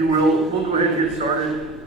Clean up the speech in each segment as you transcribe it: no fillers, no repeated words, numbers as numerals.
you will, we'll go ahead and get started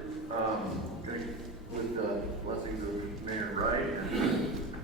with the blessings of Mayor Wright and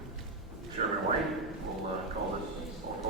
Chairman White. We'll call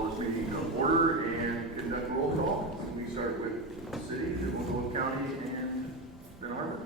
this meeting to order and conduct roll call. We start with the city, then we'll go with county and Ben Harbor.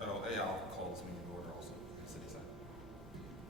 Oh, yeah, I'll call this meeting to order also, city side.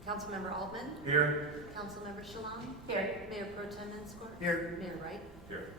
Councilmember Altman. Here. Councilmember Shalom. Here. Mayor Pro Tem Enscore. Here. Mayor Wright. Here.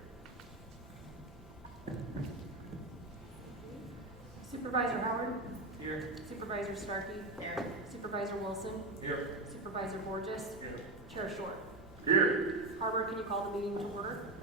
Supervisor Howard. Here. Supervisor Starkey. Here. Supervisor Wilson. Here. Supervisor Borges. Here. Chair Short. Here. Harbor, can you call the meeting to order?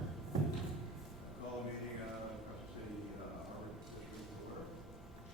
Call the meeting of City Harbor District to order.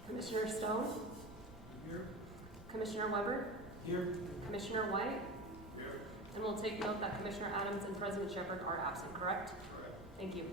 Commissioner Stone. Here. Commissioner Weber. Here. Commissioner White. Here. And we'll take note that Commissioner Adams and President Shepherd are absent, correct? Correct. Thank you.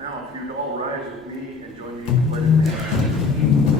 Now, if you'd all rise with me and join me in the pledge of allegiance.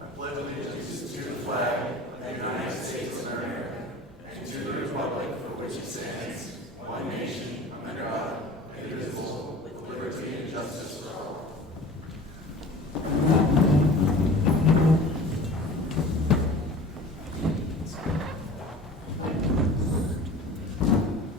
I pledge allegiance to the flag of the United States of America and to the republic for which it stands, one nation, under God, indivisible, with liberty and justice for all.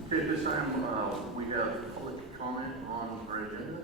Okay, at this time, we have public comment on our agenda.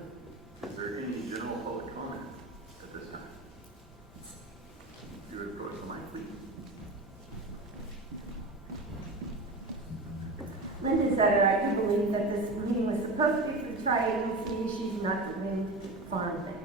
Is there any general public comment at this time? You would approach the mic, please. Linda Sutter, I do believe that this meeting was supposed to be for tri-agency issues, not the wind farm thing.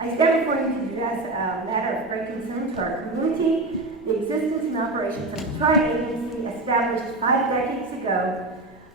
I stand before you to address a matter of great concern to our community. The existence and operations of the tri-agency established 5 decades ago.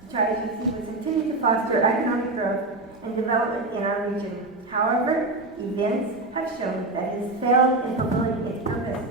The tri-agency was intended to foster economic growth and development in our region. However, events have shown that it has failed in fulfilling its purpose.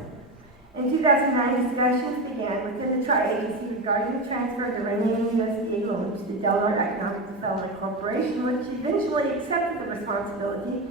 In 2009, discussions began within the tri-agency regarding the transfer of the remaining USDA loans to Delaware Economic Development Corporation, which eventually accepted the responsibility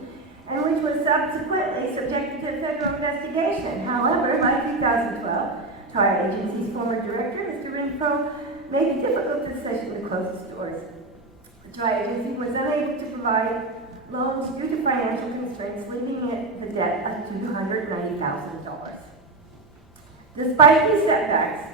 and which was subsequently subjected to a federal investigation. However, by 2012, tri-agency's former director, Mr. Renfro, made a difficult decision to close its doors. The tri-agency was unable to provide loans due to financial constraints, leaving it the debt of $290,000. Despite these setbacks,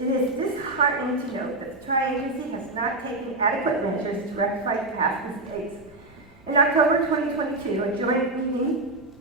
it is disheartening to note that the tri-agency has not taken adequate measures to rectify the past mistakes. In October 2022, a joint meeting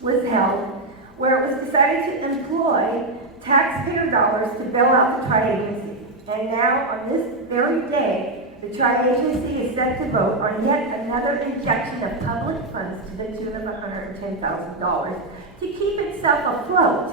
was held where it was decided to employ taxpayer dollars to bail out the tri-agency. And now, on this very day, the tri-agency is set to vote on yet another injection of public funds to the tune of $110,000 to keep itself afloat.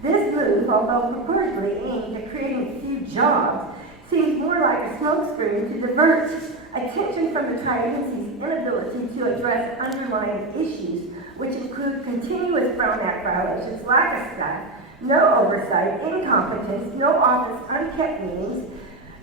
This move, although purportedly aimed at creating a few jobs, seems more like a smokescreen to divert attention from the tri-agency's inability to address underlying issues, which include continuous Brown Act violations, lack of staff, no oversight, incompetence, no office unkept meetings,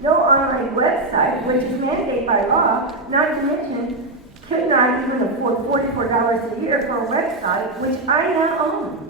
no online website, which is mandated by law, not to mention could not even afford $44 a year for a website, which I now own.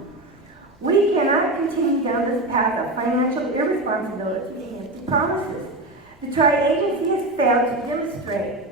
We cannot continue down this path of financial irresponsibility and empty promises. The tri-agency has failed to demonstrate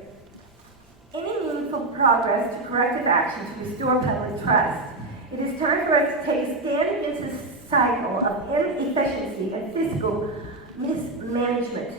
any meaningful progress to corrective action to restore public trust. It is time for us to take a stand against this cycle of inefficiency and fiscal mismanagement.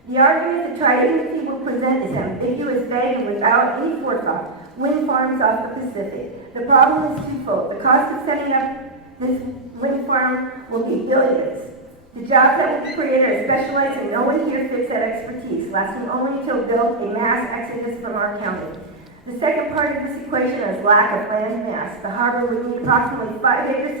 The argument the tri-agency will present is ambiguous, vague, and without any forethought. Wind farms off the Pacific. The problem is twofold. The cost of setting up this wind farm will be billions. The jobs that will be created are specialized and no one here fits that expertise, lasting only until built a mass exodus from our county. The second part of this equation is lack of land mass. The harbor would need approximately 5 acres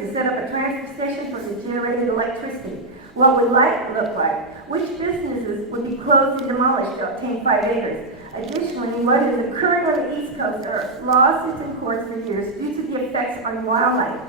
to set up a transfer station for the generated electricity. What would life look like? Which businesses would be closed and demolished to obtain 5 acres? Additionally, what is occurring on the East Coast are lawsuits in courts for years due to the effects on wildlife.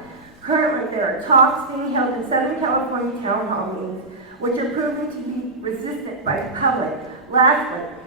Currently, there are talks being held in Southern California town hall meetings, which are proving to be resistant by the public. Lastly,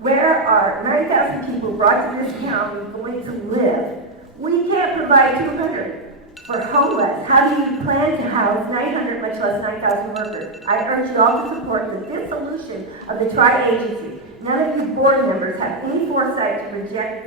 Where are 9,000 people brought to this county going to live? We can't provide 200 for homeless. How do you plan to house 900, much less 9,000 workers? I urge you all to support the dissolution of the tri-agency. None of you board members have any foresight to reject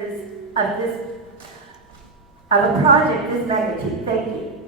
of a project this magnitude. Thank you.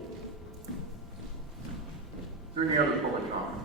Is there any other public comment?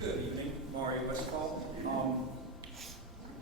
Good evening, Mario Westfall.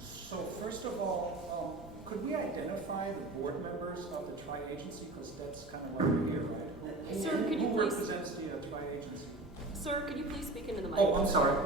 So first of all, could we identify the board members of the tri-agency? Because that's kind of why we're here, right? Sir, could you Who please- represents the tri-agency? Sir, could you please speak into the mic? Oh, I'm sorry.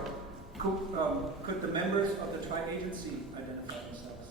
Could the members of the tri-agency identify themselves?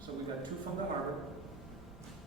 So we got 2 from the harbor,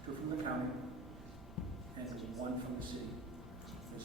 2 from the county, and 1 from the city.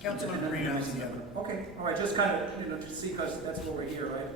Councilman Marino is the other. Okay, all right, just kind of, to see, because that's what we're here, right?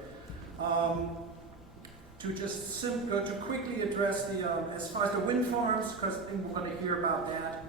To quickly address the, as far as the wind farms, because I think we're going to hear about that.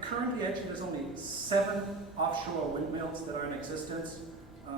Currently, actually, there's only 7 offshore windmills that are in existence. I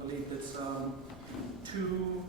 believe it's 2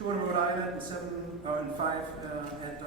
in Rhode Island and 5 at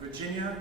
Virginia,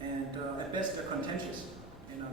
and at best they're contentious.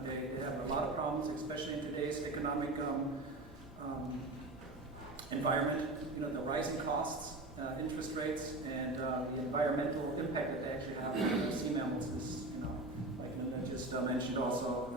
They have a lot of problems, especially in today's economic environment. The rising costs, interest rates, and the environmental impact that they actually have on the sea mammals is, like Linda just mentioned also,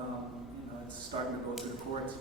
it's starting to go through the courts.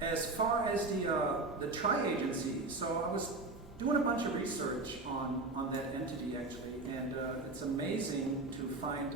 As far as the tri-agency, so I was doing a bunch of research on that entity actually, and it's amazing to find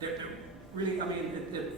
they're really,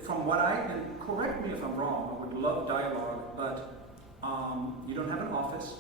from what and correct me if I'm wrong, I would love dialogue, but you don't have an office,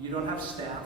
you don't have staff,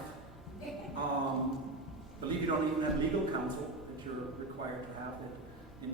believe you don't even have legal counsel that you're required to have it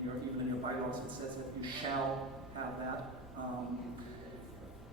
even in your bylaws it says that you shall have that.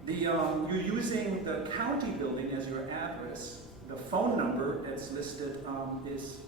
You're using the county building as your address. The phone number that's listed is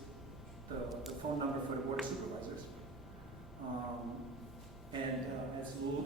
the phone number for the board of supervisors.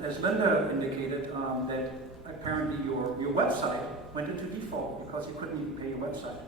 As Linda indicated, that apparently your website went into default because you couldn't even pay your website.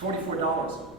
$44.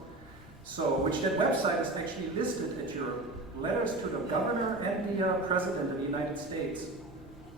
So, which that website is actually listed at your letters to the governor and the president of the United States.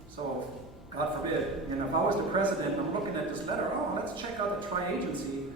So, God forbid, if I was the president and I'm looking at this letter, let's check out the tri-agency.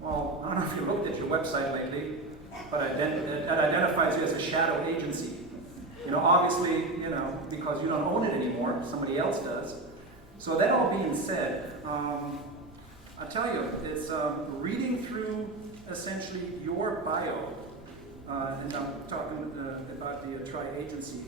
Well, I don't know if you looked at your website lately, but it identifies you as a shadow agency. Obviously, because you don't own it anymore, somebody else does. So that all being said, I tell you, it's reading through essentially your bio, and I'm talking about the tri-agency.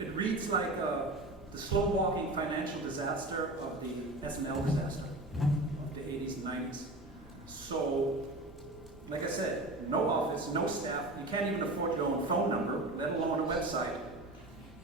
It reads like the slow-walking financial disaster of the SNL disaster of the 80s and 90s. So, like I said, no office, no staff, you can't even afford your own phone number, let alone a website.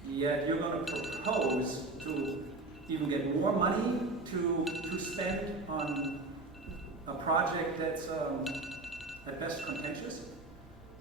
Yet you're going to propose to even get more money to spend on a project that's at best contentious.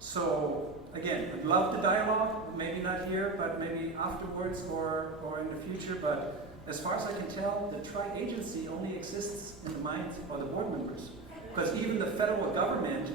So again, I'd love the dialogue, maybe not here, but maybe afterwards or in the future. But as far as I can tell, the tri-agency only exists in the minds of the board members. Because even the federal government,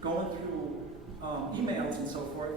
going through emails and so forth,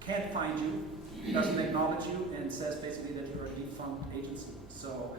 can't find you, doesn't acknowledge you, and says basically that you're a defunct agency. So,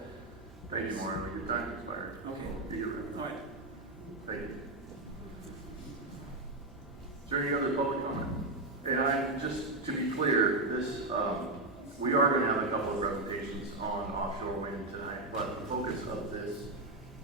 Thank you, Mario. Your time expired. okay, Be your all right. Thank you. Is there any other public comment? And just to be clear, this we are going to have a couple of presentations on offshore wind tonight, but the focus of this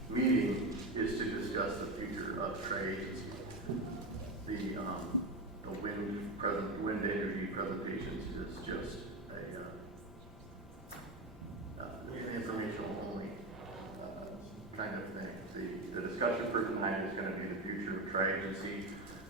meeting is to discuss the future of tri-agency. The wind energy presentations is just an informational only kind of thing. The discussion for tonight is going to be the future of tri-agency,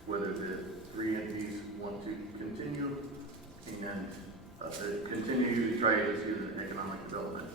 whether the 3 entities want to continue and continue to use tri-agency as an economic development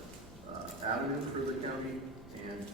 avenue for the county, and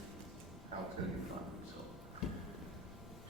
how it's going to be funded. So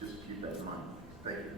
just keep that in mind. Thank you.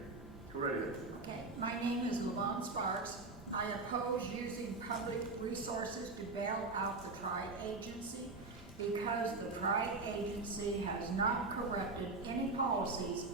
Go right ahead. Okay, my name is Lavon Sparks. I oppose using public resources to bail out the tri-agency because the tri-agency has not corrected any policies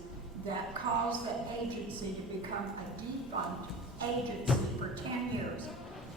that caused the agency to become a defunct agency for 10 years.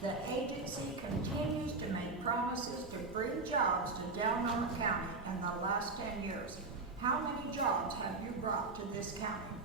The agency continues to make promises to bring jobs to Delmarva County in the last 10 years. How many jobs have you brought to this county?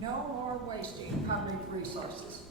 No more wasting public resources.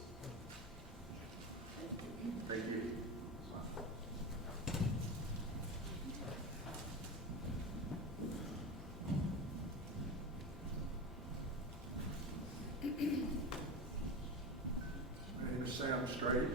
Thank you. My name is Sam Straight.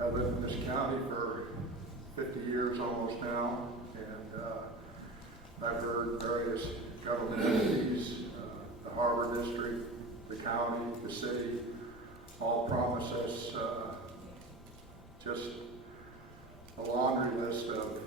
I live in this county for 50 years almost now, and I've heard various government entities, the Harbor District, the county, the city, all promise us just a laundry list of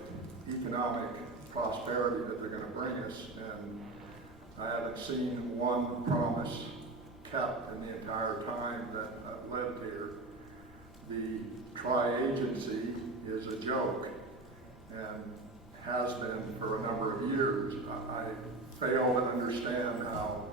economic prosperity that they're going to bring us, and I haven't seen one promise kept in the entire time that I've lived here. The tri-agency is a joke and has been for a number of years. I fail to understand how,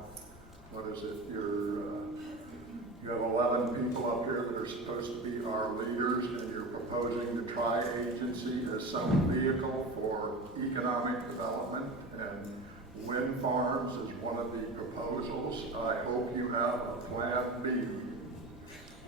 what is it, you have 11 people up here that are supposed to be our leaders, and you're proposing the tri-agency as some vehicle for economic development, and wind farms is one of the proposals. I hope you have a plan B,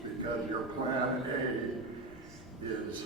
because your plan A is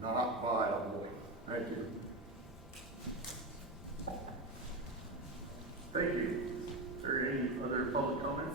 not viable. Thank you. Thank you. Is there any other public comment?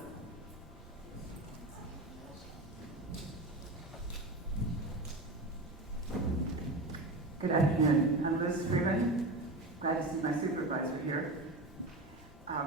Good afternoon. I'm Liz Freeman. Glad to see my supervisor here. I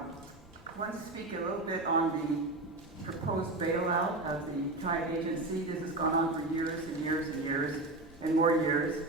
want to speak a little bit on the proposed bailout of the tri-agency. This has gone on for years and years and years and more years.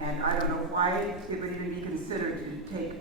And I don't know why it would even be considered to take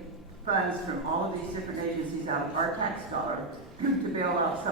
funds from all of these different agencies out of our tax dollar to bail out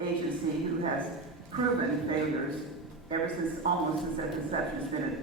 agency who has proven failures ever since, almost since its inception. It's been a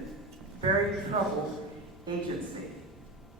very troubled agency.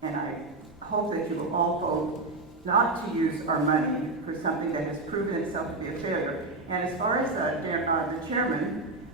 And I hope that you will all vote not to use our money for something that has proven itself to be a failure. And as far as the chairman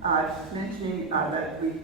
mentioning that we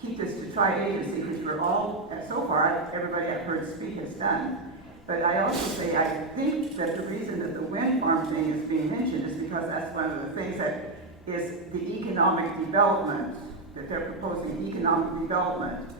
keep this to tri-agency, which we're all, so far, everybody I've heard speak has done. But I also say I think that the reason that the wind farm thing is being mentioned is because that's one of the things that is the economic development, that they're proposing economic development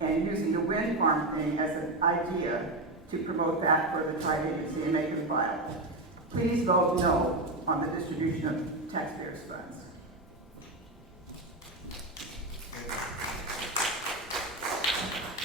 and using the wind farm thing as an idea to promote that for the tri-agency and make it viable. Please vote no on the distribution of taxpayers' funds.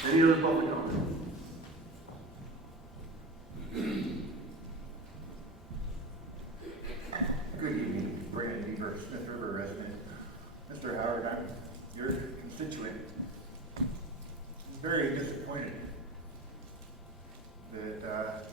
Any other public comment? Good evening, Brandon Beaver, Smith River resident. Mr. Howard, I'm your constituent. I'm very disappointed that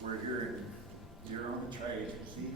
we're here and you're on the tri-agency,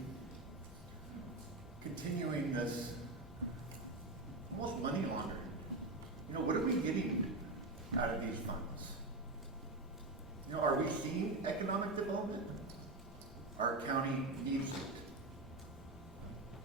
continuing this almost money laundering. You know, what are we getting out of these funds? You know, are we seeing economic development? Our county needs it.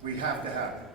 We have to have it.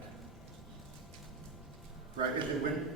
Right? Is it wind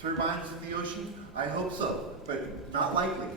turbines in the ocean? I hope so, but not likely.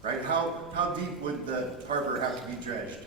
Right? How deep would the harbor have to be dredged?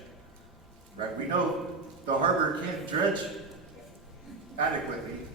Right? We know the harbor can't dredge adequately.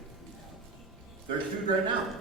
They're sued right now.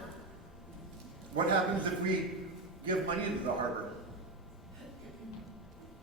What happens if we give money to the harbor?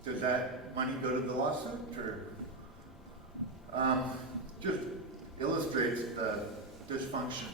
Does that money go to the lawsuit, or just illustrates the dysfunction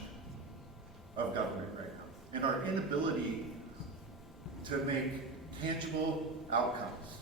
of government right now and our inability to make tangible outcomes.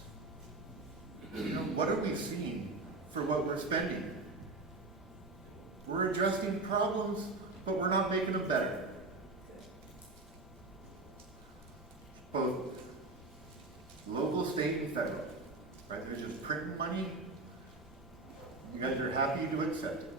You know, what are we seeing for what we're spending? We're addressing problems, but we're not making them better. Both local, state, and federal. Right? They're just printing money. You guys are happy to accept it.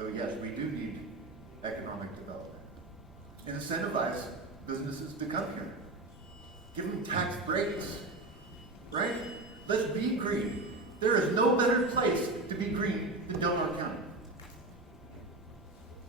So yes, we do need economic development. And incentivize businesses to come here. Give them tax breaks, right? Let's be green. There is no better place to be green than Del Mar County.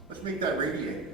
Let's make that radiate.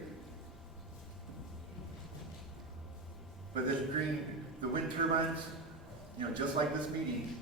But this green, the wind turbines, just like this meeting,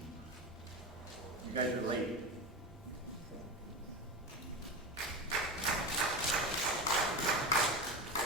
you guys are late.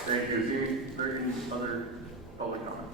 Thank you. Is there any other public comment?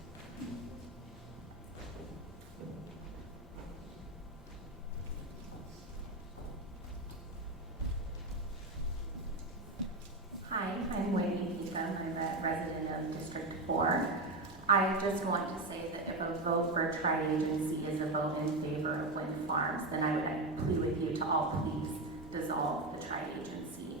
Hi, I'm Wendy Peatham. I'm a resident of District 4. I just want to say that if a vote for tri-agency is a vote in favor of wind farms, then I would plead with you to all please dissolve the tri-agency.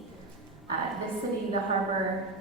The city, the harbor,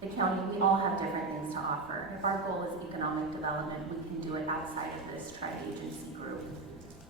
the county, we all have different things to offer. If our goal is economic development, we can do it outside of this tri-agency group.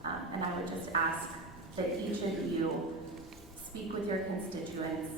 And I would just ask that each of you speak with your constituents,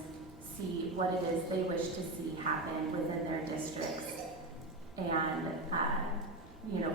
see what it is they wish to see happen within their districts, and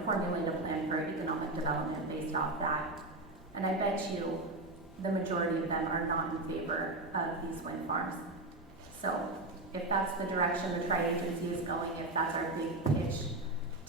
formulate a plan for economic development based off that. And I bet you the majority of them are not in favor of these wind farms. So if that's the direction the tri-agency is going, if that's our big pitch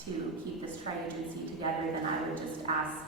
to keep this tri-agency together, then I would just ask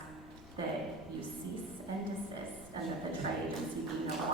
that you cease and desist and that the tri-agency be no more.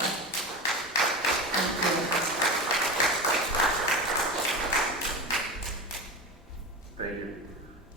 Thank you.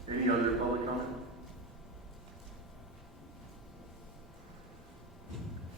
Any other public comment?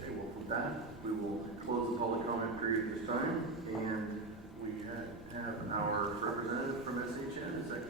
Okay, well, with that, we will close the public comment period this time, and we have our representative from SHN, is that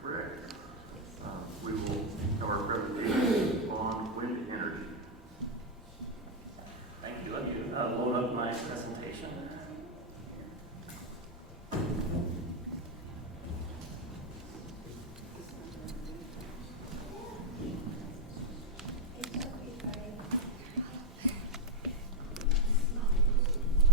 correct? We will have our presentation on wind energy. Thank you. Let me load up my presentation.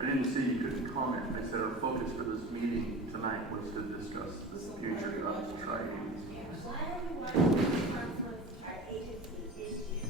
I didn't say you couldn't comment. I said our focus for this meeting tonight was to discuss the future of the tri-agency. Why are you wanting to conflict our agency issue?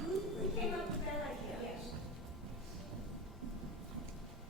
Who came up with that idea? Yes.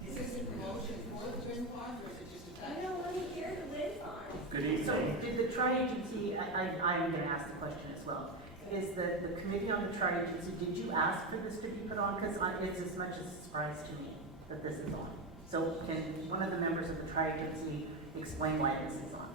Is this a promotion for the wind farms, or is it just a I don't want to hear the wind farm. Good evening. So did the tri-agency, I'm going to ask the question as well. Is the committee on the tri-agency, did you ask for this to be put on? Because it's as much as a surprise to me that this is on. So can one of the members of the tri-agency explain why this is on?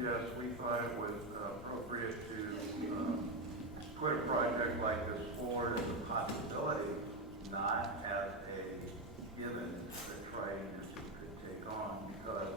Yes, we thought it was appropriate to put a project like this forward as a possibility, not as a given that tri-agency could take on, because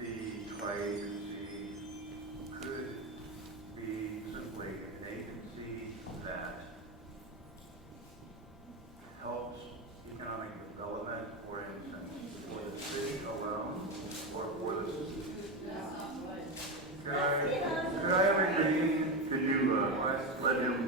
the tri-agency could be simply an agency that helps economic development, for instance, for the city alone, or for the Could I have a green? Could you let him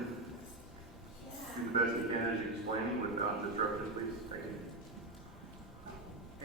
do the best he can as you explaining without disruption, please? Thank you.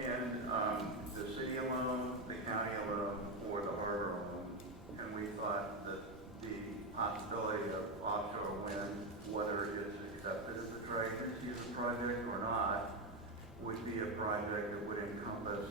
And the city alone, the county alone, or the harbor alone. And we thought that the possibility of offshore wind, whether it is accepted as a tri-agency as a project or not, would be a project that would encompass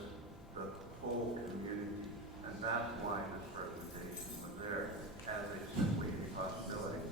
the whole community. And that's why this presentation was there, as a simply a possibility.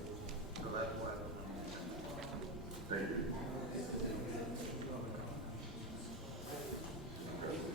So that's why it was on the agenda. Thank you.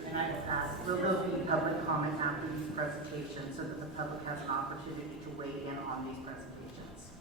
And I just asked, will there be public comment after these presentations so that the public has an opportunity to weigh in on these presentations?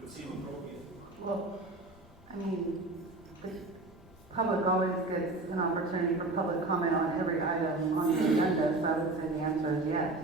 Would seem appropriate. Well, I mean, the public always gets an opportunity for public comment on every item on the agenda, so I would say the answer is yes.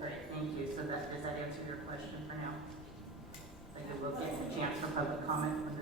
Great, thank you. So that, does that answer your question for now? That you will get a chance for public comment when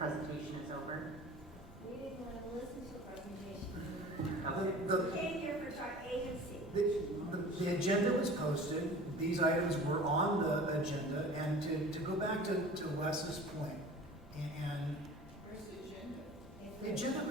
presentation is over? We didn't want to listen to a presentation. Okay. We came here for our agency. The agenda was posted, these items were on the agenda, and to go back to Wes's point, and the agenda, Not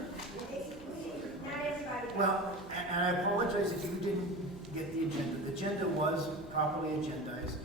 everybody. well, and I apologize if you didn't get the agenda. The agenda was properly agendized.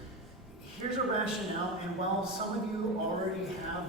Here's a rationale, and while some of you already have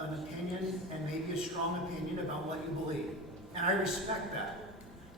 an opinion, and maybe a strong opinion about what you believe, and I respect that,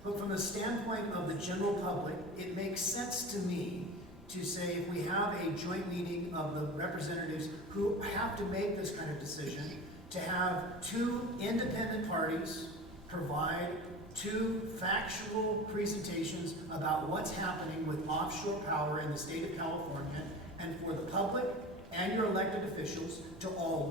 but from the standpoint of the general public, it makes sense to me to say if we have a joint meeting of the representatives who have to make this kind of decision, to have two independent parties provide two factual presentations about what's happening with offshore power in the state of California, and for the public and your elected officials to all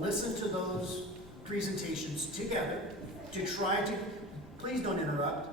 listen to those presentations together, to try to, please don't interrupt.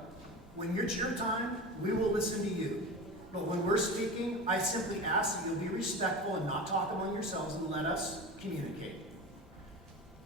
When it's your time, we will listen to you. But when we're speaking, I simply ask that you'll be respectful and not talk among yourselves and let us communicate.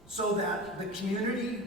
So that the community,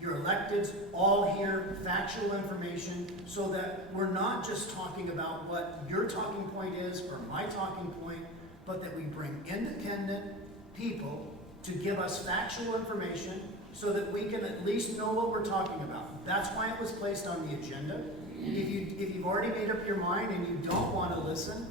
your electeds, all hear factual information, so that we're not just talking about what your talking point is or my talking point, but that we bring independent people to give us factual information so that we can at least know what we're talking about. That's why it was placed on the agenda. If you've already made up your mind and you don't want to listen,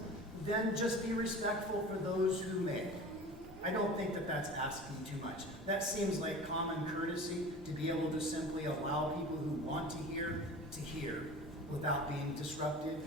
then just be respectful for those who may. I don't think that that's asking too much. That seems like common courtesy to be able to simply allow people who want to hear without being disruptive.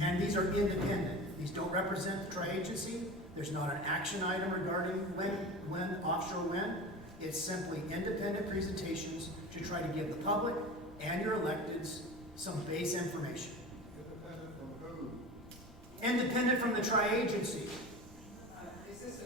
And these are independent. These don't represent the tri-agency. There's not an action item regarding when offshore wind. It's simply independent presentations to try to give the public and your electeds some base information. Independent from who? Independent from the tri-agency. Is this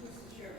who's the chair?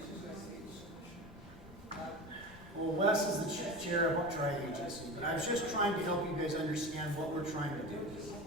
Well, Wes is the chair of tri-agency, but I was just trying to help you guys understand what we're trying to do.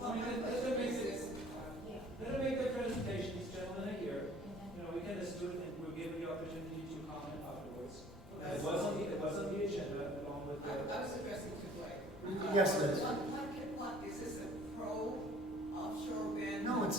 Let them make their presentations, gentlemen are here. You know, we can listen to it and we'll give you the opportunity to comment afterwards. It was on the agenda along with the. I was addressing to Blake. Yes, Liz. What, is this a pro offshore wind? No, it's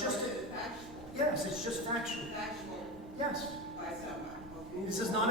just, Factual. yes, it's just factual. Factual Yes. by someone, okay? This is not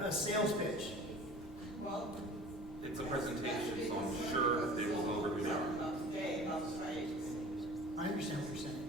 a sales pitch. Well. It's a presentation, so I'm sure they will know where we are. Today about the tri-agency. I understand what you're saying.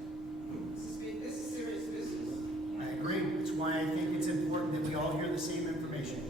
This is serious business. I agree. That's why I think it's important that we all hear the same information.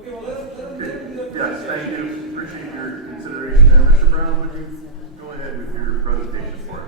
Okay, well, let them do the Yes, thank presentation. you. Appreciate your consideration there. Mr. Brown, would you go ahead with your presentation for us?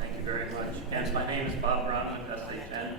Thank you very much. And my name is Bob Brown, I'm SHN.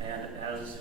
And as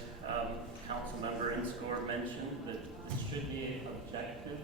Councilmember Inscore mentioned, that it should be an objective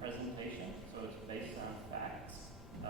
presentation, so it's based on facts. I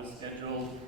was scheduled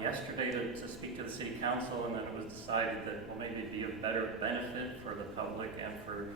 yesterday to speak to the City Council, and then it was decided that well, maybe it'd be a better benefit for the public and for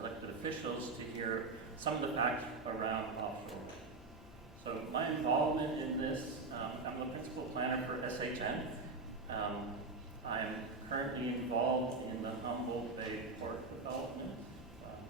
elected officials to hear some of the facts around offshore. So my involvement in this, I'm the principal planner for SHN. I'm currently involved in the Humboldt Bay Port development.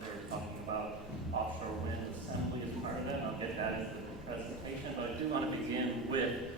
They're talking about offshore wind assembly as part of that, and I'll get that into the presentation. But I do want to begin with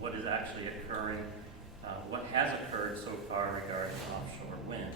what is actually occurring, what has occurred so far regarding offshore wind.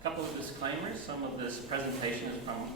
A couple of disclaimers. Some of this presentation is from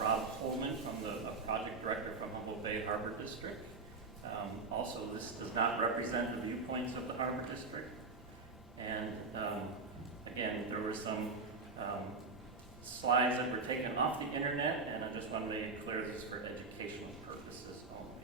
Rob Coleman, from the project director from Humboldt Bay Harbor District. Also, this does not represent the viewpoints of the Harbor District. And again, there were some slides that were taken off the internet, and I just want to make it clear this is for educational purposes only.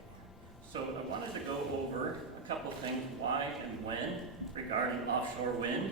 So I wanted to go over a couple things, why and when, regarding offshore wind,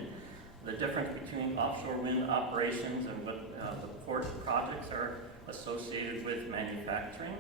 the difference between offshore wind operations and what the port projects are associated with manufacturing,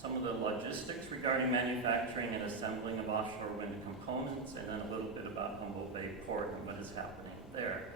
some of the logistics regarding manufacturing and assembling of offshore wind components, and then a little bit about Humboldt Bay Port and what is happening there.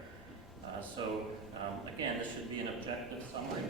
Again, this should be an objective summary.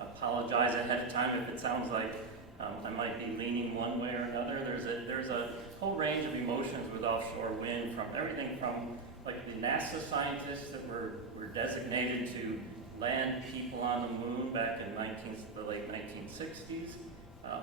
Apologize ahead of time if it sounds like I might be leaning one way or another. There's a whole range of emotions with offshore wind, from everything from like the NASA scientists that were designated to land people on the moon back in the late 1960s,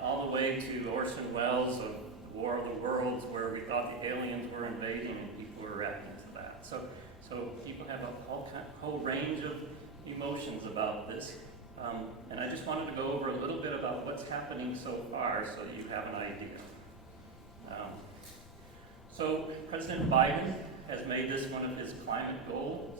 all the way to Orson Welles of War of the Worlds, where we thought the aliens were invading and people were reacting to that. So people have a whole range of emotions about this. And I just wanted to go over a little bit about what's happening so far so that you have an idea. So President Biden has made this one of his climate goals.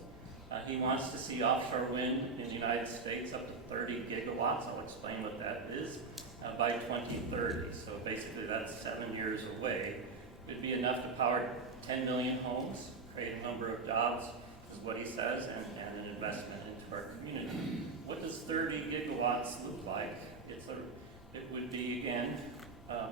He wants to see offshore wind in the United States up to 30 gigawatts. I'll explain what that is by 2030. So basically that's 7 years away. It would be enough to power 10 million homes, create a number of jobs, is what he says, and an investment into our community. What does 30 gigawatts look like? It would be, again,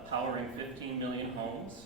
powering 15 million homes,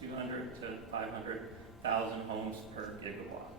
200 to 500,000 homes per gigawatt.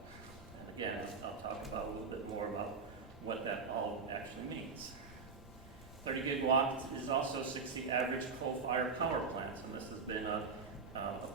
And again, I'll talk about a little bit more about what that all actually means. 30 gigawatts is also 60 average coal-fired power plants, and this has been a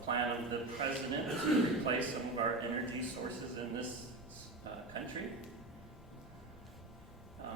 plan of the president to replace some of our energy sources in this country.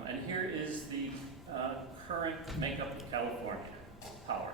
And here is the current makeup of California power.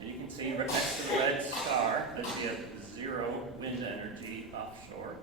And you can see right next to the red star that we have 0 wind energy offshore.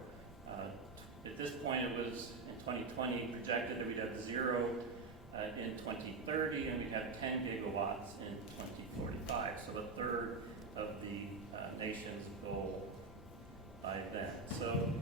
At this point, it was in 2020 projected that we'd have 0 in 2030, and we'd have 10 gigawatts in 2045. So a third of the nation's goal by then. So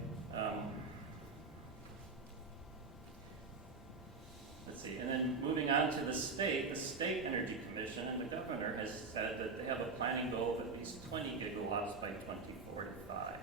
let's see, and then moving on to the state Energy Commission and the governor has said that they have a planning goal of at least 20 gigawatts by 2045.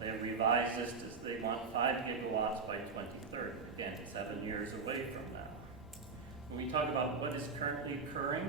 They have revised this to they want 5 gigawatts by 2030. Again, 7 years away from now. When we talk about what is currently occurring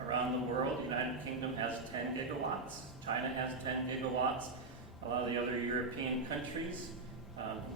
around the world, the United Kingdom has 10 gigawatts. China has 10 gigawatts. A lot of the other European countries,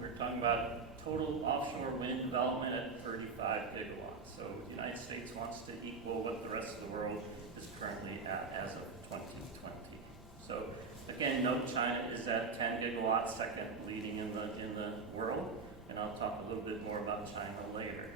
we're talking about total offshore wind development at 35 gigawatts. So the United States wants to equal what the rest of the world is currently at as of 2020. So again, note China is at 10 gigawatts, second leading in the world, and I'll talk a little bit more about China later.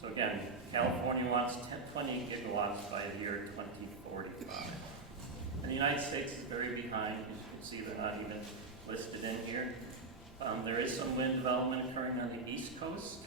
So again, California wants 20 gigawatts by the year 2045. And the United States is very behind. As you can see, they're not even listed in here. There is some wind development occurring on the East Coast.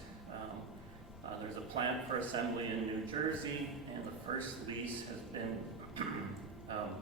There's a plant for assembly in New Jersey, and the first lease has been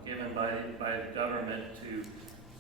given by the government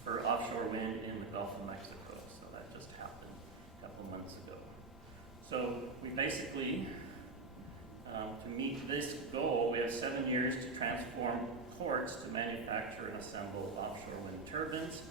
for offshore wind in the Gulf of Mexico. So that just happened a couple months ago. So we basically, to meet this goal, we have 7 years to transform ports to manufacture and assemble offshore wind turbines.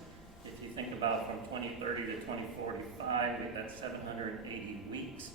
If you think about from 2030 to 2045, we've got 780 weeks,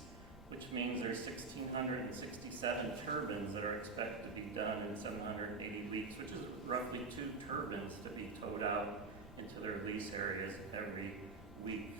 which means there's 1,667 turbines that are expected to be done in 780 weeks, which is roughly 2 turbines to be towed out into their lease areas every week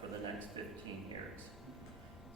for the next 15 years.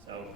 So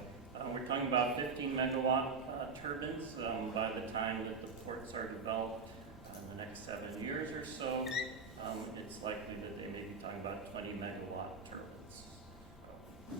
we're talking about 15 megawatt turbines by the time that the ports are developed in the next 7 years or so. It's likely that they may be talking about 20 megawatt turbines.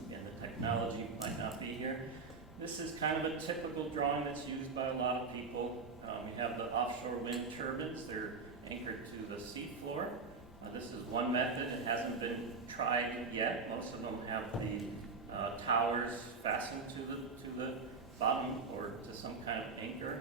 Again, the technology might not be here. This is kind of a typical drawing that's used by a lot of people. We have the offshore wind turbines. They're anchored to the seafloor. This is one method. It hasn't been tried yet. Most of them have the towers fastened to the bottom or to some kind of anchor.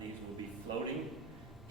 These will be floating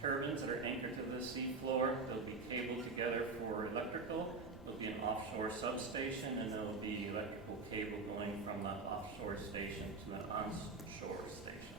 turbines that are anchored to the seafloor. They'll be cabled together for electrical. There'll be an offshore substation, and there'll be electrical cable going from the offshore station to an onshore station.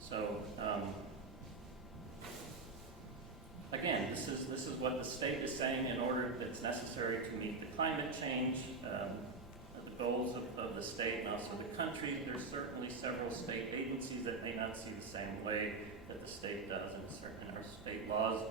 So again, this is what the state is saying in order that's necessary to meet the climate change. The goals of the state and also the country. There's certainly several state agencies that may not see the same way that the state does, and certain our state laws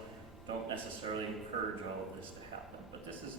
don't necessarily encourage all of this to happen. But this is,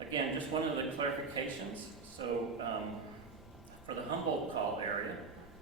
again, just one of the clarifications. So for the Humboldt Call area,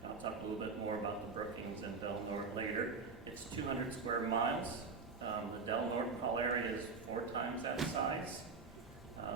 I'll talk a little bit more about the Brookings and Del Norte later. It's 200 square miles. The Del Norte Call area is 4 times that size.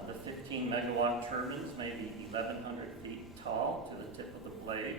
The 15 megawatt turbines may be 1,100 feet tall to the tip of the blade,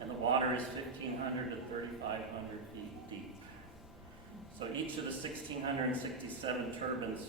and the water is 1,500 to 3,500 feet deep. So each of the 1,667 turbines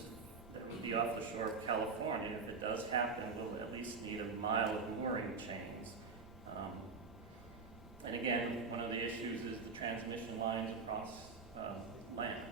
that would be off the shore of California, if it does happen, will at least need a mile of mooring chains. And again, one of the issues is the transmission lines across land.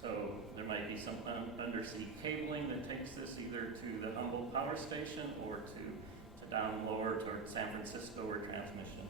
So there might be some undersea cabling that takes this either to the Humboldt Power Station or to down lower toward San Francisco where transmission,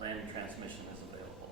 land transmission is available.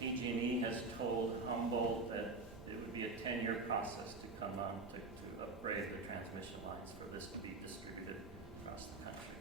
PG&E has told Humboldt that it would be a 10-year process to come on to upgrade the transmission lines for this to be distributed across the country.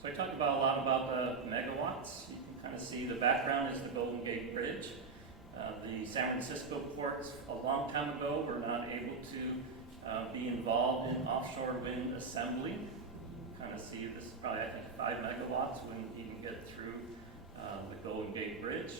So I talked a lot about the megawatts. You can kind of see the background is the Golden Gate Bridge. The San Francisco ports a long time ago were not able to be involved in offshore wind assembly. You kind of see this probably, I think, 5 megawatts wouldn't even get through the Golden Gate Bridge.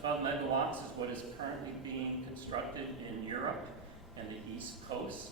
12 megawatts is what is currently being constructed in Europe and the East Coast.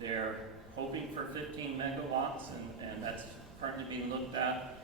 They're hoping for 15 megawatts, and that's currently being looked at.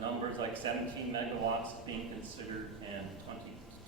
Numbers like 17 megawatts being considered, and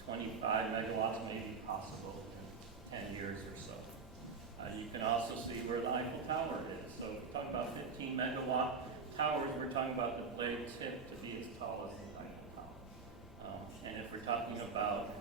25 megawatts may be possible in 10 years or so. You can also see where the Eiffel Tower is. So if we're talking about 15 megawatt towers, we're talking about the blade tip to be as tall as the Eiffel Tower. And if we're talking about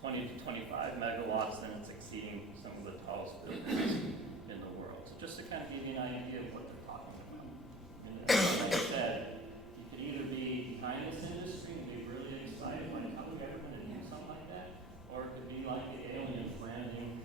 20 to 25 megawatts, then it's exceeding some of the tallest buildings in the world. So just to kind of give you an idea of what we're talking about. And like I said, you could either be behind this industry and be really excited, like how are we ever going to do something like that? Or it could be like the aliens landing,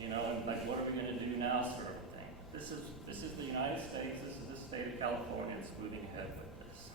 you know, and like what are we going to do now sort of thing. This is the United States, this is the state of California that's moving ahead with this.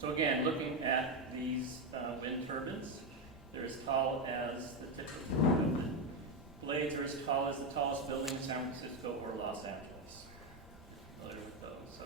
So again, looking at these wind turbines, they're as tall as the tip of the building. Blades are as tall as the tallest building in San Francisco or Los Angeles. Familiar with those. So,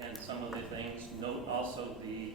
and some of the things, note also the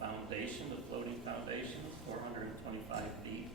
foundation, the floating foundation, 425 feet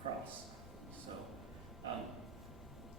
across.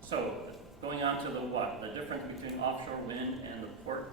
So going on to the what? The difference between offshore wind and the port.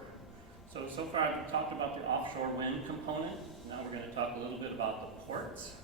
So far I've talked about the offshore wind component. Now we're going to talk a little bit about the ports.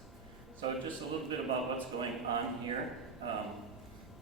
So just a little bit about what's going on here.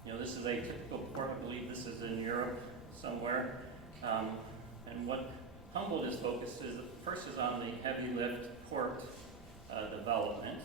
You know, this is a typical port. I believe this is in Europe somewhere. And what Humboldt is focused is, first is on the heavy lift port development.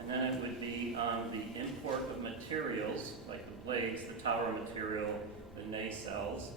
And then it would be on the import of materials, like the blades, the tower material, the nacelles,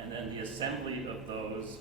and then the assembly of those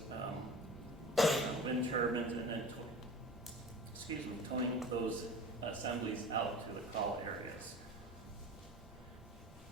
wind turbines, and then towing those assemblies out to the call areas.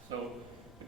So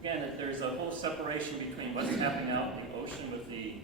again, there's a whole separation between what's happening out in the ocean with the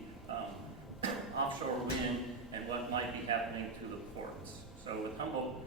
offshore wind and what might be happening to the ports. So with Humboldt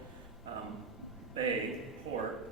Bay Port,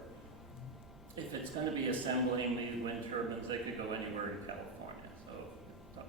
if it's going to be assembling these wind turbines, they could go anywhere in California. So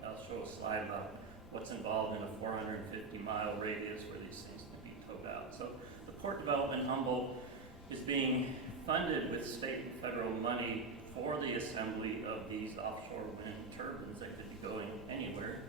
I'll show a slide about what's involved in a 450-mile radius where these things can be towed out. So the port development in Humboldt is being funded with state and federal money for the assembly of these offshore wind turbines that could be going anywhere.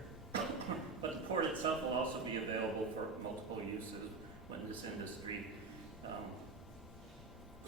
But the port itself will also be available for multiple uses when this industry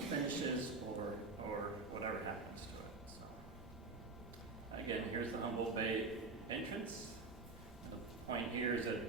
finishes or whatever happens to it. So again, here's the Humboldt Bay entrance. The point here is that,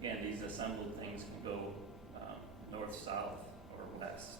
again, these assembled things can go north, south, or west.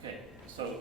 Okay, so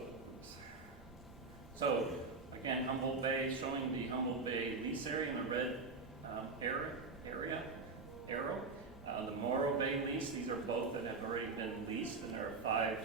again, Humboldt Bay, showing the Humboldt Bay lease area in the red arrow. The Morro Bay lease, these are both that have already been leased, and there are 5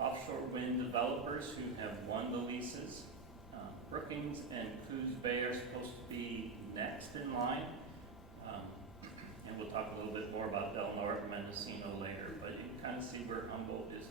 offshore wind developers who have won the leases. Brookings and Coos Bay are supposed to be next in line. And we'll talk a little bit more about Del Norte and Mendocino later, but you can kind of see where Humboldt is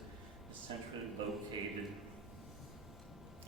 centrally located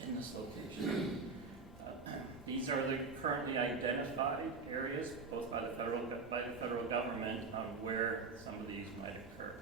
in this location. These are the currently identified areas, both by the federal government, on where some of these might occur.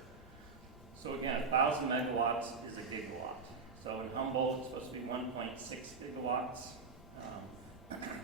So again, 1,000 megawatts is a gigawatt. So in Humboldt, it's supposed to be 1.6 gigawatts.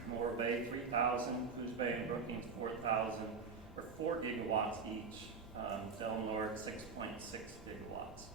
Morro Bay, 3,000. Coos Bay and Brookings, 4,000, or 4 gigawatts each. Del Norte, 6.6 gigawatts.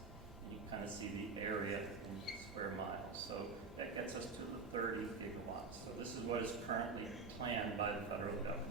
And you kind of see the area in square miles. So that gets us to the 30 gigawatts. So this is what is currently planned by the federal government.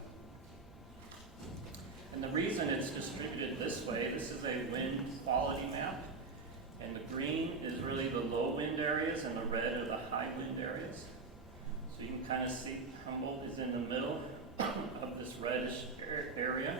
And the reason it's distributed this way, this is a wind quality map. And the green is really the low wind areas and the red are the high wind areas. So you can kind of see Humboldt is in the middle of this reddish area.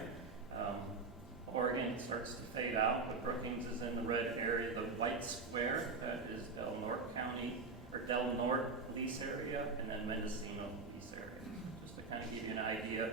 Oregon starts to fade out, but Brookings is in the red area. The white square is Del Norte County, or Del Norte lease area, and then Mendocino lease area. Just to kind of give you an idea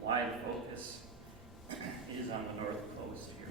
why the focus is on the north coast here.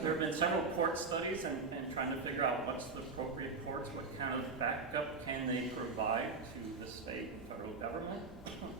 There have been several port studies and trying to figure out what's the appropriate ports, what kind of backup can they provide to the state and federal government.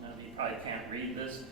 Now, you probably can't read this.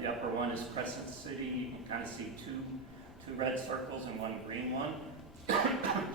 The upper one is Crescent City. You can kind of see two red circles and one green one.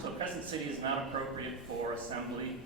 So Crescent City is not appropriate for assembly,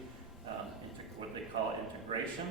what they call integration.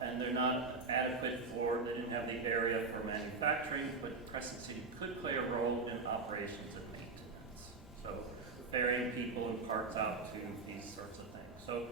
And they're not adequate they didn't have the area for manufacturing, but Crescent City could play a role in operations and maintenance. So ferrying people and parts out to these sorts of things. So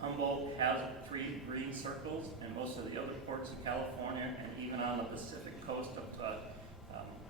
Humboldt has 3 green circles, and most of the other ports in California, and even on the Pacific coast of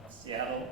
Seattle,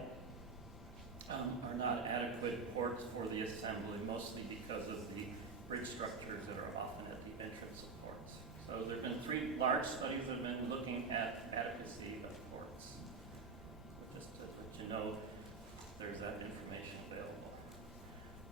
are not adequate ports for the assembly, mostly because of the bridge structures that are often at the entrance of ports. So there have been 3 large studies that have been looking at adequacy of ports. Just to let you know, there's that information available.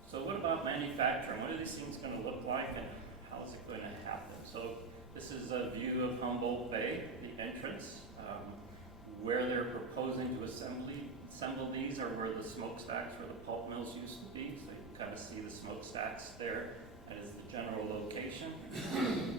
So what about manufacturing? What are these things going to look like, and how is it going to happen? So this is a view of Humboldt Bay, the entrance. Where they're proposing to assemble these are where the smokestacks, where the pulp mills used to be. So you kind of see the smokestacks there. That is the general location.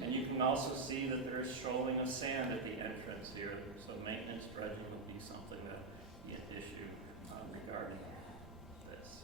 And you can also see that there's shoaling of sand at the entrance here. So maintenance dredging will be something that will be an issue regarding this.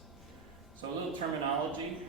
So a little terminology.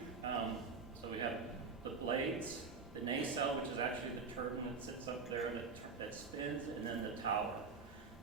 So we have the blades, the nacelle, which is actually the turbine that sits up there that spins, and then the tower.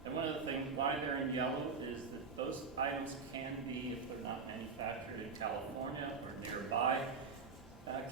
And one of the things why they're in yellow is that those items can be, if they're not manufactured in California or nearby,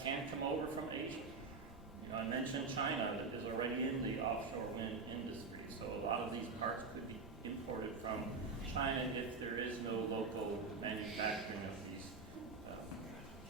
can come over from Asia. You know, I mentioned China that is already in the offshore wind industry, so a lot of these parts could be imported from China if there is no local manufacturing of these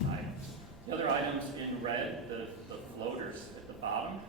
items. The other items in red, the floaters at the bottom,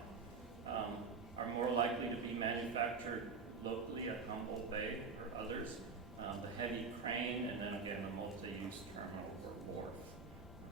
are more likely to be manufactured locally at Humboldt Bay or others. The heavy crane, and then again the multi-use terminal or wharf,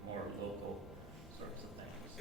more local sorts of things.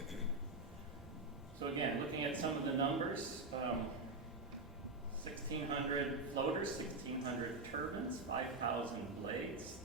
So again, looking at some of the numbers, 1,600 floaters, 1,600 turbines, 5,000 blades,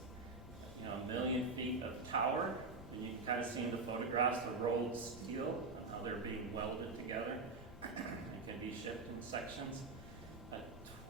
1 million feet of tower, and you can kind of see in the photographs the rolled steel, how they're being welded together and can be shipped in sections.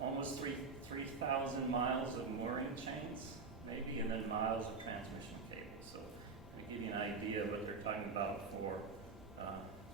Almost 3,000 miles of mooring chains, maybe, and then miles of transmission cables. So to give you an idea of what they're talking about for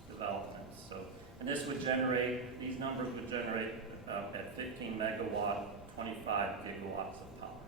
developments. So, and this would generate, these numbers would generate at 15 megawatt, 25 gigawatts of power.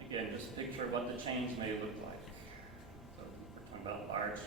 And again, just a picture of what the chains may look like. So we're talking about large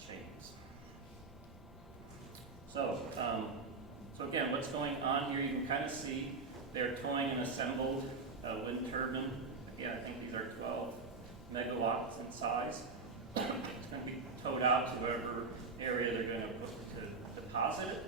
chains. So again, what's going on here, you can kind of see they're towing an assembled wind turbine. Again, I think these are 12 megawatts in size. It's going to be towed out to whatever area area they're gonna put to deposit it.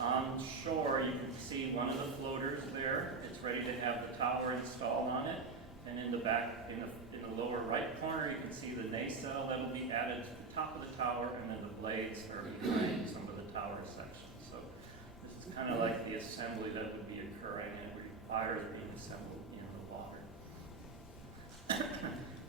On shore, you can see one of the floaters there. It's ready to have the tower installed on it. And in the back, in the lower right corner, you can see the nacelle that will be added to the top of the tower, and then the blades are behind some of the tower sections. So this is kind of like the assembly that would be occurring, and it requires being assembled in the water.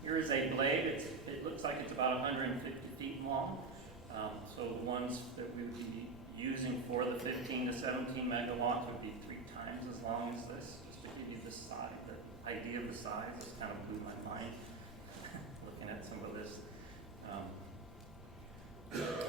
Here is a blade. It looks like it's about 150 feet long. So the ones that we would be using for the 15 to 17 megawatts would be 3 times as long as this, just to give you the size, the idea of the size. This kind of blew my mind looking at some of this.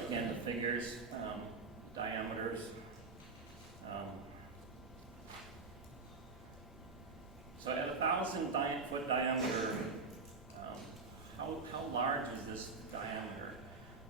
Again, the figures, diameters. So at 1,000 foot diameter, how large is this diameter?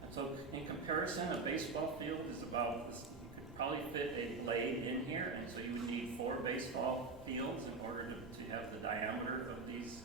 And so in comparison, a baseball field is about this. You could probably fit a blade in here, and so you would need 4 baseball fields in order to have the diameter of these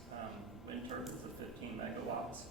wind turbines of 15 megawatts.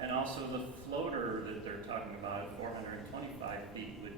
And also the floater that they're talking about at 425 feet would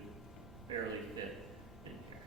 barely fit in here.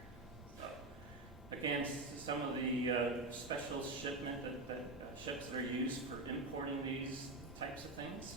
So, again, some of the special shipment ships that are used for importing these types of things.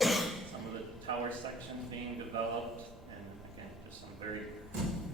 Some of the tower sections being developed, and again, just some very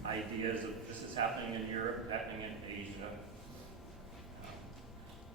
ideas of this is happening in Europe, happening in Asia.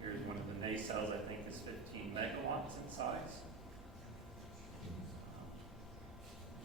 Here's one of the nacelles, I think is 15 megawatts in size.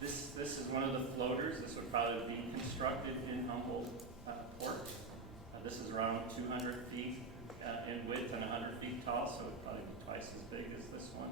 This is one of the floaters. This would probably be constructed in Humboldt Port. This is around 200 feet in width and 100 feet tall, so it would probably be twice as big as this one.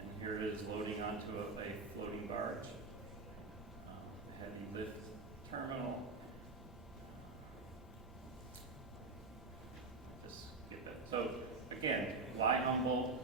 And here it is loading onto a floating barge. Heavy lift terminal. Just get that. So again, why Humboldt?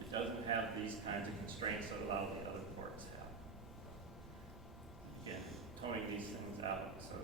It doesn't have these kinds of constraints that a lot of the other ports have. Again, towing these things out. So,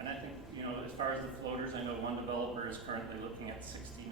and I think, you know, as far as the floaters, I know one developer is currently looking at 69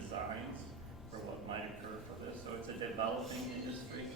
designs for what might occur for this. So it's a developing industry.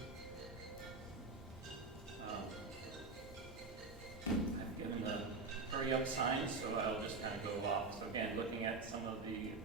I've given the hurry up signs, so I'll just kind of go off. So again, looking at some of the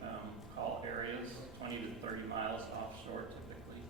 call areas, 20 to 30 miles offshore typically.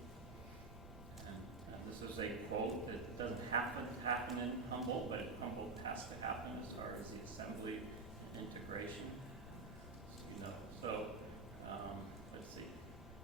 And this is a quote that doesn't happen in Humboldt, but Humboldt has to happen as far as the assembly and integration. So let's see.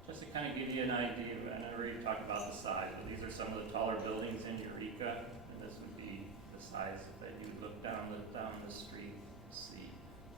Just to kind of give you an idea, I know we talked about the size, but these are some of the taller buildings in Eureka, and this would be the size that you look down the street and see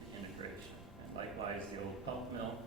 the integration. And likewise, the old pulp mill.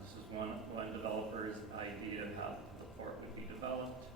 This is one developer's idea of how the port would be developed,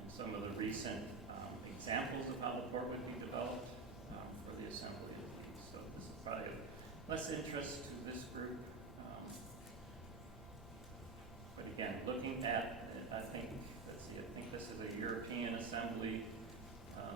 and some of the recent examples of how the port would be developed for the assembly of these. So this is probably of less interest to this group. But again, looking at, I think this is a European assembly.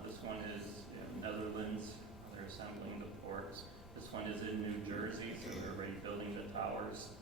This one is in Netherlands. They're assembling the ports. This one is in New Jersey, so they're already building the towers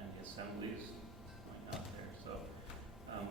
and the assemblies going out there. So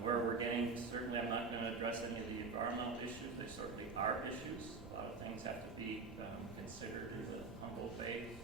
where we're getting, certainly I'm not going to address any of the environmental issues. They certainly are issues. A lot of things have to be considered in the Humboldt Bay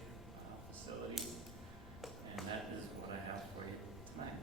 facility. And that is what I have for you tonight.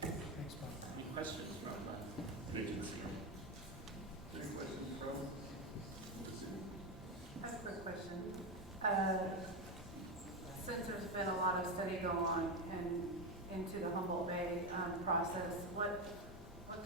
Thanks, Bob. Any questions from the agency? Any questions from? I have a quick question. Since there's been a lot of study going on into the Humboldt Bay process, what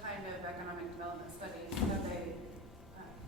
kind of economic development studies have they,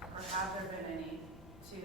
or have there been any to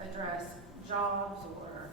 address jobs or?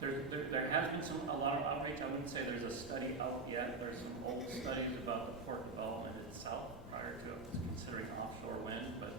There has been a lot of outreach. I wouldn't say there's a study out yet. There's some old studies about the port development itself prior to it was considering offshore wind, but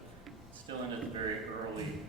it's still in its very early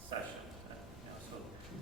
session.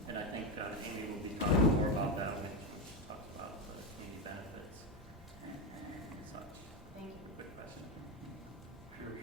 And I think Amy will be talking more about that when she talks about the community benefits and such. Thank you. Good question.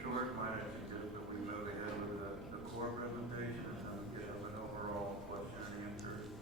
Short, might I suggest that we move ahead with the core presentation and get an overall question and answer.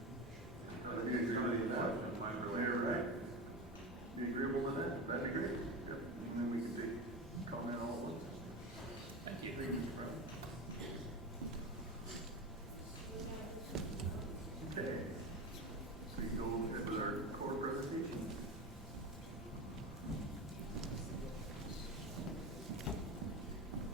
Some of these questions might relate.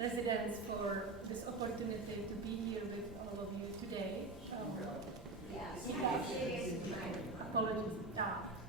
residents for this opportunity to be here with all of you today. Apologies.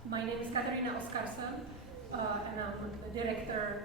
My name is Katarina Oskarsson, and I'm the director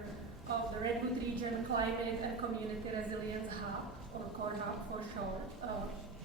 of the Redwood Region Climate and Community Resilience Hub, or CORE Hub for short,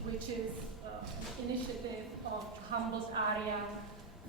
which is an initiative of Humboldt Area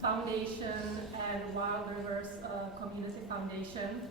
Foundation and Wild Rivers Community Foundation.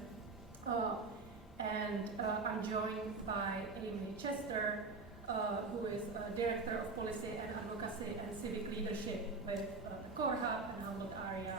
I'm joined by Amy Chester, who is Director of Policy and Advocacy and Civic Leadership with CORE Hub and Humboldt Area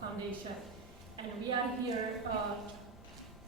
Foundation. And we are here,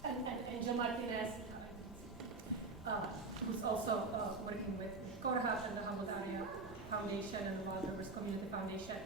and Angel Martinez, who's also working with CORE Hub and the Humboldt Area Foundation and the Wild Rivers Community Foundation.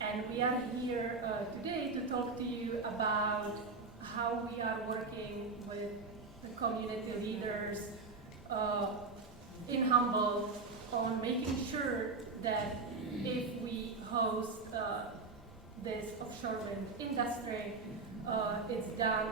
And we are here today to talk to you about how we are working with the community leaders in Humboldt on making sure that if we host this offshore wind industry, it's done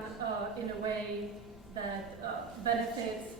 in a way that benefits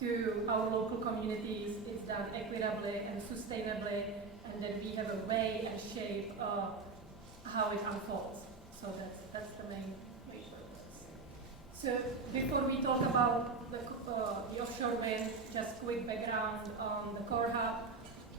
to our local communities, it's done equitably and sustainably, and that we have a way and shape how it unfolds. So that's the main purpose. So before we talk about the offshore wind, just quick background on the CORE Hub.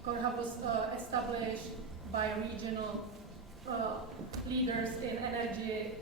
CORE Hub was established by regional leaders in energy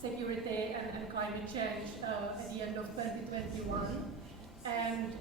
security and climate change at the end of 2021. And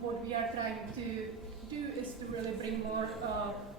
what we are trying to do is to really bring more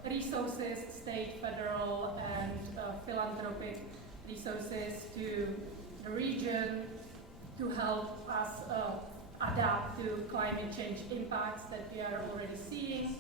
resources, state, federal, and philanthropic resources to the region to help us adapt to climate change impacts that we are already seeing.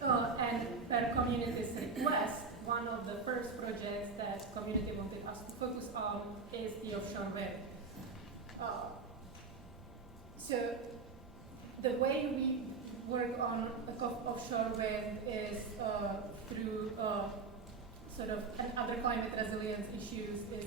And per community's request, one of the first projects that community wanted us to focus on is the offshore wind. So the way we work on the offshore wind is through sort of, and other climate resilience issues is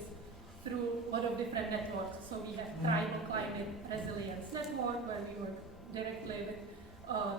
through a lot of different networks. So we have Tribal Climate Resilience Network, where we work directly with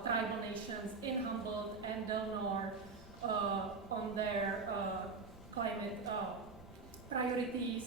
tribal nations in Humboldt and Del Norte on their climate priorities,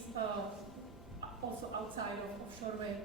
also outside of offshore wind.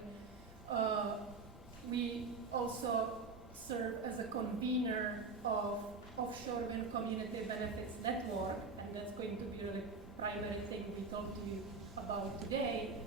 We also serve as a convener of Offshore Wind Community Benefits Network, and that's going to be really primary thing we talk to you about today.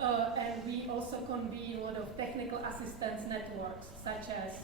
And we also convene a lot of technical assistance networks, such as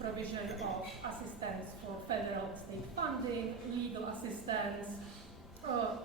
provision of assistance for federal state funding, legal assistance,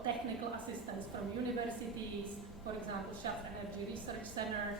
technical assistance from universities, for example, Shaft Energy Research Center,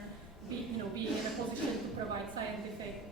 being in a position to provide scientific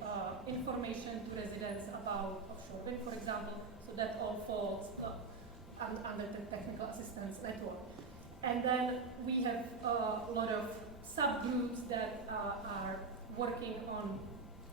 information to residents about offshore wind, for example. So that all falls under the technical assistance network. And then we have a lot of subgroups that are working on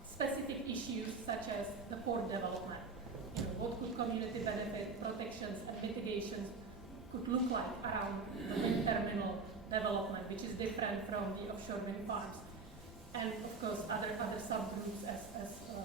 specific issues such as the port development. What could community benefit protections and mitigations could look like around the wind terminal development, which is different from the offshore wind farms. And of course, other subgroups as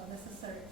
necessary.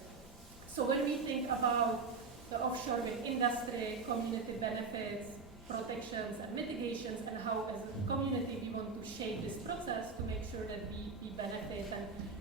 So when we think about the offshore wind industry, community benefits, protections and mitigations, and how as a community we want to shape this process to make sure that we benefit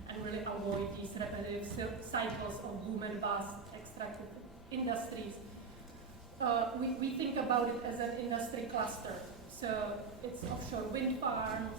and really avoid these repetitive cycles of boom and bust extractive industries. We think about it as an industry cluster. So it's offshore wind farms,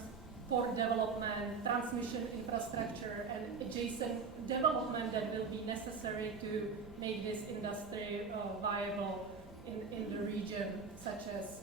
port development, transmission infrastructure, and adjacent development that will be necessary to make this industry viable in the region, such as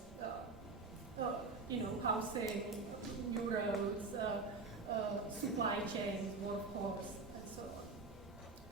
housing, new roads, supply chains, workforce, and so on.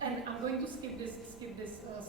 And I'm going to skip this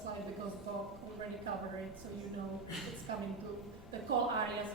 slide because Bob already covered it, so you know it's coming to the call areas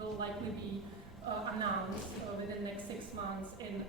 will likely be announced within the next 6 months in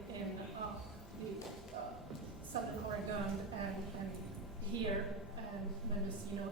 the Southern Oregon and here and Mendocino.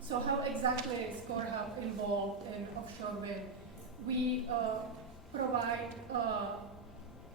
So how exactly is CORE Hub involved in offshore wind? We provide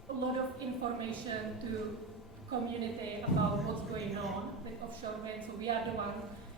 a lot of information to community about what's going on with offshore wind. So we are the one,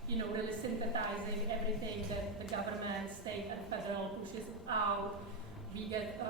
really synthesizing everything that the government, state and federal pushes out. We get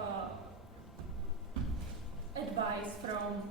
advice from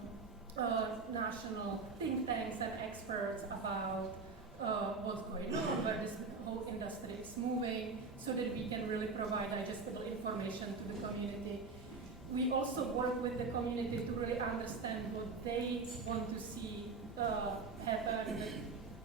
national think tanks and experts about what's going on, where this whole industry is moving, so that we can really provide digestible information to the community. We also work with the community to really understand what they want to see happen with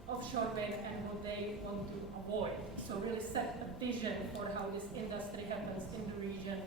offshore wind and what they want to avoid. So really set a vision for how this industry happens in the region.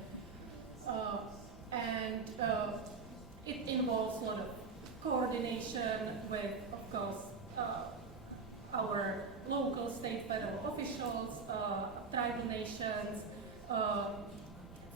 It involves a lot of coordination with, of course, our local, state, federal officials, tribal nations,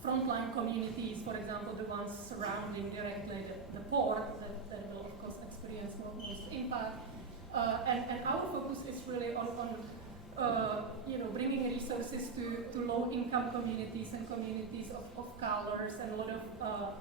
frontline communities, for example, the ones surrounding directly the port that will, of course, experience most impact. And our focus is really on bringing resources to low-income communities and communities of colors, and a lot of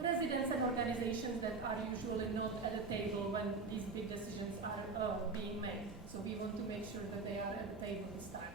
residents and organizations that are usually not at the table when these big decisions are being made. So we want to make sure that they are at the table this time.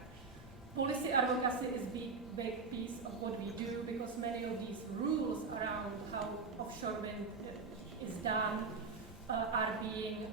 Policy advocacy is a big piece of what we do, because many of these rules around how offshore wind is done are being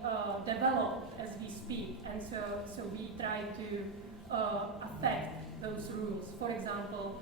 developed as we speak, and so we try to affect those rules. For example,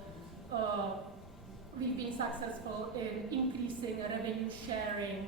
we've been successful in increasing revenue sharing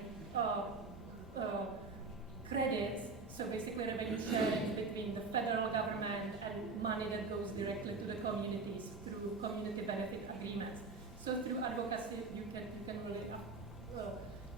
credits. So basically revenue sharing between the federal government and money that goes directly to the communities through community benefit agreements. So through advocacy, you can really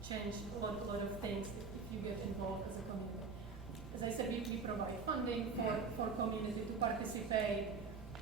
change a lot of things if you get involved as a community. As I said, we provide funding for community to participate,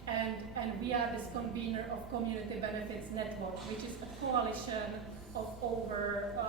and we are this convener of Community Benefits Network, which is a coalition of over,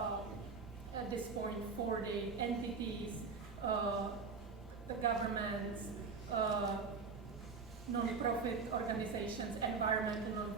at this point, 40 entities, the governments, non-profit organizations, environmental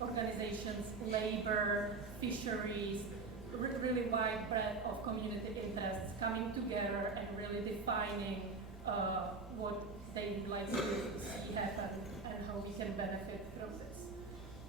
organizations, labor, fisheries, really wide breadth of community interests coming together and really defining what they would like to see happen and how we can benefit from this.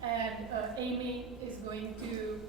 And Amy is going to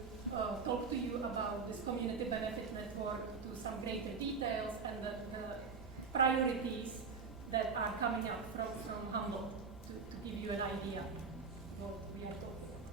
talk to you about this Community Benefit Network to some greater details and the priorities that are coming up from Humboldt to give you an idea of what we are talking about.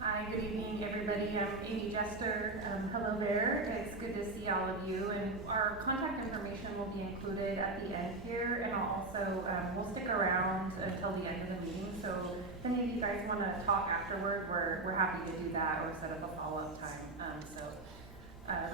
Hi, good evening, everybody. I'm Amy Jester. Hello there. It's good to see all of you. And our contact information will be included at the end here, and I'll also we'll stick around until the end of the meeting. So if any of you guys want to talk afterward, we're happy to do that or set up a follow-up time.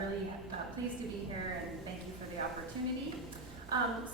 Really pleased to be here, and thank you for the opportunity.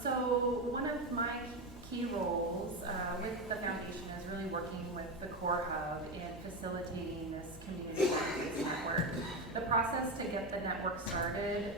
So one of my key roles with the foundation is really working with the Core Hub in facilitating this community benefits network. The process to get the network started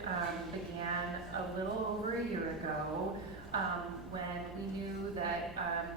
began a little over a year ago when we knew that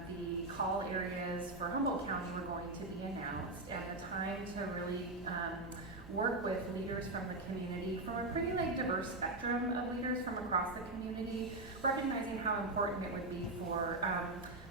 the call areas for Humboldt County were going to be announced, and the time to really work with leaders from the community, from a pretty diverse spectrum of leaders from across the community, recognizing how important it would be for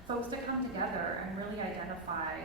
folks to come together and really identify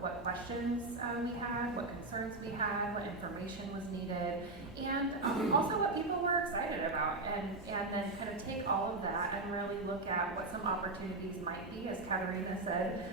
what questions we had, what concerns we had, what information was needed, and also what people were excited about, and then kind of take all of that and really look at what some opportunities might be, as Katarina said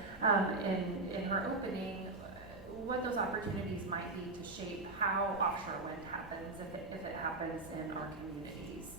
in her opening, what those opportunities might be to shape how offshore wind happens, if it happens in our communities.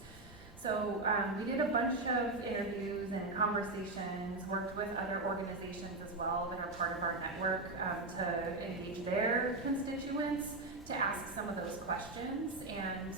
So we did a bunch of interviews and conversations, worked with other organizations as well that are part of our network to engage their constituents, to ask some of those questions, and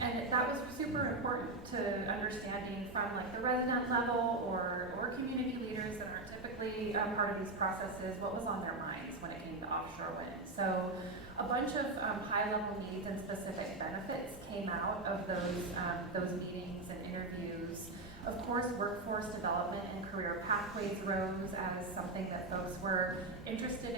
that was super important to understanding from the resident level or community leaders that aren't typically part of these processes, what was on their minds when it came to offshore wind. So a bunch of high-level needs and specific benefits came out of those meetings and interviews. Of course, workforce development and career pathways rose as something that folks were interested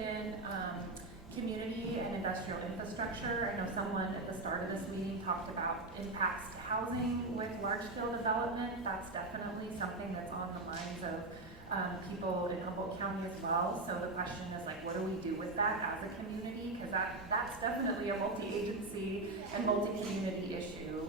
in. community and industrial infrastructure. I know someone at the start of this meeting talked about impacts to housing with large-scale development. That's definitely something that's on the minds of people in Humboldt County as well. So the question is like, what do we do with that as a community? Because that's definitely a multi-agency and multi-community issue.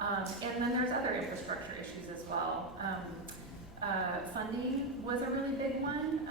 And then there's other infrastructure issues as well. Funding was a really big one.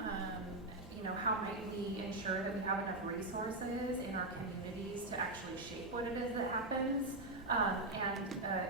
You know, how might we ensure that we have enough resources in our communities to actually shape what it is that happens?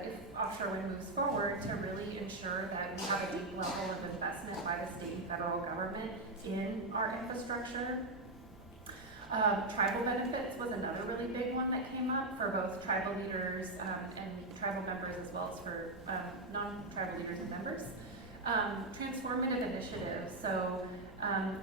If offshore wind moves forward, to really ensure that we have a deep level of investment by the state and federal government in our infrastructure. Tribal benefits was another really big one that came up for both tribal leaders and tribal members, as well as for non-tribal leaders and members. Transformative initiatives, so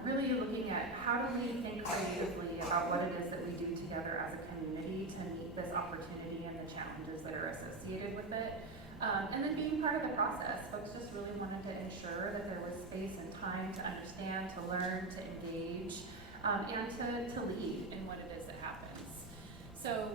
really looking at how do we think creatively about what it is that we do together as a community to meet this opportunity and the challenges that are associated with it. And then being part of the process, folks just really wanted to ensure that there was space and time to understand, to learn, to engage, and to lead in what it is that happens. So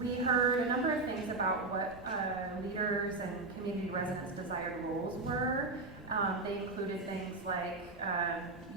we heard a number of things about what leaders and community residents' desired roles were. They included things like,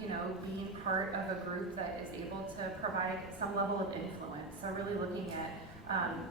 you know, being part of a group that is able to provide some level of influence. So really looking at,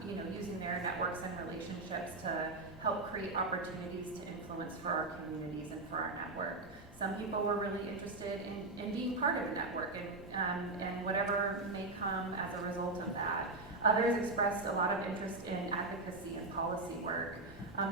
you know, using their networks and relationships to help create opportunities to influence for our communities and for our network. Some people were really interested in being part of a network and whatever may come as a result of that. Others expressed a lot of interest in advocacy and policy work.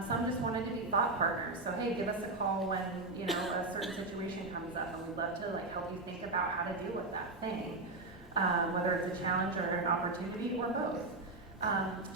Some just wanted to be thought partners. So hey, give us a call when, you know, a certain situation comes up, and we'd love to like help you think about how to deal with that thing, whether it's a challenge or an opportunity or both.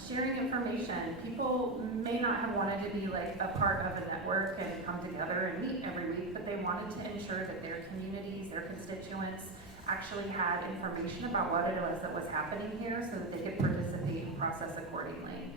Sharing information. People may not have wanted to be like a part of a network and come together and meet every week, but they wanted to ensure that their communities, their constituents, actually had information about what it was that was happening here so that they could participate and process accordingly.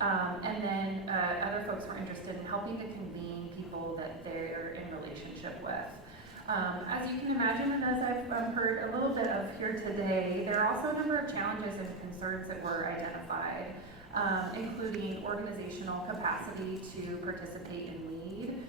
And then other folks were interested in helping to convene people that they're in relationship with. As you can imagine, and as I've heard a little bit of here today, there are also a number of challenges and concerns that were identified, including organizational capacity to participate and lead.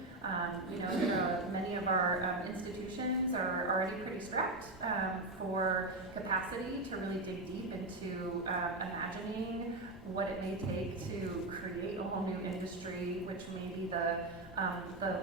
You know, many of our institutions are already pretty strapped for capacity to really dig deep into imagining what it may take to create a whole new industry, which may be the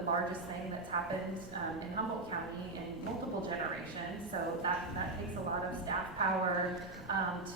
largest thing that's happened in Humboldt County in multiple generations. So that takes a lot of staff power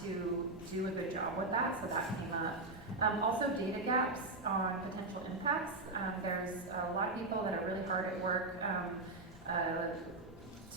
to do a good job with that. So that came up. Also data gaps on potential impacts. There's a lot of people that are really hard at work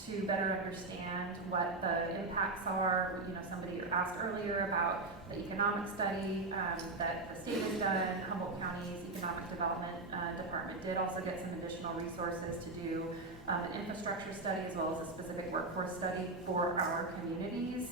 to better understand what the impacts are. You know, somebody asked earlier about the economic study that the state has done. Humboldt County's Economic Development Department did also get some additional resources to do an infrastructure study as well as a specific workforce study for our communities.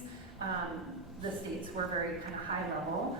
The states were very kind of high level.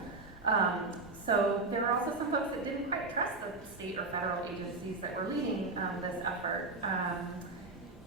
So there were also some folks that didn't quite trust the state or federal agencies that were leading this effort.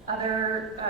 Other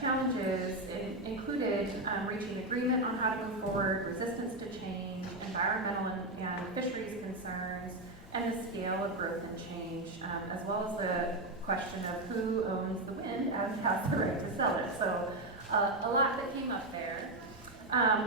challenges included reaching agreement on how to move forward, resistance to change, environmental and fisheries concerns, and the scale of growth and change, as well as the question of who owns the wind and has the right to sell it. So a lot that came up there.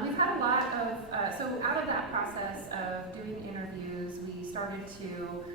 We've had a lot of, so out of that process of doing interviews, we started to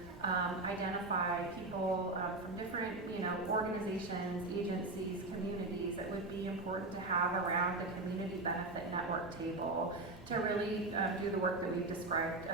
identify people from different, you know, organizations, agencies, communities that would be important to have around the community benefit network table to really do the work that we've described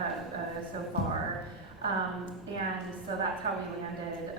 so far. And so that's how we landed.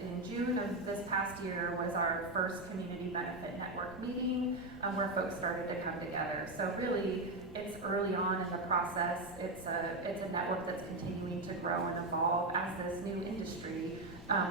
In June of this past year was our first community benefit network meeting where folks started to come together. So really, it's early on in the process. It's a network that's continuing to grow and evolve as this new industry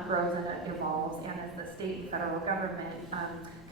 grows and evolves, and as the state and federal government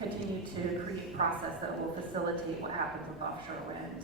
continue to create process that will facilitate what happens with offshore wind.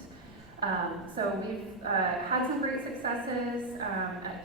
So we've had some great successes.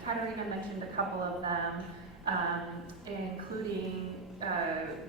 Katarina mentioned a couple of them, including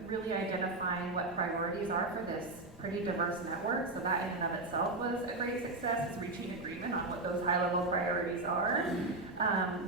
really identifying what priorities are for this pretty diverse network, so that in and of itself was a great success, is reaching agreement on what those high-level priorities are.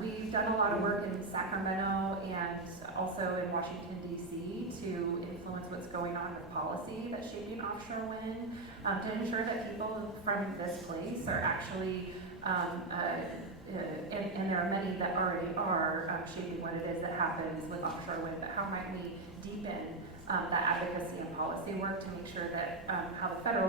We've done a lot of work in Sacramento and also in Washington, D.C. to influence what's going on with policy that's shaping offshore wind, to ensure that people from this place are actually, and there are many that already are shaping what it is that happens with offshore wind, but how might we deepen that advocacy and policy work to make sure that how the federal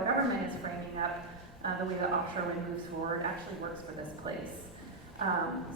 government is framing up the way that offshore wind moves forward actually works for this place.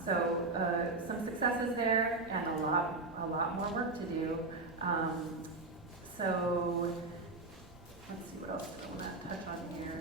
So some successes there and a lot more work to do. So let's see what else I want to touch on here.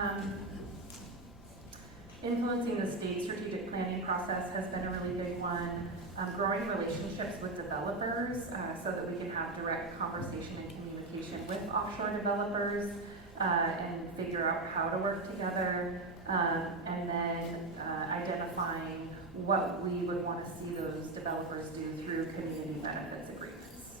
Influencing the state strategic planning process has been a really big one. Growing relationships with developers so that we can have direct conversation and communication with offshore developers and figure out how to work together, and then identifying what we would want to see those developers do through community benefits agreements.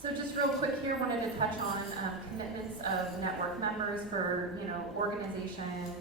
So just real quick here, wanted to touch on commitments of network members for, organizations,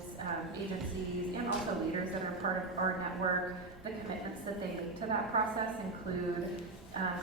agencies, and also leaders that are part of our network. The commitments that they make to that process include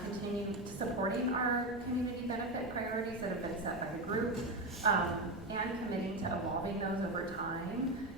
continuing supporting our community benefit priorities that have been set by the group, and committing to evolving those over time.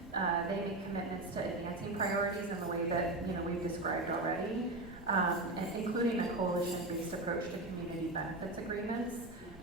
They make commitments to advancing priorities in the way that we've described already, and including a coalition-based approach to community benefits agreements,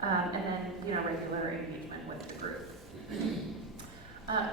and then regular engagement with the group.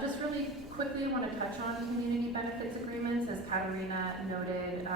Just really quickly, I want to touch on community benefits agreements. As Katarina noted,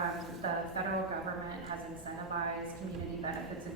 the federal government has incentivized community benefits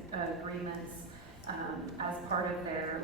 agreements as part of their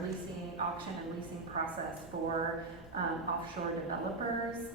auction and leasing process for offshore developers.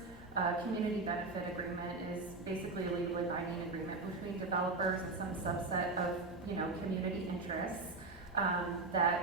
Community benefit agreement is basically a legally binding agreement between developers and some subset of community interests that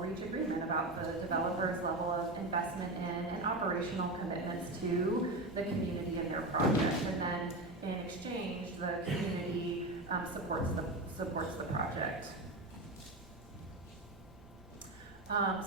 reach agreement about the developer's level of investment in and operational commitments to the community and their project. And then in exchange, the community supports the project.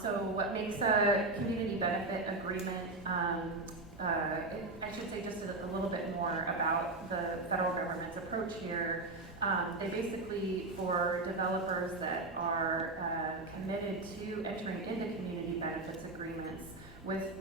So what makes a community benefit agreement, I should say just a little bit more about the federal government's approach here. They basically, for developers that are committed to entering into community benefits agreements with,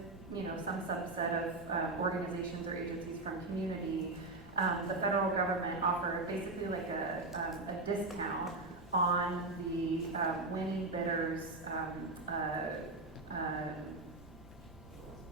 some subset of organizations or agencies from community, the federal government offered basically like a discount on the winning bidders'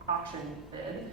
auction bid,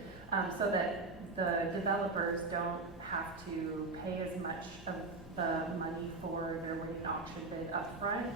so that the developers don't have to pay as much of the money for their winning auction bid upfront.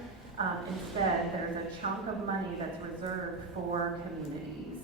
Instead, there's a chunk of money that's reserved for communities,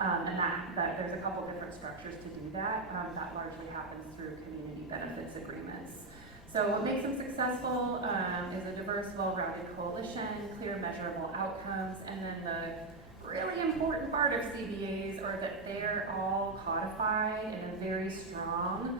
and that there's a couple different structures to do that. That largely happens through community benefits agreements. So what makes them successful is a diverse, well-rounded coalition, clear, measurable outcomes, and then the really important part of CBAs are that they're all codified in a very strong,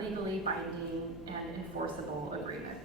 legally binding and enforceable agreement.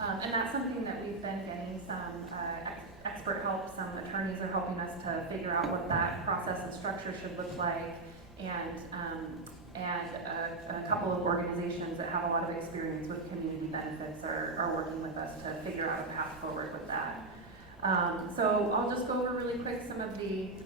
And that's something that we've been getting some expert help. Some attorneys are helping us to figure out what that process and structure should look like, and a couple of organizations that have a lot of experience with community benefits are working with us to figure out a path forward with that. So I'll just go over really quick some of the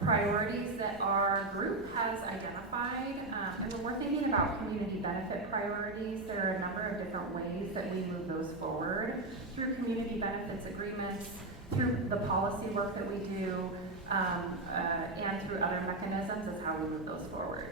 priorities that our group has identified. And when we're thinking about community benefit priorities, there are a number of different ways that we move those forward through community benefits agreements, through the policy work that we do, and through other mechanisms is how we move those forward.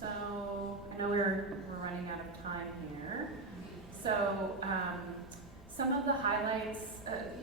So I know we're running out of time here. So some of the highlights,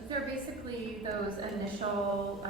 they're basically those initial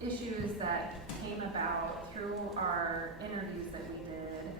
issues that came about through our interviews that we did.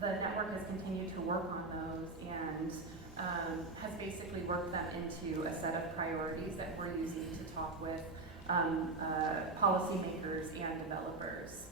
The network has continued to work on those and has basically worked them into a set of priorities that we're using to talk with policymakers and developers.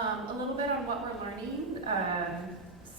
A little bit on what we're learning.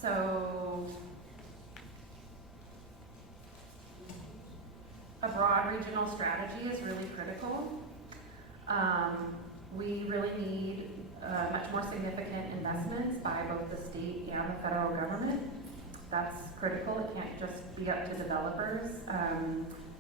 So a broad regional strategy is really critical. We really need much more significant investments by both the state and the federal government. That's critical. It can't just be up to developers.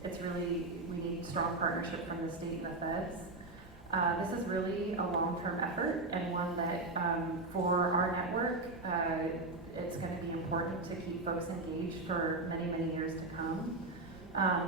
It's really, we need strong partnership from the state and the feds. This is really a long-term effort and one that for our network, it's going to be important to keep folks engaged for many, many years to come.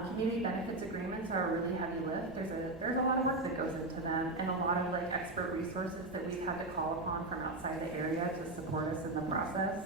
Community benefits agreements are a really heavy lift. There's a lot of work that goes into them and a lot of like expert resources that we've had to call upon from outside the area to support us in the process.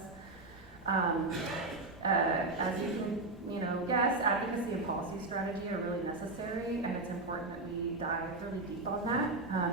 As you can, guess, advocacy and policy strategy are really necessary, and it's important that we dive really deep on that.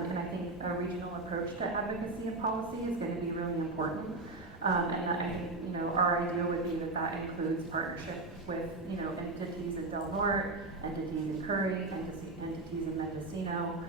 And I think a regional approach to advocacy and policy is going to be really important. And I think, our idea would be that includes partnership with, entities in Del Norte, entities in Curry, entities in Mendocino,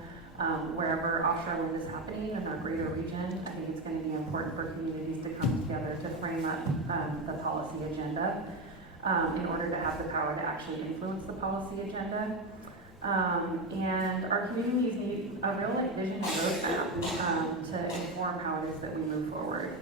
wherever offshore wind is happening in our greater region. I think it's going to be important for communities to come together to frame up the policy agenda in order to have the power to actually influence the policy agenda. And our communities need a real vision and roadmap to inform how it is that we move forward.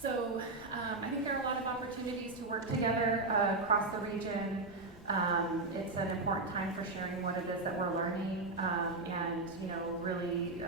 So I think there are a lot of opportunities to work together across the region. It's an important time for sharing what it is that we're learning, and really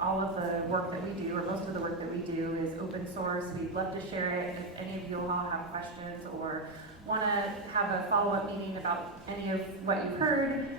all of the work that we do, or most of the work that we do, is open source. We'd love to share it. If any of you all have questions or want to have a follow-up meeting about any of what you've heard,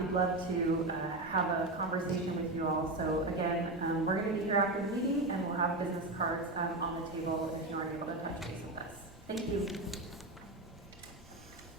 we'd love to have a conversation with you all. So again, we're going to be here after the meeting, and we'll have business cards on the table if you aren't able to touch base with us. Thank you.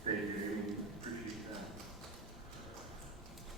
Thank you, appreciate that.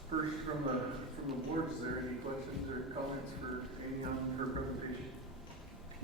First, from the board, is there any questions or comments for Amy on her presentation?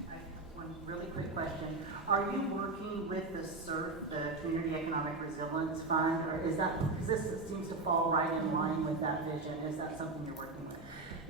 I have one really quick question. Are you working with the CERF, the Community Economic Resilience Fund, or is that, because this seems to fall right in line with that vision, is that something you're working with?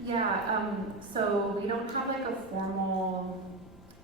Yeah, so we don't have like a formal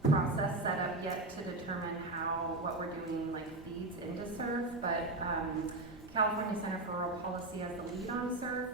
process set up yet to determine how what we're doing like feeds into CERF, but California Center for Rural Policy as the lead on CERF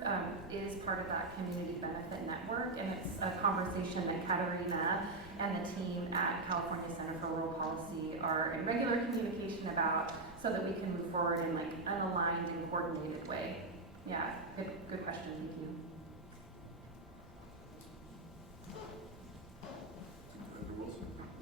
is part of that community benefit network, and it's a conversation that Katarina and the team at California Center for Rural Policy are in regular communication about, so that we can move forward in like an aligned and coordinated way. Yeah, good question, thank you.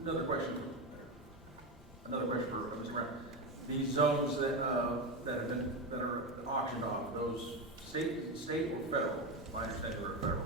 Another question for Mr. Brown. These zones that are auctioned off, those state or federal? My understanding are federal.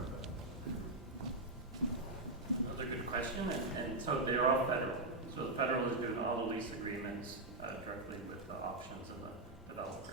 That's a good question, and so they're all federal. So the federal is doing all the lease agreements directly with the auctions and the developers.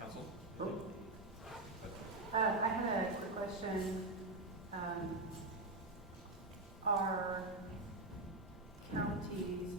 Council? I had a quick question.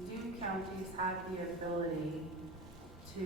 Do counties have the ability to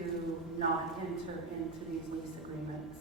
not enter into these lease agreements?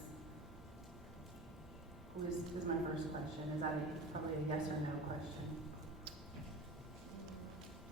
Is my first question. Is that probably a yes or no question?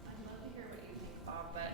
I'd love to hear what you think, Bob, but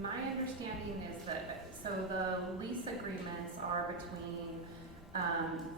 my understanding is that, so the lease agreements are between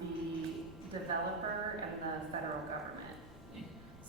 the developer and the federal government.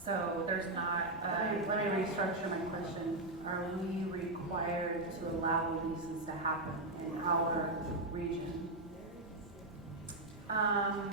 So there's not Let me restructure my question. Are we required to allow leases to happen in our region? I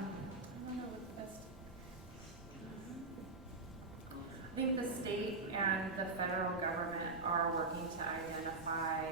think the state and the federal government are working to identify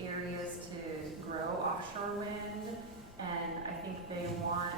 areas to grow offshore wind, and I think they want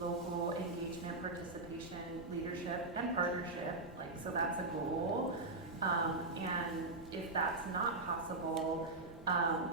local engagement, participation, leadership, and partnership. So that's a goal. And if that's not possible, I'm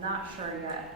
not sure yet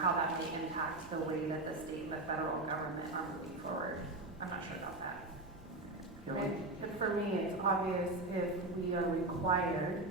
how that may impact the way that the state and the federal government are moving forward. I'm not sure about that. And for me, it's obvious if we are required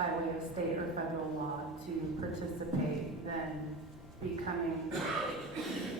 by way of state or federal law to participate, then becoming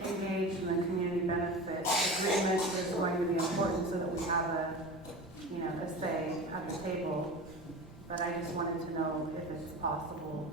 engaged in the community benefit agreement is going to be important so that we have a say at the table. But I just wanted to know if it's possible.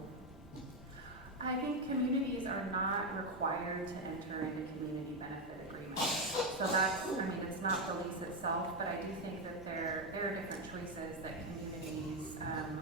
I think communities are not required to enter into community benefit agreements. So that's, it's not the lease itself, but I do think that there are different choices that communities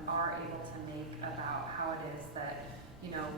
are able to make about how it is that,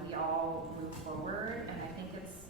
we all move forward. And I think it's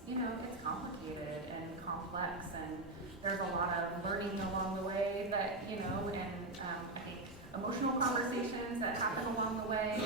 complicated and complex, and there's a lot of learning along the way that, and I think emotional conversations that happen along the way,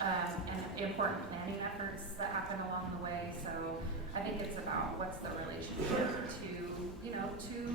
and important planning efforts that happen along the way. So I think it's about what's the relationship to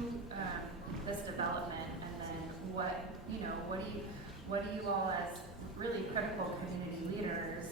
this development, and then what do you all as really critical community leaders,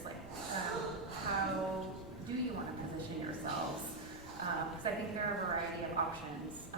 how do you want to position yourselves? Because I think there are a variety of options,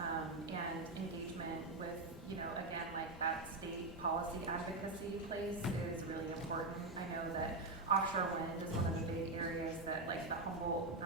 and engagement with, again, like that state policy advocacy place is really important. I know that offshore wind is one of the big areas that, like, the Humboldt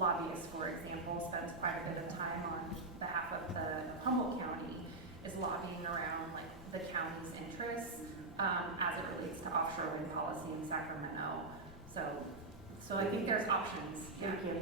lobbyist, for example, spends quite a bit of time on behalf of the Humboldt County, is lobbying around, like, the county's interests as it relates to offshore wind policy in Sacramento. So I think there's options. Thank you.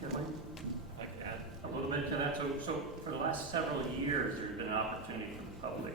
Kelly? I'd like to add a little bit to that. So for the last several years, there's been an opportunity for the public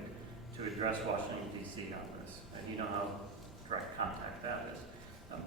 to address Washington, D.C. on this. And you know how direct contact that is.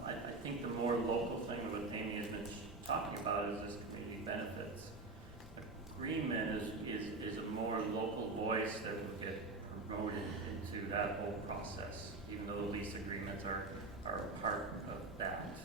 I think the more local thing that what Amy has been talking about is this community benefits agreement is a more local voice that will get promoted into that whole process, even though the lease agreements are part of that,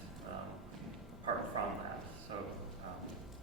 apart from that. So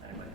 anyway,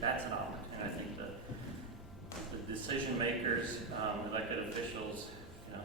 that's an opportunity. I think the decision makers, elected officials,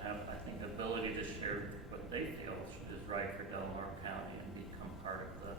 have, I think, the ability to share what they feel is right for Delaware County and become part of the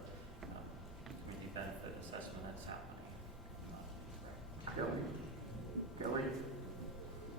community benefit assessment that's happening. Kelly,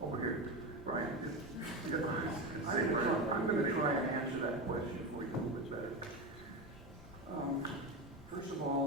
over here. Brian, I'm going to try and answer that question for you a little bit better. First of all,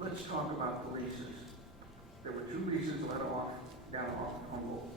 let's talk about the leases. There were 2 leases let off down off of Humboldt.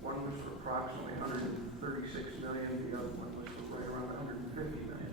One was for approximately $136 million. The other one was for right around $150 million.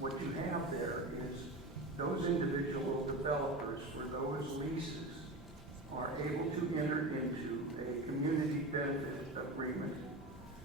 What you have there is those individual developers for those leases are able to enter into a community benefit agreement.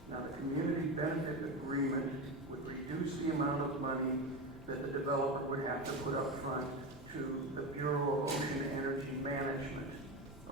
Now, the community benefit agreement would reduce the amount of money that the developer would have to put up front to the Bureau of Ocean Energy Management,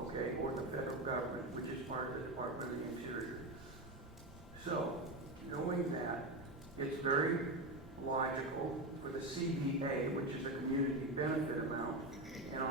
okay, or the federal government, which is part of the Department of the Interior. So, knowing that, it's very logical for the CBA, which is a community benefit amount, and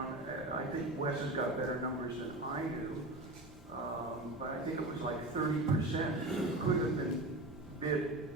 I think Wes has got better numbers than I do, but I think it was like 30% could have been bid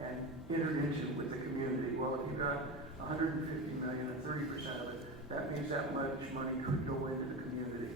and entered into with the community. Well, if you got $150 million and 30% of it, that means that much money could go into the community.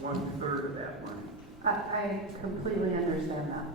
1/3 of that money. I completely understand that.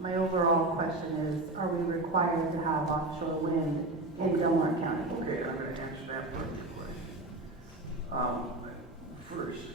My overall question is, are we required to have offshore wind in Delaware County? Okay, I'm going to answer that part of the question. First,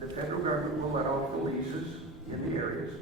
the federal government will let off the leases in the areas.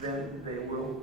Then they will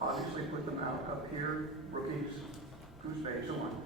obviously put them out up here, Brookings, Coos Bay, so on.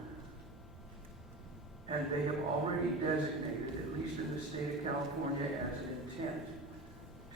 And they have already designated, at least in the state of California, as an intent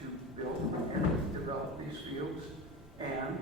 to build and develop these fields. And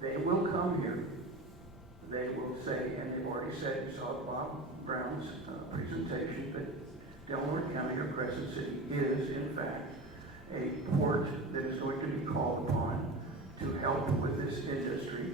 they will come here. They will say, and they've already said, you saw Bob Brown's presentation, that Delaware County or Crescent City is, in fact, a port that is going to be called upon to help with this industry,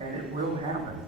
and it will happen.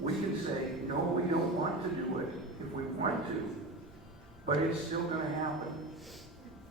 We can say, no, we don't want to do it if we want to, but it's still going to happen.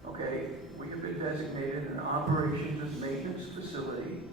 Okay, we have been designated an operations and maintenance facility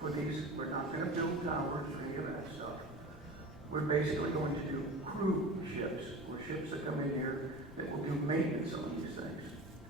for these. We're not going to build towers or any of that stuff. We're basically going to do crew ships, or ships that come in here that will do maintenance on these things.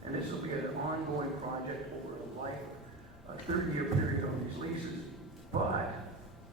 And this will be an ongoing project over a 30-year period on these leases. But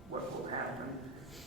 what will happen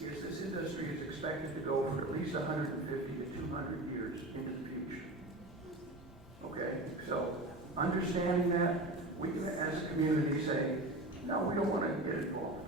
is this industry is expected to go for at least 150 to 200 years into the future. Okay, so understanding that, we can, as a community, say, no, we don't want to get involved.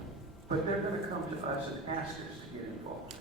But they're going to come to us and ask us to get involved.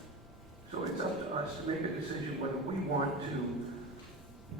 So it's up to us to make a decision whether we want to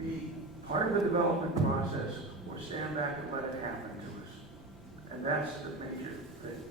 be part of the development process or stand back and let it happen to us. And that's the major thing.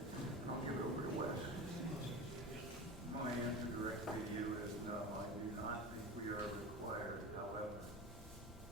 I'll give it over to Wes. My answer directly to you is no, I do not think we are required. However,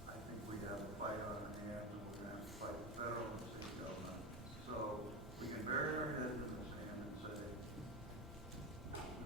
I think we have a fight on our hands, and we're going to have to fight the federal and state government. So we can bury our heads in the sand and say,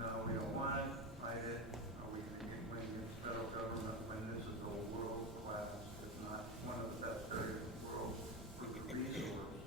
no, we don't want it, fight it, or we can win against the federal government when this is a world class, if not one of the best areas in the world for the resource.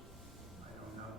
I don't know,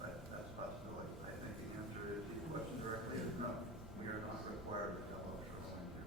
but that's a possibility. I think the answer is, the question directly is no. We are not required to tell us we're going to.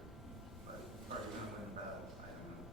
But are we going to win battle? I don't know.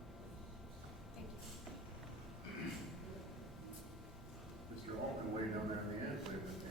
Mr. Altman, way down there in the end, wait a minute,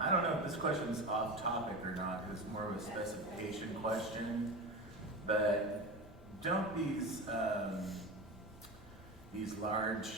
I don't know if this question's off topic or not. It's more of a specification question. But don't these large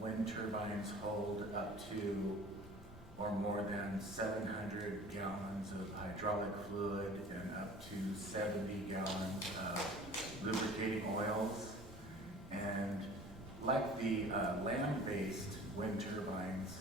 wind turbines hold up to or more than 700 gallons of hydraulic fluid and up to 70 gallons of lubricating oils? And like the land-based wind turbines,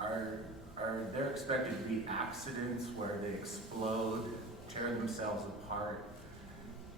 are there expected to be accidents where they explode, tear themselves apart?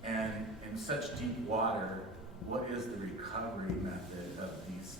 And in such deep water, what is the recovery method of these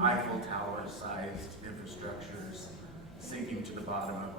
Eiffel Tower-sized infrastructures sinking to the bottom of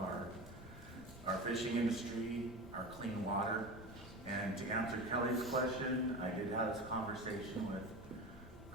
our fishing industry, our clean water? And to answer Kelly's question, I did have this conversation with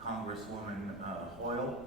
Congresswoman Hoyle,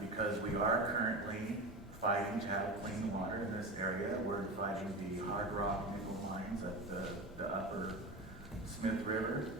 because we are currently fighting to have clean water in this area. We're fighting the hard rock nickel mines at the upper Smith River,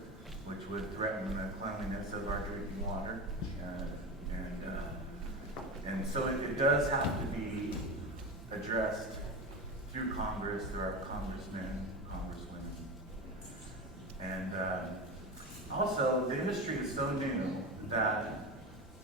which would threaten the cleanliness of our drinking water. And so it does have to be addressed through Congress, through our congressmen, congresswomen. And also, the industry is so new that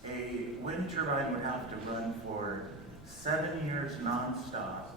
a wind turbine would have to run for 7 years nonstop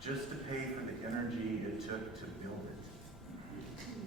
just to pay for the energy it took to build it.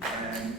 And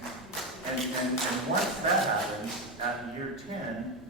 once that happens, at year 10,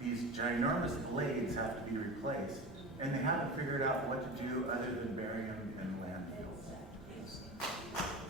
these ginormous blades have to be replaced, and they haven't figured out what to do other than bury them in landfills.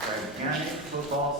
Gigantic football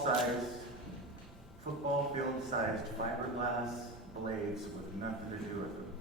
field-sized fiberglass blades with nothing to do with them.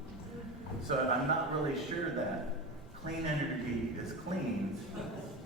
So I'm not really sure that clean energy is clean,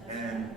and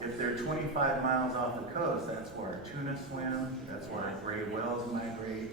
if they're 25 miles off the coast, that's where tuna swim, that's where gray whales migrate.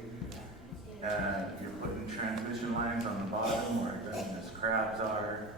You're putting transmission lines on the bottom where Dungeness crabs are.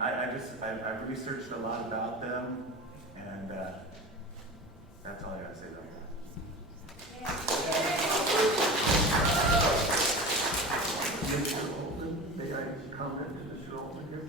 I've researched a lot about them, and that's all I gotta say about that. Mr. Altman, may I comment to Mr. Altman here?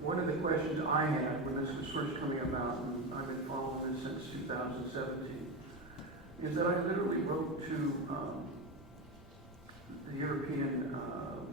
One of the questions I had when this was first coming about, and I've been following this since 2017, is that I literally wrote to the European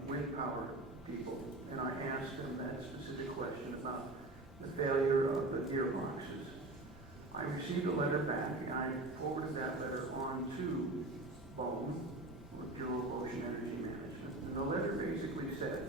wind power people, and I asked them that specific question about the failure of the gearboxes. I received a letter back, and I forwarded that letter on to BOEM, Bureau of Ocean Energy Management. And the letter basically says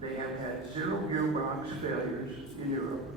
they have had 0 gearbox failures in Europe.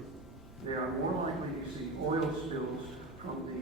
They are more likely to see oil spills from the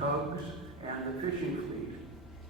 tugs and the fishing fleet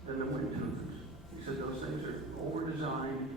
than the wind turbines. He said those things are over-designed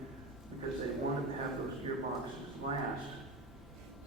because they wanted to have those gearboxes last.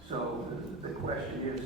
So the question is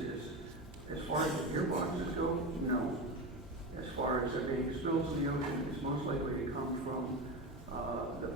as far as the gearboxes go, no. As far as there being spills in the ocean, it's most likely to come from the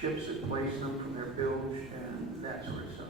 ships that place them from their bilge and that sort of stuff.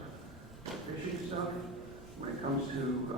The fishing stuff, it comes to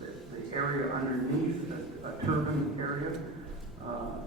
the area underneath a turbine area,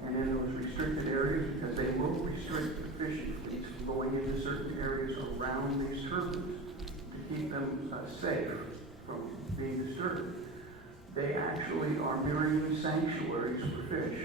and in those restricted areas, because they will restrict the fishing fleets from going into certain areas around these turbines to keep them safe from being disturbed. They actually are mirroring sanctuaries for fish.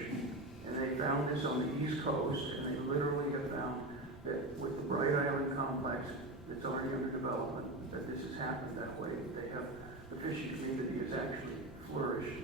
And they found this on the East Coast, and they literally have found that with the Bright Island complex that's already under development, that this has happened that way. They have, the fishing community has actually flourished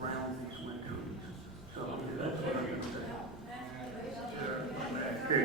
around these wind turbines. So that's what I'm going to say. Okay,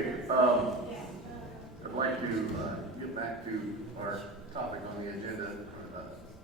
I'd like to get back to our topic on the agenda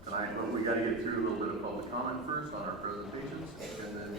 tonight, but we got to get through a little bit of public comment first on our presentations, and then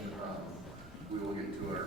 we will get to our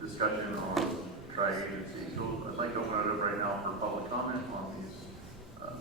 discussion on tri-agency. So I'd like to open it up right now for public comment on these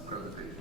presentations.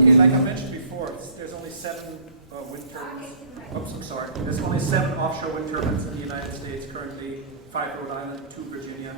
Okay, like I mentioned before, there's only 7 wind turbines. Oops, I'm sorry. There's only 7 offshore wind turbines in the United States currently, 5 Rhode Island, 2 Virginia.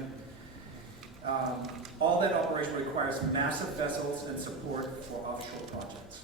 All that operation requires massive vessels and support for offshore projects.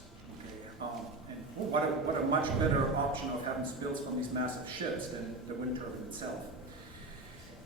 Okay, and what a much better option of having spills from these massive ships than the wind turbine itself.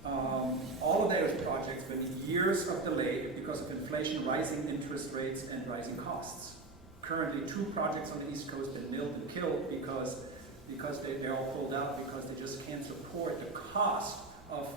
All of those projects have been years of delay because of inflation, rising interest rates, and rising costs. Currently, 2 projects on the East Coast have been milled and killed because they're all pulled out because they just can't support the cost of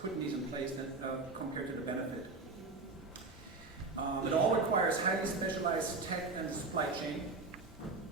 putting these in place compared to the benefit. It all requires highly specialized tech and supply chain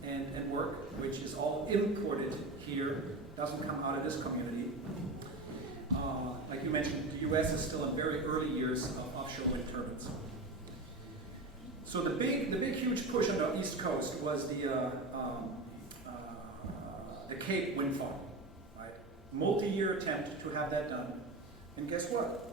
and work, which is all imported here, doesn't come out of this community. Like you mentioned, the U.S. is still in very early years of offshore wind turbines. So the big huge push on the East Coast was the Cape wind farm, right? Multi-year attempt to have that done. And guess what?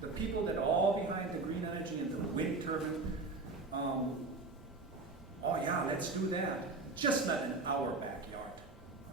The people that are all behind the green energy and the wind turbine, oh yeah, let's do that. Just not in our backyard.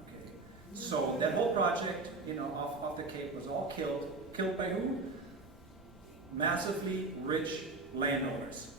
Okay. So that whole project, off the Cape was all killed. Killed by who? Massively rich landowners.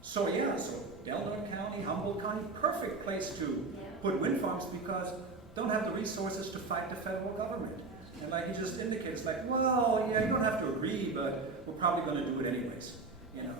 So yeah, so Delaware County, Humboldt County, perfect place to put wind farms because don't have the resources to fight the federal government. And like you just indicated, it's like, well, yeah, you don't have to agree, but we're probably going to do it anyways.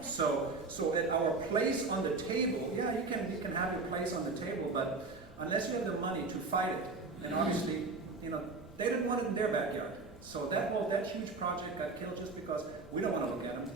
So at our place on the table, yeah, you can have your place on the table, but unless you have the money to fight it, and obviously, they didn't want it in their backyard. So that huge project got killed just because we don't want to look at them.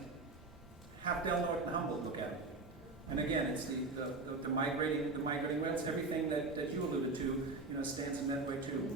Have Del Norte and Humboldt look at them. And again, it's the migrating whales, everything that you alluded to, stands in that way too.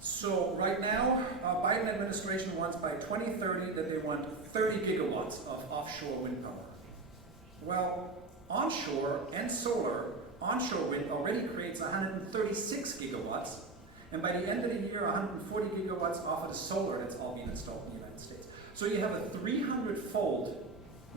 So right now, Biden administration wants by 2030 that they want 30 gigawatts of offshore wind power. Well, onshore and solar, onshore wind already creates 136 gigawatts, and by the end of the year, 140 gigawatts off of the solar that's all being installed in the United States. So you have a 300-fold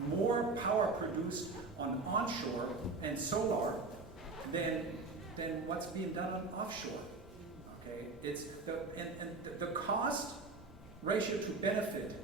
more power produced on onshore and solar than what's being done on offshore. Okay, it's the cost ratio to benefit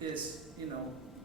is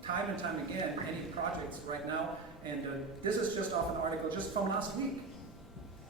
time and time again any projects right now, and this is just off an article just from last week.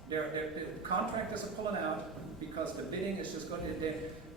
The contractors are pulling out because the bidding is just going to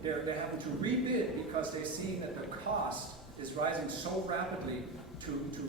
they're having to rebid because they're seeing that the cost is rising so rapidly to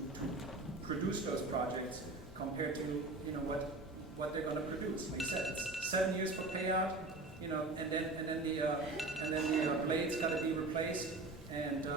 produce those projects compared to what they're going to produce. Like I said, it's 7 years for payout, and then the blades got to be replaced, and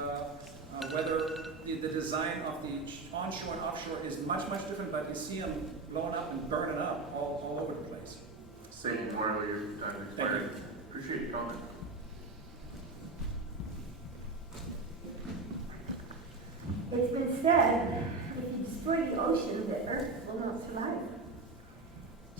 whether the design of the onshore and offshore is much different, but you see them blowing up and burning up all over the place. Satan Memorial, your time expired. Appreciate your comment. It's been said, if you destroy the ocean, the earth will not survive.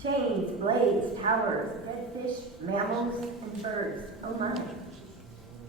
Chains, blades, towers, dead fish, mammals, and birds. Oh my.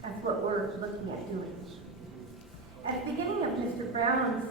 That's what we're looking at doing. At the beginning of Mr. Brown's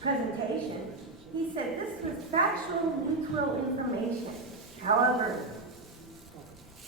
presentation, he said this was factual, neutral information. However,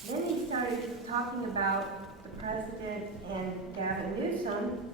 then he started talking about the president and Gavin Newsom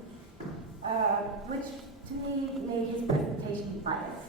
which to me made his presentation biased.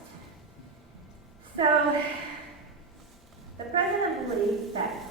So, the president believes that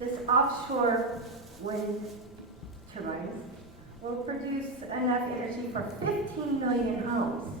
this offshore wind turbines will produce enough energy for 15 million homes.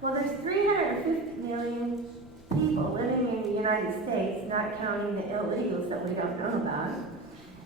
Well, there's 350 million people living in the United States, not counting the illegals that we don't know about.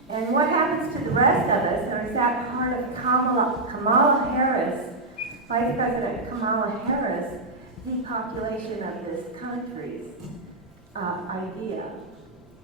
And what happens to the rest of us, or is that part of Kamala Harris, Vice President Kamala Harris, depopulation of this country's idea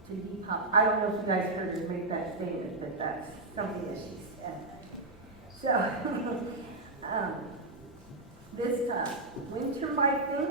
to I don't know if you guys heard her make that statement, but that's something that she said. So, this wind turbine thing,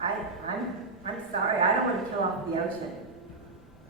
I'm sorry, I don't want to kill off the ocean.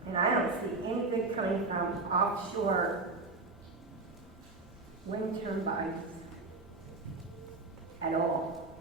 And I don't see any good coming from offshore wind turbines at all.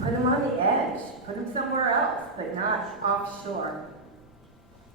Put them on the edge, put them somewhere else, but not offshore.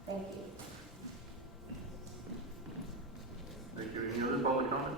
Thank you. Thank you. Any other public comment?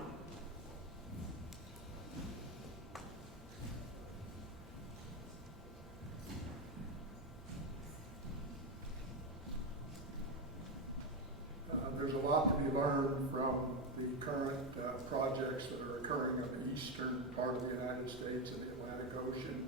There's a lot to be learned from the current projects that are occurring on the eastern part of the United States and the Atlantic Ocean,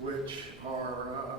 which are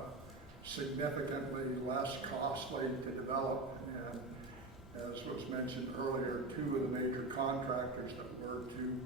significantly less costly to develop. And as was mentioned earlier, two of the major contractors that were to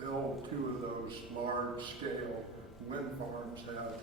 build two of those large-scale wind farms have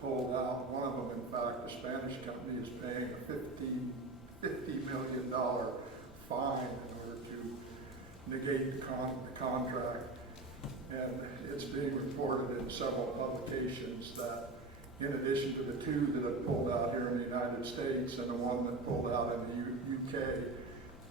pulled out. One of them, in fact, the Spanish company, is paying a $50 million fine in order to negate the contract. And it's being reported in several publications that in addition to the two that have pulled out here in the United States and the one that pulled out in the UK,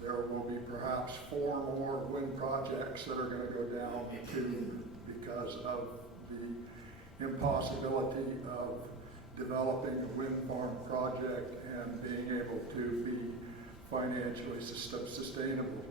there will be perhaps 4 more wind projects that are going to go down too, because of the impossibility of developing a wind farm project and being able to be financially sustainable.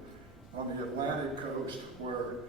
On the Atlantic coast, where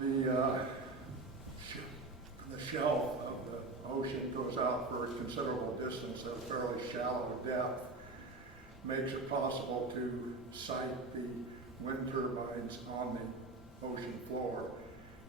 the shelf of the ocean goes out for a considerable distance at a fairly shallow depth, makes it possible to site the wind turbines on the ocean floor.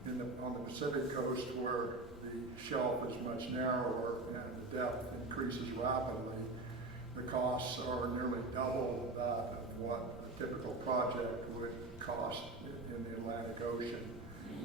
On the Pacific coast, where the shelf is much narrower and the depth increases rapidly, the costs are nearly double that of what a typical project would cost in the Atlantic Ocean.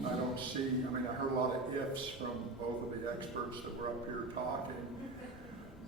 I don't see, I heard a lot of ifs from both of the experts that were up here talking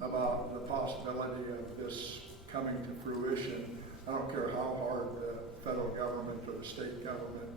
about the possibility of this coming to fruition. I don't care how hard the federal government or the state government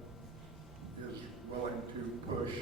is willing to push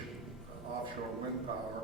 offshore wind power.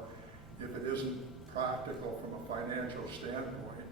If it isn't practical from a financial standpoint,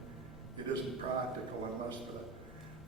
it isn't practical unless the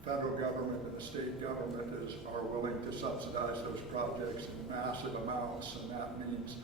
federal government and the state government are willing to subsidize those projects in massive amounts, and that means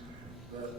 that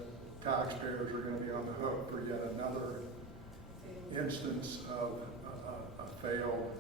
taxpayers are going to be on the hook for yet another instance of a failed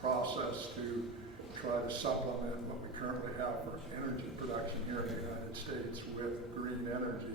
process to try to supplement what we currently have for energy production here in the United States with green energy.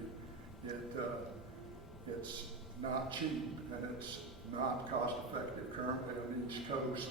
It's not cheap and it's not cost effective currently on the East Coast.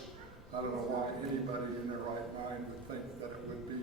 I don't know why anybody in their right mind would think that it would be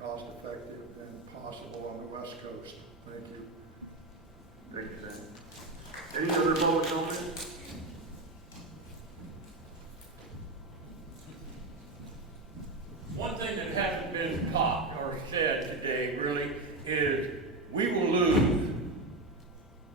cost effective and possible on the West Coast. Thank you. Thank you, Dan. Any other public comment? One thing that hasn't been taught or said today really is we will lose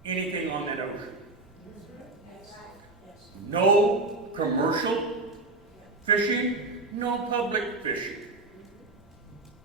anything on that ocean. No commercial fishing, no public fishing,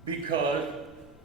because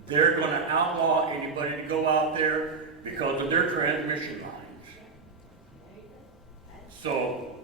they're going to outlaw anybody to go out there because of their transmission lines. So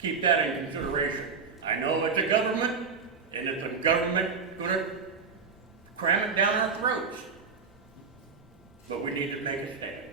keep that in consideration. I know it's a government, and it's a government going to cram it down our throats, but we need to make a stand.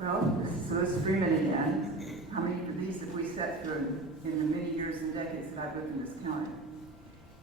Well, this is Liz Freeman again. How many of these have we sat through in the many years and decades that I've lived in this county?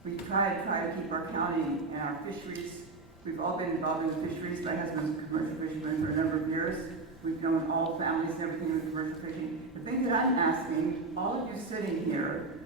We try to keep our county and our fisheries. We've all been involved in the fisheries. My husband's a commercial fisherman for a number of years. We've known all families and everything with commercial fishing. The thing that I'm asking, all of you sitting here,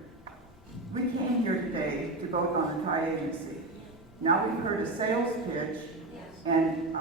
we came here today to vote on the tri-agency. Now we've heard a sales pitch, and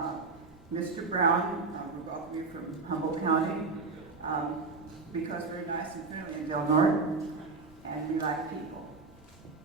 Mr. Brown, we welcome you from Humboldt County, because we're nice and friendly in Del Norte, and we like people.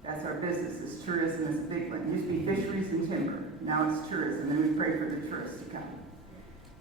That's our business. Is tourism is a big one. It used to be fisheries and timber. Now it's tourism, and we pray for the tourists to come.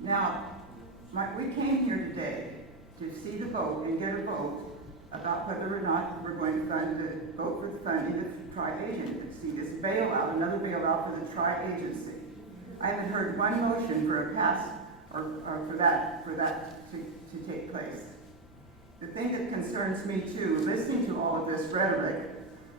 Now, we came here today to see the vote and get a vote about whether or not we're going to vote for the funding of the tri-agency, this bailout, another bailout for the tri-agency. I haven't heard one motion for a pass or for that to take place. The thing that concerns me too, listening to all of this rhetoric,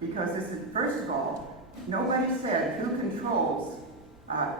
because this is, first of all, nobody said who controls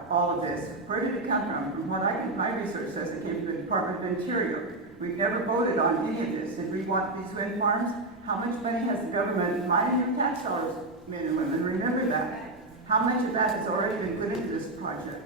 all of this. Where did it come from? From what my research says, it came from the Department of Interior. We've never voted on any of this. Did we want these wind farms? How much money has the government, mining your tax dollars, men and women, remember that. How much of that has already been put into this project?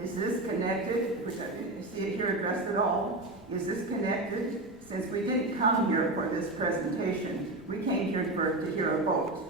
Is this connected, which I didn't see it here addressed at all, is this connected? Since we didn't come here for this presentation, we came here to hear a vote.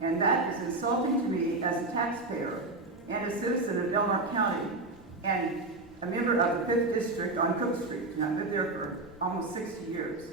And that is insulting to me as a taxpayer and a citizen of Del Norte County and a member of the 5th District on Cook Street. And I've lived there for almost 60 years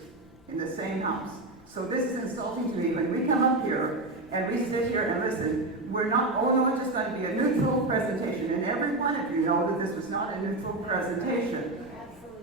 in the same house. So this is insulting to me when we come up here and we sit here and listen. We're not, oh no, it's just going to be a neutral presentation. And every one of you know that this was not a neutral presentation.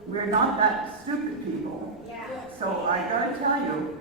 We're not that stupid people. So I gotta tell you,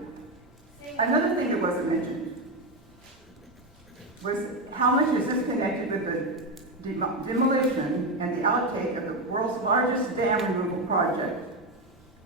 another thing that wasn't mentioned was how much is this connected with the demolition and the outtake of the world's largest dam removal project.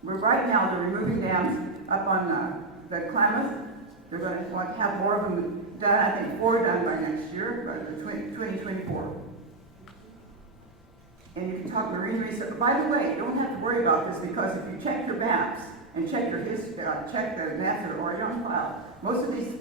We're right now, they're removing dams up on the Klamath. They're going to want to have more of them done, I think 4 done by next year, by 2024. And you can talk marine research. By the way, you don't have to worry about this because if you check your maps and check your check the maps that are already on file, most of these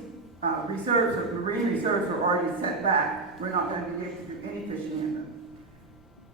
reserves or marine reserves are already sent back. We're not going to be able to do any fishing in them.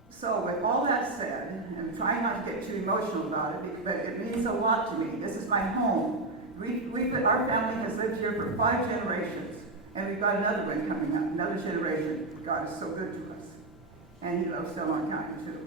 So with all that said, and I'm trying not to get too emotional about it, but it means a lot to me. This is my home. Our family has lived here for 5 generations, and we've got another one coming up, another generation. God is so good to us. And he loves Del Norte County too.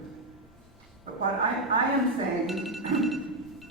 But what I am saying,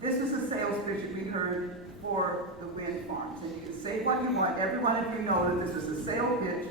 this is a sales pitch that we heard for the wind farms. And you can say what you want. Every one of you know that this is a sales pitch.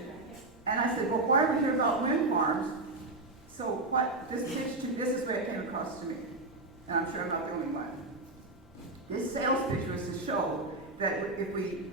And I said, well, why are we here about wind farms? So what this pitch, this is where it came across to me. And I'm sure I'm not the only one. This sales pitch was to show that if we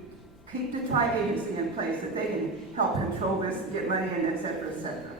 keep the tri-agency in place, that they can help control this, get money in, et cetera, et cetera.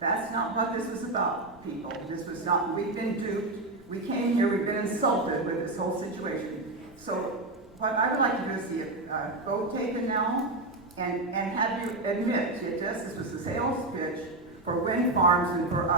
That's not what this was about, people. This was not, we've been duped. We came here, we've been insulted with this whole situation. So what I would like to do is see a vote taken now and have you admit that this was a sales pitch for wind farms and for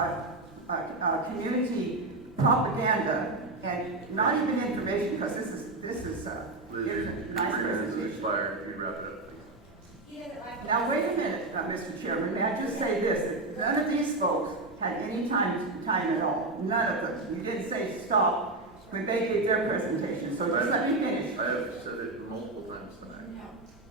community propaganda and not even information, because this is Liz, here's a nice presentation. expired. Can you wrap it up? Now, wait a minute, Mr. Chairman, may I just say this? None of these folks had any time at all. None of them. You didn't say stop when they gave their presentation, so just let me finish. I have said it multiple times tonight.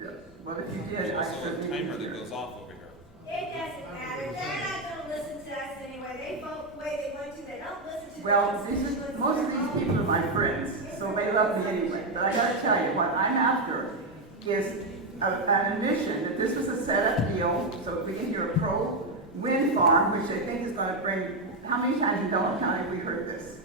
Yes. Well, if you did, I Also, a certainly timer did. that goes off over here. It doesn't matter. They're not going to listen to us anyway. They vote the way they want to. They don't listen to Well, us. most of these people are my friends, so they love me anyway. But I gotta tell you, what I'm after is an admission that this was a setup deal, so we can hear a pro-wind farm, which they think is gonna bring, how many times in Del Norte County have we heard this?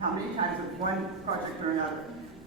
How many times with one project or another?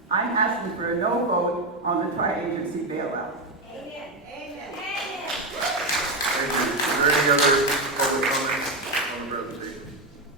I'm asking for a no vote on the tri-agency bailout. Amen. Amen. Amen. Thank you. Is there any other public comments on the presentation?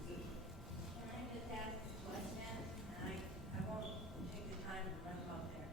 Can I just ask a question? And I won't take the time to run up there.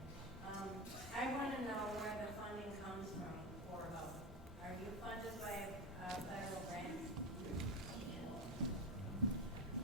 I want to know where the funding comes from for HUB. Are you funded by a federal grant?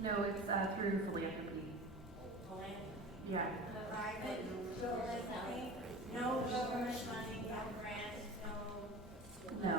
No, it's through philanthropy. Philanthropy. Yeah. Private philanthropy, no government money, no grants, no. No.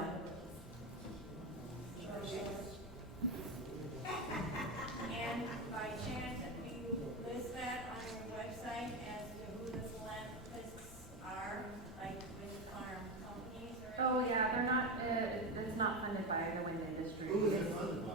And by chance, do you list that on your website as to who the philanthropists are, like with farm companies or? Oh, yeah, they're not, it's not funded by the wind industry. Who is it It's, funded by?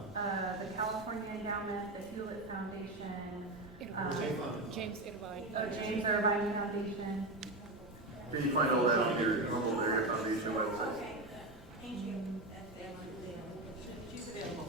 The California Endowment, the Hewlett Foundation. Who's they funded by? James Irvine. Oh, James Irvine Foundation. Can you find all that on your Humboldt Area Foundation website? Okay, good. Thank you. That's it. She's available.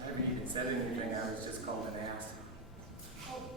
I haven't even said anything, I was just called and asked.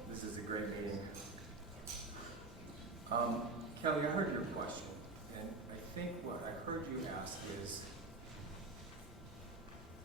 This is a great meeting. Kelly, I heard your question, and I think what I heard you ask is,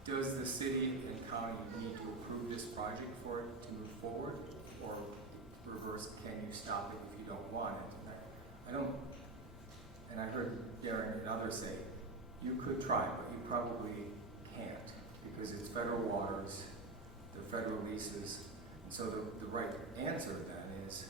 does the city and county need to approve this project for it to move forward? Or reverse, can you stop it if you don't want it? And I don't, and I heard Darren and others say, you could try, but you probably can't, because it's federal waters, the federal leases. And so the right answer then is,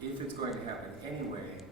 if it's going to happen anyway,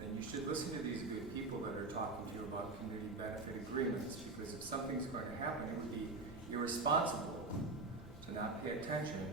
then you should listen to these good people that are talking to you about community benefit agreements, because if something's going to happen, it would be irresponsible to not pay attention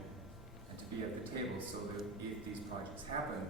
and to be at the table so that if these projects happen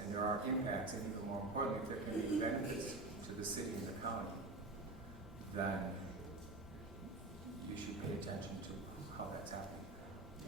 and there are impacts, and even more importantly, if there can be benefits to the city and the county, then you should pay attention to how that's happening.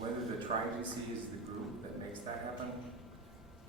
Whether the Tri-GC is the group that makes that happen,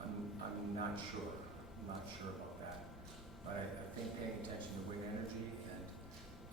I'm not sure. I'm not sure about that. But I think paying attention to wind energy, and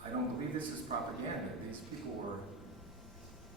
I don't believe this is propaganda. These people were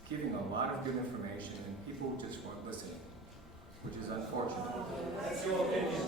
giving a lot of good information, and people just weren't listening, which is unfortunate. That's your opinion.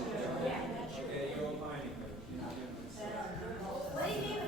Okay, your opinion. What do you mean?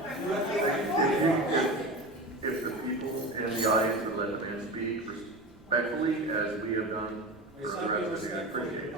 If the people in the audience would let the man speak respectfully, as we have done for the rest of the appreciate it.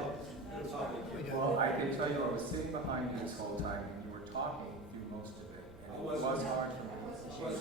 Well, I can tell you, I was sitting behind you this whole time, and you were talking through most of it, and it was hard for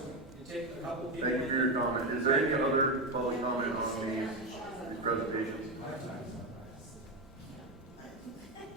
me. Take a couple people. Thank you for your comment. Is there any other public comment on these presentations?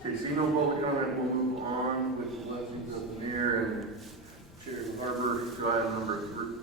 Okay, seeing no public comment, we'll move on with the blessings of the mayor and Chair Harbor to item number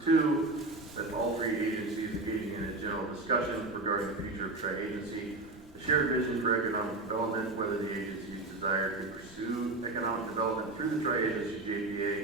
2, that all 3 agencies engaging in a general discussion regarding the future of tri-agency, the shared vision for economic development, whether the agencies desire to pursue economic development through the tri-agency JPA,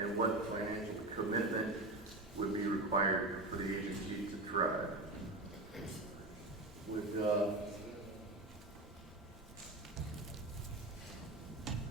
and what financial commitment would be required for the agency to thrive. Would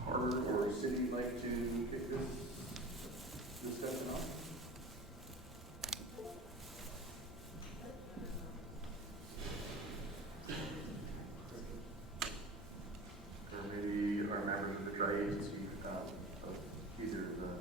Harbor or city like to kick this discussion off? Or maybe our members of the tri-agency of either of the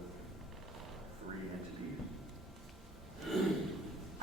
3 entities.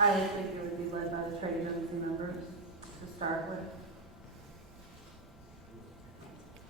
I think it would be led by the trade agency members to start with.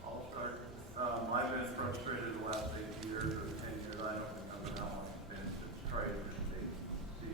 I'll start. I've been frustrated the last 8 years or 10 years. I don't remember how long it's been since trade agency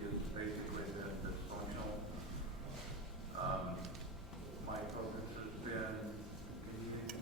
has basically been dysfunctional. My focus has been,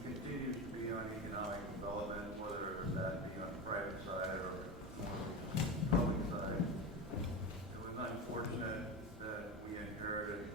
continues to be on economic development, whether that be on the private side or on the public side. It was unfortunate that we inherited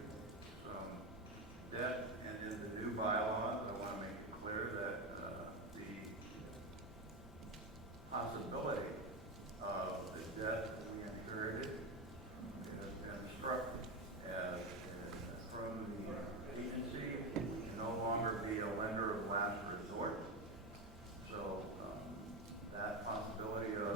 some debt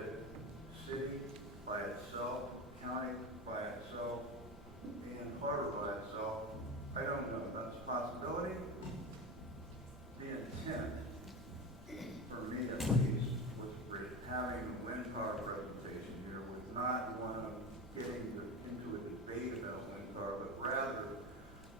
for-profit, city by itself, county by itself, and harbor by itself, I don't know. That's a possibility. The intent, for me at least, was for having the wind power presentation here was not one of getting into a debate about wind power, but rather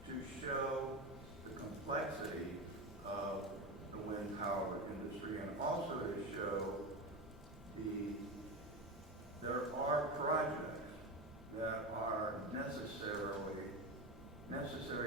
to show the complexity of the wind power industry and also to show there are projects that are necessary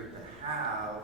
to have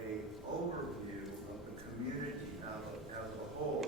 a overview of the community as a whole.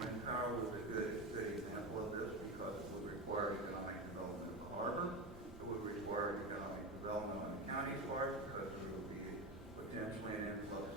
Wind power was a good example of this because it would require economic development of the harbor. It would require economic development on the county's part because there would be potentially an influx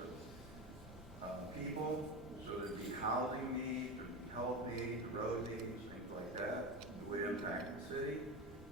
of people. So there'd be housing needs, there'd be health needs, road needs, things like that. It would impact the city.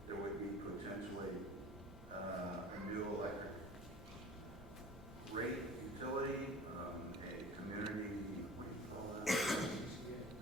There would be potentially a new electric rate utility, a community, what do you call that?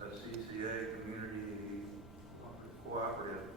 A CCA, community cooperative.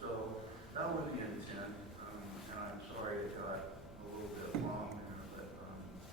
So that was the intent, and I'm sorry it got a little bit long there, but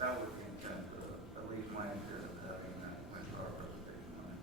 that was the intent, at least my intent of having that wind power presentation on it.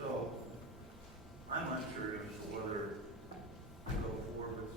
So I'm unsure as to whether to go forward with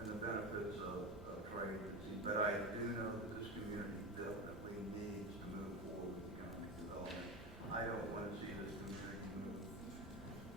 and the benefits of tri-agency, but I do know that this community definitely needs to move forward with economic development. I don't want to see this community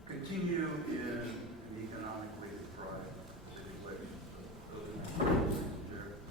continue in an economically deprived situation. So those are my comments, Chair.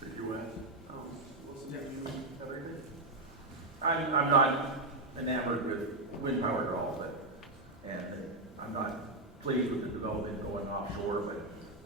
Did you ask? Wilson, do you have anything? I'm not enamored with wind power at all, and I'm not pleased with the development going offshore, but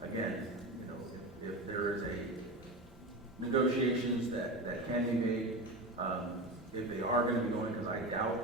again, you know, if there is a negotiations that can be made, if they are going to be going, because I doubt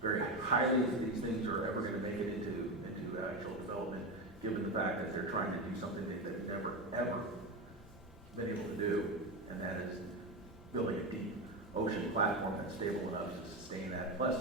very highly that these things are ever going to make it into actual development, given the fact that they're trying to do something that they've never, ever been able to do, and that is building a deep ocean platform that's stable enough to sustain that, plus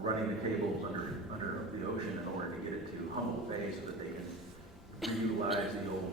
running the cables under the ocean in order to get it to Humboldt Bay so that they can reutilize the old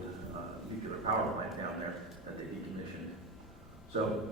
nuclear power plant down there that they decommissioned. So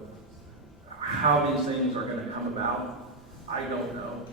how these things are going to come about, I don't know.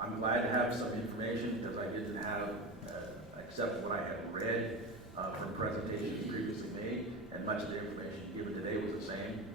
I'm glad to have some information because I didn't have, except what I had read from presentations previously made, and much of the information given today was the same.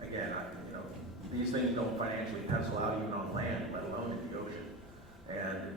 Again, you know, these things don't financially pencil out even on land, let alone in the ocean. And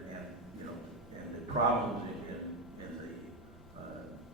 you know, and the problems in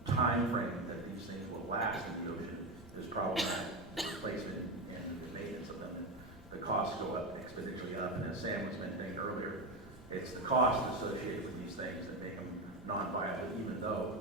the time frame that these things will last in the ocean is problematic. Replacement and the maintenance of them, and the costs go up exponentially up. And as Sam was mentioning earlier, it's the cost associated with these things that make them non-viable, even though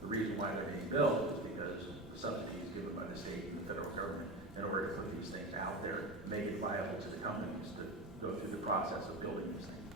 the reason why they're being built is because the subsidies given by the state and the federal government in order to put these things out there, make it viable to the companies to go through the process of building these things.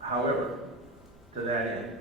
However, to that end,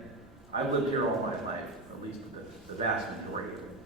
I've lived here all my life, at least the vast majority of it.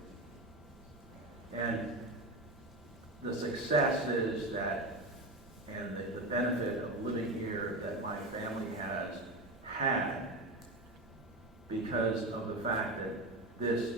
And the successes that, and the benefit of living here that my family has had because of the fact that this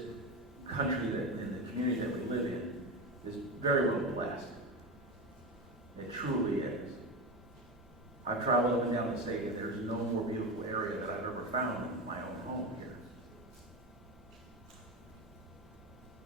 country and the community that we live in is very well blessed. It truly is. I've traveled up and down the state and there's no more beautiful area that I've ever found in my own home here.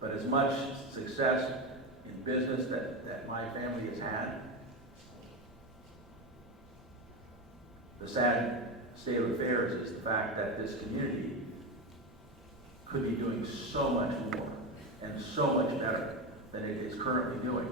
But as much success in business that my family has had, the sad state of affairs is the fact that this community could be doing so much more and so much better than it is currently doing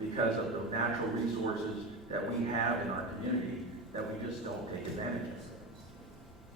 because of the natural resources that we have in our community that we just don't take advantage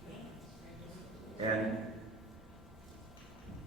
of. And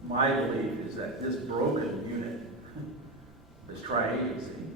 my belief is that this broken unit, this tri-agency,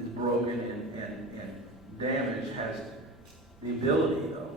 is broken and damage has the ability, though,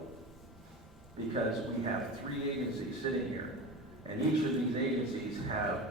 because we have 3 agencies sitting here, and each of these agencies have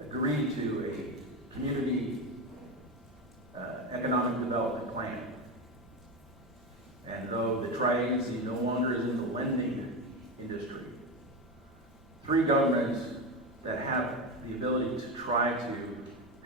agreed to a community Tri-Agency no longer is in the lending industry. 3 governments that have the ability to try to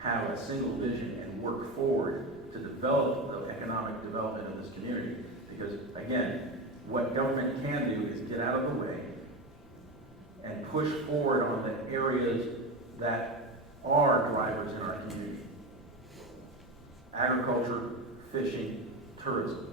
have a single vision and work forward to develop the economic development of this community. Because again, what government can do is get out of the way and push forward on the areas that are drivers in our community. Agriculture, fishing, tourism.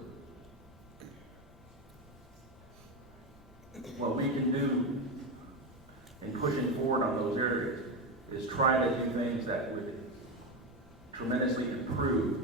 What we can do in pushing forward on those areas is try to do things that would tremendously improve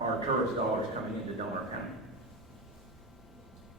our tourist dollars coming into Del Mar County.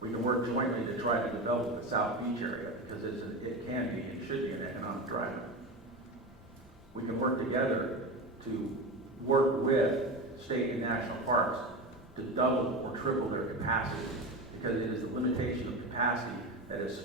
We can work jointly to try to develop the South Beach area because it can be and should be an economic driver. We can work together to work with state and national parks to double or triple their capacity because it is the limitation of capacity that is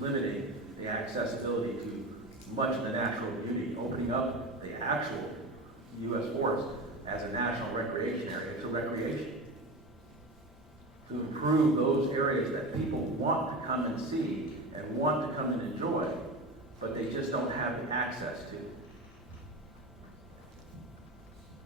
limiting the accessibility to much of the natural beauty, opening up the actual U.S. forest as a national recreation area to recreation. To improve those areas that people want to come and see and want to come and enjoy, but they just don't have the access to.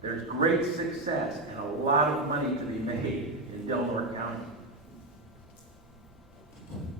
There's great success and a lot of money to be made in Del Mar County.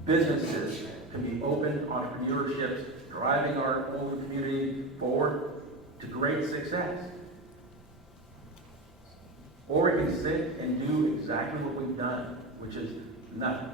Businesses can be open, entrepreneurships, driving our local community forward to great success. Or we can sit and do exactly what we've done, which is nothing.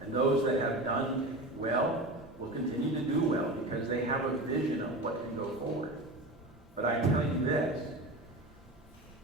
And those that have done well will continue to do well because they have a vision of what can go forward. But I tell you this,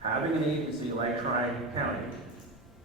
having an agency like Tri-County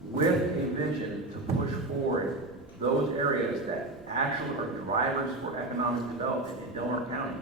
with a vision to push forward those areas that actually are drivers for economic development in Del Mar County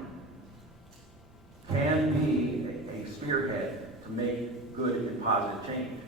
can be a spearhead to make good and positive change.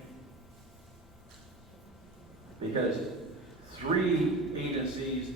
Because 3 agencies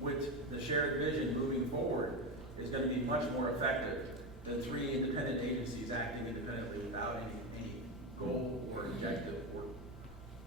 with the shared vision moving forward is going to be much more effective than 3 independent agencies acting independently without any goal or objective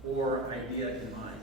or idea in mind.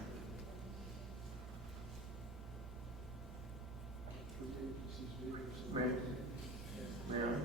Ma'am?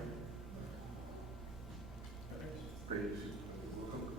Please.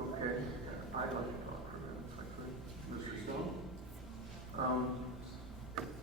Okay. I'd like to talk for a minute, if I could. Mr. Stone?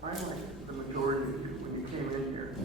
I like the majority, when you came in here,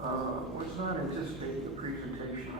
was not anticipating a presentation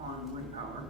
on wind power.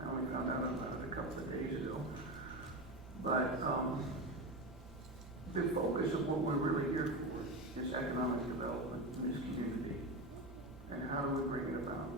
I only found out about it a couple of days ago. But the focus of what we're really here for is economic development in this community. And how do we bring it about?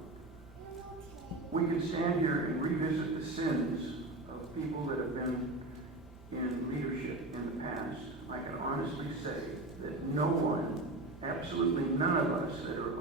We can stand here and revisit the sins of people that have been in leadership in the past. I can honestly say that no one, absolutely none of us that are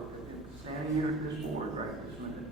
standing here at this board right this minute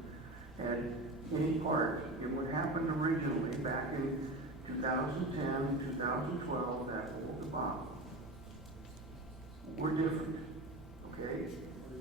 had any part in what happened originally back in 2010, 2012, that whole debacle. We're different, okay?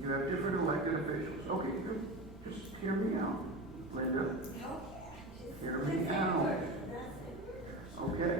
You have different elected officials. Okay, good. Just hear me out, Linda. Hear me out. Okay.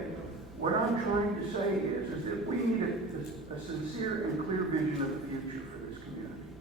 What I'm trying to say is that we need a sincere and clear vision of the future for this community.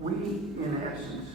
We, in essence,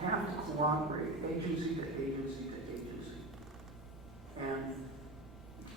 have to cooperate agency to agency to agency. And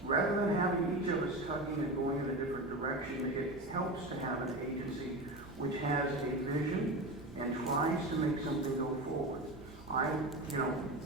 rather than having each of us tugging and going in a different direction, it helps to have an agency which has a vision and tries to make something go forward.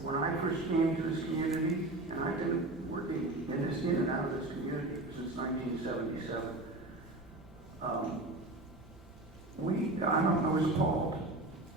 When I first came to this community, and I've been working in and out of this community since 1977, I was appalled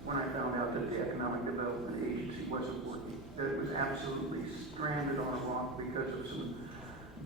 when I found out that the Economic Development Agency wasn't working, that it was absolutely stranded on a rock because of some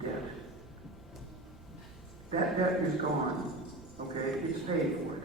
debt. That debt is gone, okay? It's paid for.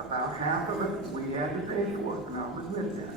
About half of it we had to pay for, and I'll admit that.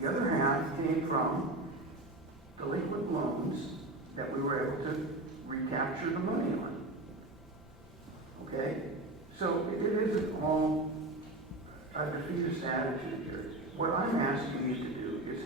The other half came from delinquent loans that we were able to recapture the money on. Okay? So it isn't all a defeatist attitude here. What I'm asking you to do is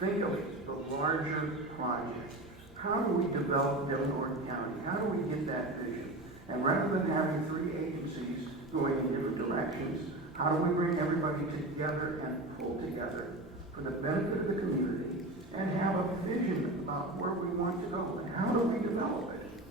think of the larger project. How do we develop Del Norte County? How do we get that vision? And rather than having three agencies going in different directions, how do we bring everybody together and pull together for the benefit of the community and have a vision about where we want to go and how do we develop it?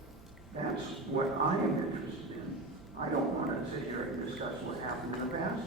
That's what I am interested in. I don't want to sit here and discuss what happened in the past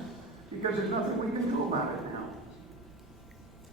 because there's nothing we can do about it now.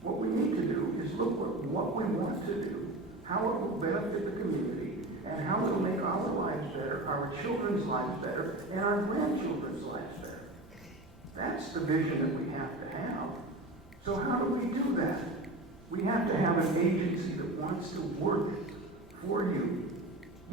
What we need to do is look at what we want to do, how it will benefit the community, and how it will make our lives better, our children's lives better, and our grandchildren's lives better. That's the vision that we have to have. So how do we do that? We have to have an agency that wants to work for you.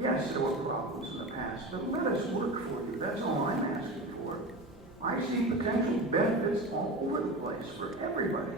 Yes, there were problems in the past, but let us work for you. That's all I'm asking for. I see potential benefits all over the place for everybody.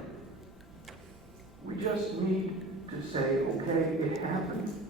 We just need to say, okay, it happened.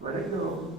Let it go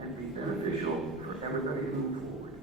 and be beneficial for everybody to move forward.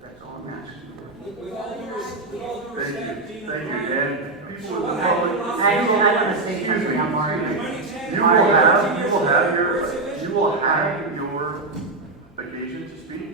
That's all I'm asking for. Thank you, and people in the public. I want to say something, I'm already. You will have your occasion to speak.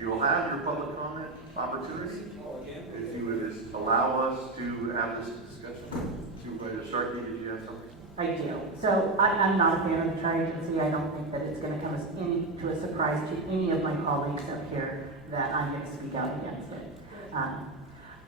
You will have your public comment opportunity. If you would just allow us to have this discussion, to start the, did you have something? I do. So I'm not a fan of the tri-agency. I don't think that it's going to come as to a surprise to any of my colleagues up here that I'm going to speak out against it.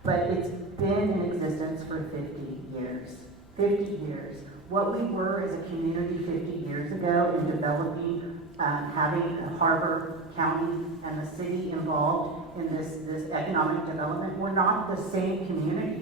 But it's been in existence for 50 years. 50 years. What we were as a community 50 years ago in developing, having Harbor County and the city involved in this economic development, we're not the same community.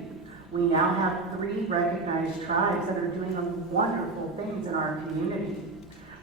We now have 3 recognized tribes that are doing wonderful things in our community.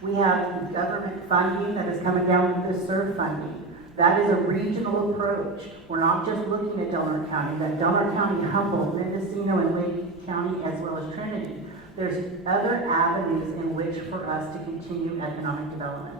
We have government funding that is coming down with the SERV funding. That is a regional approach. We're not just looking at Del Norte County, but Del Norte County, Humboldt, Mendocino, and Wake County, as well as Trinity. There's other avenues in which for us to continue economic development.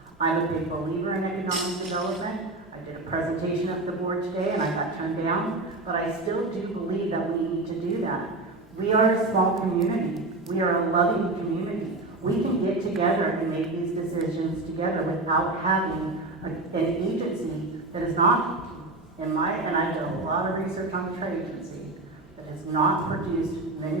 I'm a big believer in economic development. I did a presentation at the board today and I got turned down, but I still do believe that we need to do that. We are a small community. We are a loving community. We can get together and make these decisions together without having an agency that is not, and I've done a lot of research on the trade agency, that has not produced many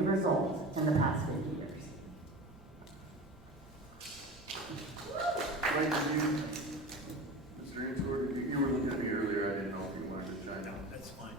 results in the past 50 years. Mike, did you, Mr. Ainsworth, you were looking at me earlier, I didn't know if you wanted to chime in. That's fine.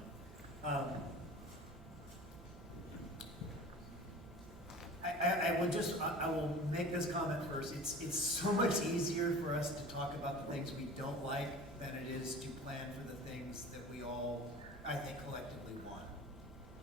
I will make this comment first. It's so much easier for us to talk about the things we don't like than it is to plan for the things that we all, I think, collectively want.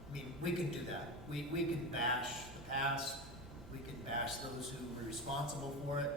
I mean, we can do that. We can bash the past. We can bash those who were responsible for it.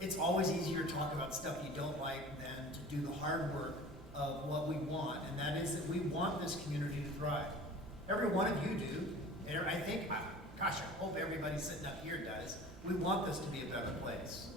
It's always easier to talk about stuff you don't like than to do the hard work of what we want, and that is that we want this community to thrive. Every one of you do, and I think, gosh, I hope everybody sitting up here does. We want this to be a better place.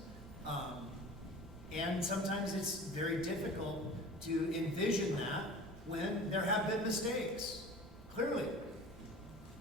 And sometimes it's very difficult to envision that when there have been mistakes. Clearly.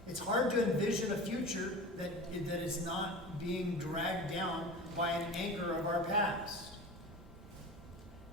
It's hard to envision a future that is not being dragged down by an anchor of our past.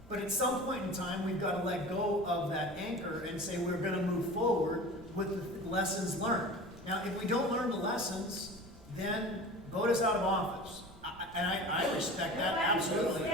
But at some point in time, we've got to let go of that anchor and say we're going to move forward with the lessons learned. Now, if we don't learn the lessons, then vote us out of office. I respect that, absolutely.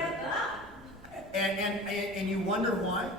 And you wonder why?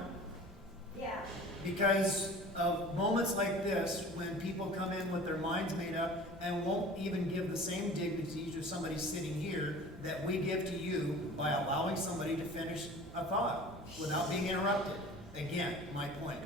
Yeah. Because of moments like this, when people come in with their minds made up and won't even give the same dignity to somebody sitting here that we give to you by allowing somebody to finish a thought without being interrupted. Again, my point.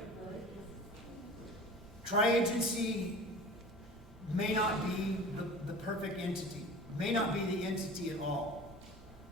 Tri-agency may not be the perfect entity, may not be the entity at all.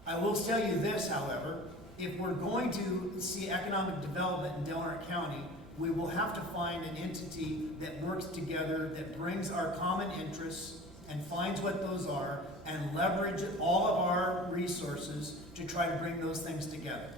I will tell you this, however, if we're going to see economic development in Del Norte County, we will have to find an entity that works together, that brings our common interests and finds what those are and leverage all of our resources to try to bring those things together.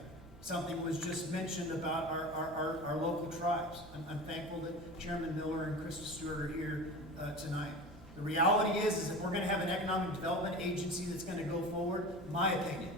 Something was just mentioned about our local tribes. I'm thankful that Chairman Miller and Krista Stewart are here tonight. The reality is if we're gonna have an economic development agency that's gonna go forward, my opinion,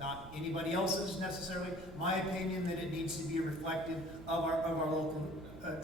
not anybody else's necessarily, my opinion that it needs to be reflective of our local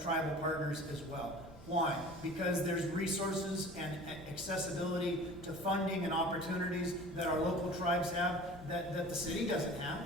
tribal partners as well. Why? Because there's resources and accessibility to funding and opportunities that our local tribes have that the city doesn't have.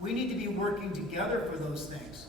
We need to be working together for those things.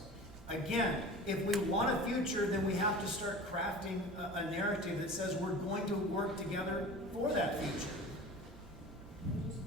Again, if we want a future, then we have to start crafting a narrative that says we're going to work together for that future.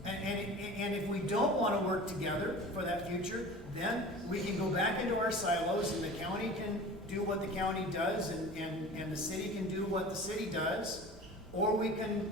And if we don't want to work together for that future, then we can go back into our silos and the county can do what the county does and the city can do what the city does. Or we can,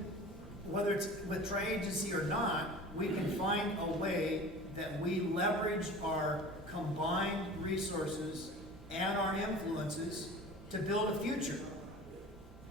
whether it's with tri-agency or not, we can find a way that we leverage our combined resources and our influences to build a future.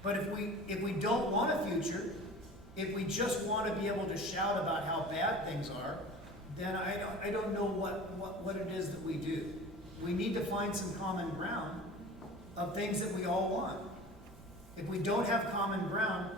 But if we don't want a future, if we just want to be able to shout about how bad things are, then I don't know what it is that we do. We need to find some common ground of things that we all want. If we don't have common ground,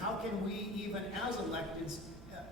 how can we even as electeds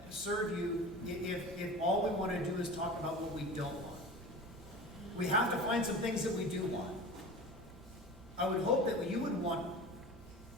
serve you if all we want to do is talk about what we don't want? We have to find some things that we do want. I would hope that you would want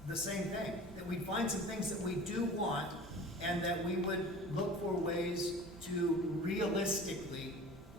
the same thing, that we'd find some things that we do want and that we would look for ways to realistically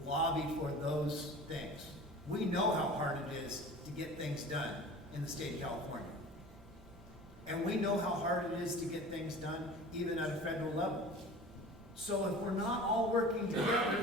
lobby for those things. We know how hard it is to get things done in the state of California. And we know how hard it is to get things done even at a federal level. So if we're not all working together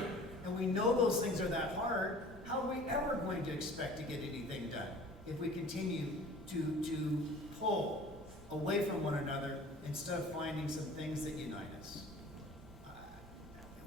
and we know those things are that hard, how are we ever going to expect to get anything done if we continue to pull away from one another instead of finding some things that unite us?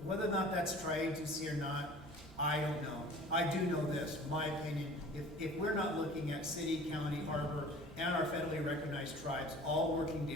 Whether or not that's tri-agency or not, I don't know. I do know this, my opinion, if we're not looking at city, county, harbor, and our federally recognized tribes all working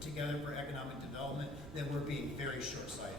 together for economic development, then we're being very short-sighted.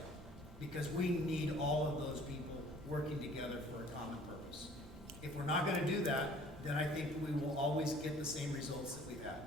Because we need all of those people working together for a common purpose. If we're not gonna do that, then I think we will always get the same results that we've had.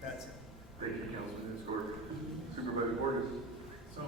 That's it. Thank you, Councilman Inscourt. Supervisor Borges. So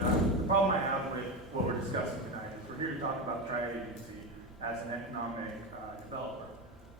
the problem I have with what we're discussing tonight is we're here to talk about tri-agency as an economic developer,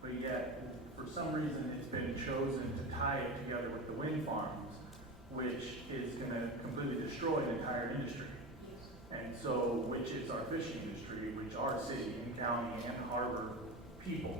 but yet for some reason it's been chosen to tie it together with the wind farms, which is going to completely destroy the entire industry. And so, which is our fishing industry, which are city and county and harbor people.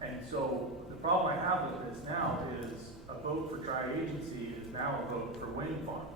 And so the problem I have with this now is a vote for tri-agency is now a vote for wind farms.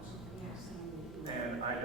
And I've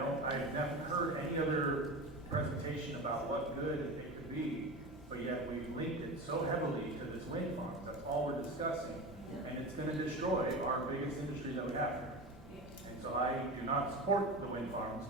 never heard any other presentation about what good it could be, but yet we've linked it so heavily to this wind farm. That's all we're discussing. And it's going to destroy our biggest industry that we have. And so I do not support the wind farms.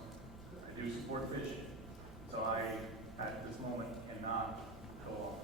I do support fishing. So I, at this moment, cannot go on.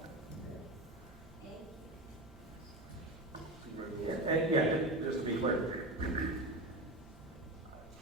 And just to be clear,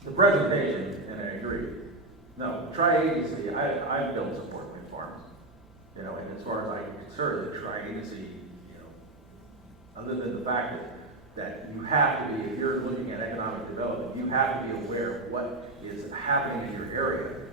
the presentation, and I agree, no, tri-agency, I don't support wind farms. You know, and as far as I'm concerned, the tri-agency, you know, other than the fact that you have to be, if you're looking at economic development, you have to be aware of what is happening in your area,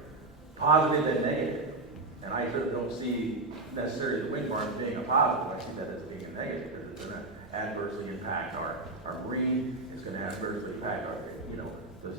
positive and negative. And I certainly don't see necessarily the wind farms being a positive. I see that as being a negative because it's going to adversely impact our marine. It's going to adversely impact our, you know, the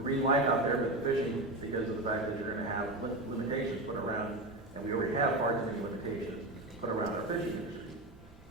marine life out there, but the fishing, because of the fact that you're going to have limitations put around, and we already have far too many limitations put around our fishing industry.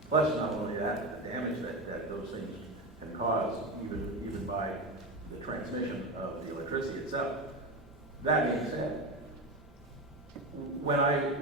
Plus, not only that, the damage that those things can cause, even by the transmission of the electricity itself. That being said, when I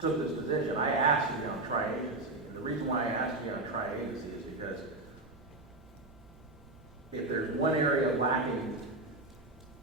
took this position, I asked to be on tri-agency. And the reason why I asked to be on tri-agency is because if there's one area lacking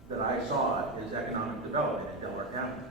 that I saw is economic development in Delaware County.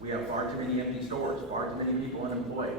We have far too many empty stores, far too many people unemployed.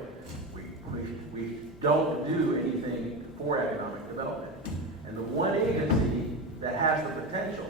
We don't do anything for economic development. And the one agency that has the potential,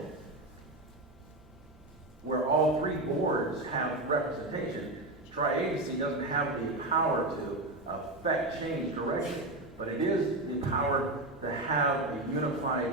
where all three boards have representation, tri-agency doesn't have the power to affect change directly. but it is the power to have a unified,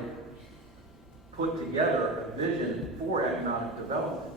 put together a vision for economic development.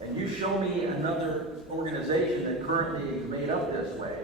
And you show me another organization that currently is made up this way,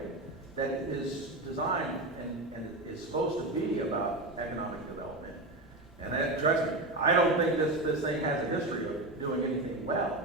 that is designed and is supposed to be about economic development. And that, trust me, I don't think this thing has a history of doing anything well.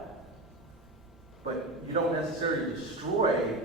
But you don't necessarily destroy,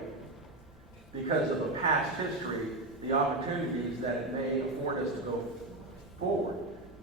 because of a past history, the opportunities that it may afford us to go forward.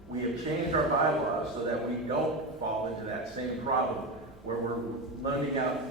We have changed our bylaws so that we don't fall into that same problem where we're lending out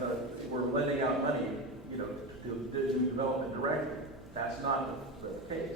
money, to do development directly. That's not the case.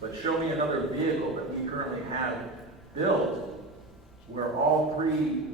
But show me another vehicle that we currently have built where all three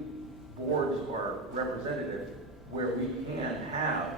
boards are represented, where we can have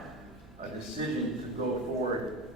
a decision to go forward.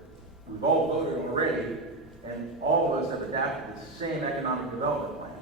We've all voted already, and all of us have adapted the same economic development plan.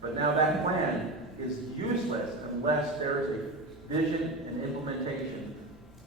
But now that plan is useless unless there is a vision and implementation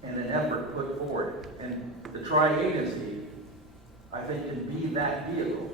and an effort put forward. And the tri-agency, I think, can be that vehicle.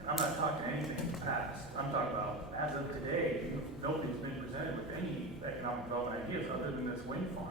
And I'm not talking anything in the past. I'm talking about, as of today, nobody's been presented with any economic development ideas other than this wind farm.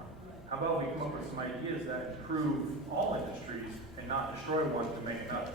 How about we come up with some ideas that improve all industries and not destroy one to make another?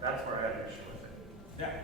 That's where I have an issue with it. Yeah.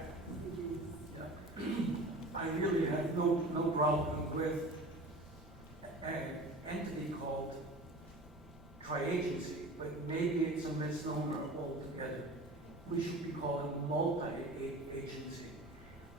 I really have no problem with an entity called tri-agency, but maybe it's a misnomer altogether. We should be calling multi-agency.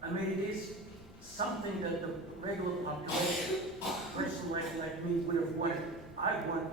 I mean, it is something that the regular population, a person like me would have wanted. I want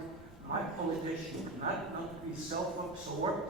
my politicians not to be self-absorbed.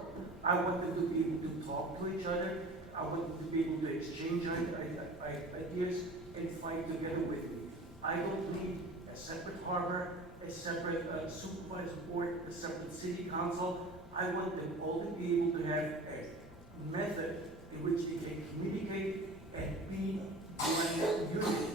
I want them to be able to talk to each other. I want them to be able to exchange ideas and fight together with me. I don't need a separate harbor, a separate supervisor board, a separate city council. I want them all to be able to have a method in which they can communicate and be one unit,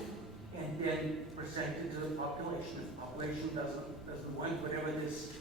and then present it to the population. If the population doesn't want whatever this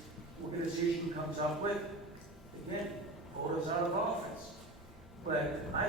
organization comes up with, again, vote us out of office. But I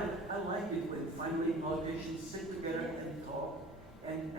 like it when finally politicians sit together and talk and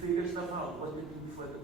figure stuff out, what to do for the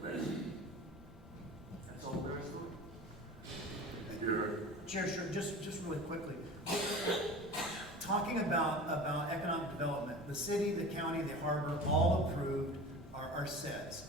residents. That's all there is to it. Chair, sure, just really quickly. Talking about economic development, the city, the county, the harbor all approved our SEDS,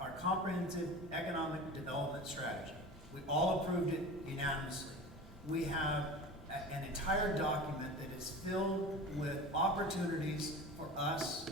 our comprehensive economic development strategy. We all approved it unanimously. We have an entire document that is filled with opportunities for us,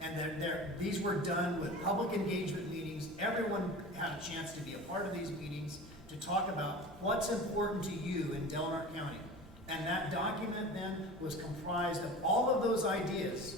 and these were done with public engagement meetings. Everyone had a chance to be a part of these meetings to talk about what's important to you in Delaware County. And that document then was comprised of all of those ideas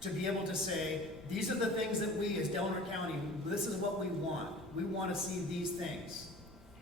to be able to say, these are the things that we as Delaware County, this is what we want. We want to see these things.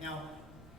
Now,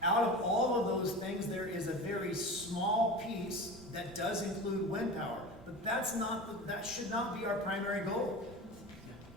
out of all of those things, there is a very small piece that does include wind power, but that should not be our primary goal.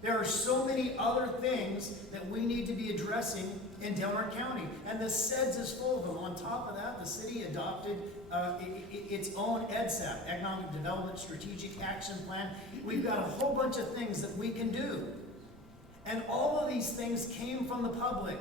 There are so many other things that we need to be addressing in Delaware County, and the SEDS is full of them. On top of that, the city adopted its own EDSAP, Economic Development Strategic Action Plan. We've got a whole bunch of things that we can do. And all of these things came from the public.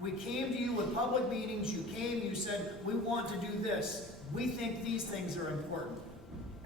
We came to you with public meetings. You came, you said, we want to do this. We think these things are important.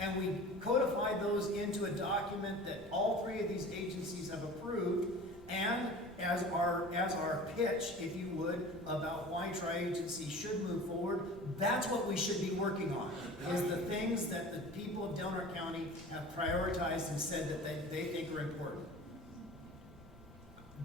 And we codified those into a document that all three of these agencies have approved, and as our pitch, if you would, about why tri-agency should move forward. That's what we should be working on, is the things that the people of Delaware County have prioritized and said that they think are important.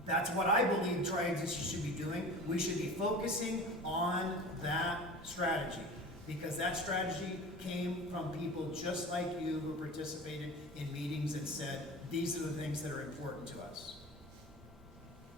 That's what I believe tri-agency should be doing. We should be focusing on that strategy, because that strategy came from people just like you who participated in meetings and said, these are the things that are important to us.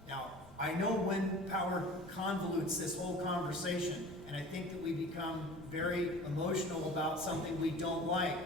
Now, I know wind power convolutes this whole conversation, and I think that we become very emotional about something we don't like.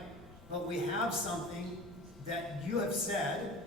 But we have something that you have said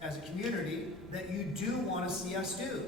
as a community that you do want to see us do.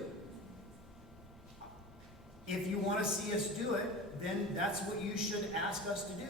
If you want to see us do it, then that's what you should ask us to do,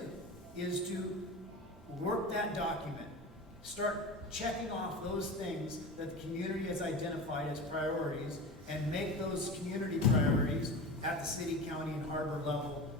is to work that document. Start checking off those things that the community has identified as priorities and make those community priorities at the city, county, and harbor level,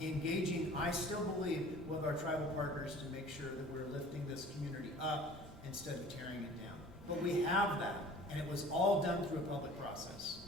engaging, I still believe, with our tribal partners to make sure that we're lifting this community up instead of tearing it down. But we have that, and it was all done through a public process.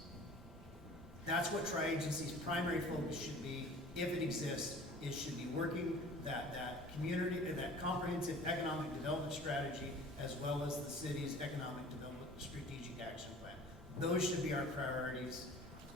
That's what Tri-Agency's primary focus should be, if it exists. It should be working that community, that comprehensive economic development strategy, as well as the city's economic development strategic action plan. Those should be our priorities,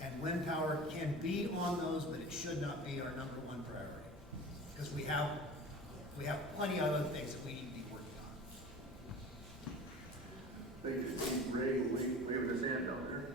and wind power can be on those, but it should not be our number one priority, because we have plenty of other things that we need to be working on. Thank you. Ray, waving his hand down there.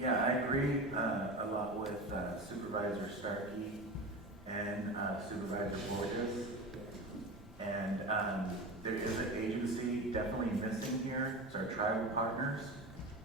Yeah, I agree a lot with Supervisor Starkey and Supervisor Borges. And there is an agency definitely missing here. It's our tribal partners.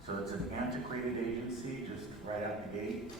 So it's an antiquated agency, just right out the gate.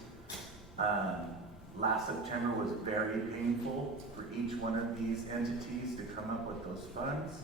Last September was very painful for each one of these entities to come up with those funds.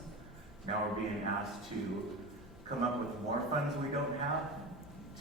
Now we're being asked to come up with more funds we don't have,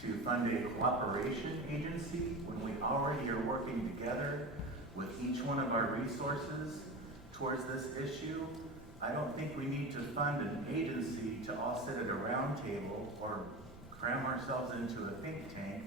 to fund a cooperation agency when we already are working together with each one of our resources towards this issue. I don't think we need to fund an agency to all sit at a round table or cram ourselves into a think tank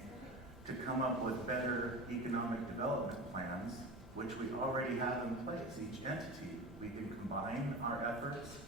to come up with better economic development plans, which we already have in place, each entity. We can combine our efforts.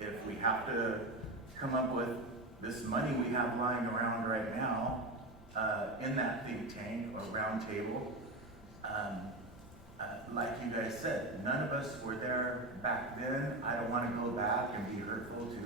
If we have to come up with this money we have lying around right now in that think tank or round table, like you guys said, none of us were there back then. I don't want to go back and be hurtful to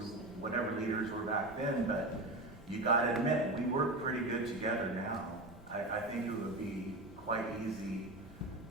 whatever leaders were back then, but you got to admit, we work pretty good together now. I think it would be quite easy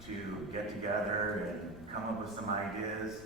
to get together and come up with some ideas.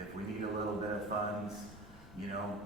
If we need a little bit of funds, you know,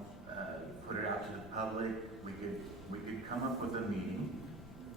put it out to the public. We could come up with a meeting.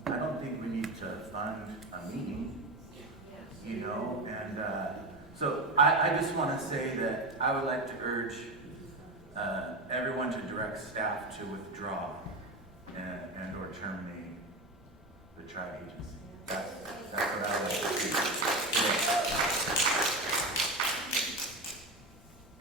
I don't think we need to fund a meeting, you know, and so I just want to say that I would like to urge everyone to direct staff to withdraw and or terminate the Tri-Agency. That's what I would like to see.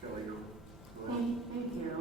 Kelly, go ahead. Thank you.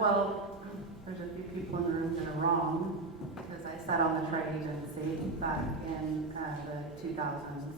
Well, there's a few people in the room that are wrong, because I sat on the Tri-Agency back in the 2000s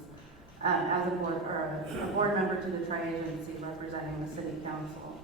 as a board member to the Tri-Agency representing the City Council.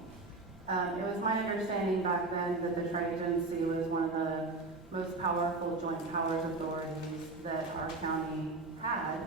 It was my understanding back then that the Tri-Agency was one of the most powerful joint powers authorities that our county had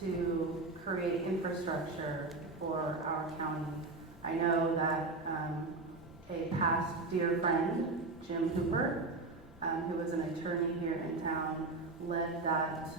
to create infrastructure for our county. I know that a past dear friend, Jim Hooper, who was an attorney here in town, led that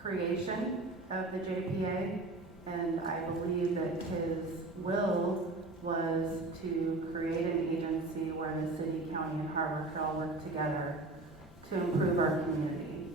creation of the JPA, and I believe that his will was to create an agency where the city, county, and harbor could all work together to improve our community.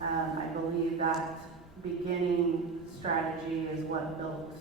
I believe that beginning strategy is what built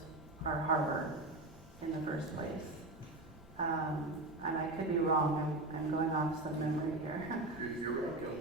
our harbor in the first place. And I could be wrong, I'm going off some memory here. You're right, Kelly.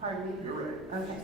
Pardon me? You're right. Okay.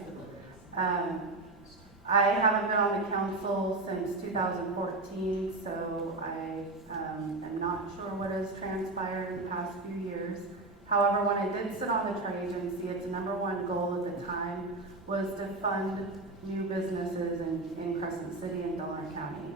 I haven't been on the council since 2014, so I am not sure what has transpired in the past few years. However, when I did sit on the Tri-Agency, its number one goal at the time was to fund new businesses in Crescent City and Delaware County.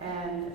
And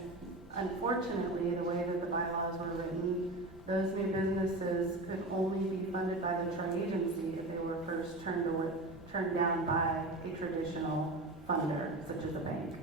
unfortunately, the way that the bylaws were written, those new businesses could only be funded by the Tri-Agency if they were first turned down by a traditional funder, such as a bank.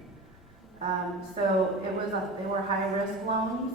So it was they were high-risk loans.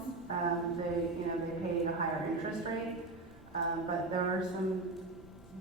They paid a higher interest rate, but there were some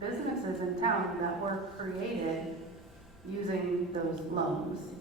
businesses in town that were created using those loans.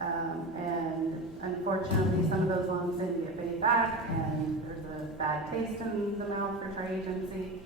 And unfortunately, some of those loans didn't get paid back, and there's a bad taste in the mouth for Tri-Agency.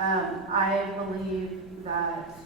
I believe that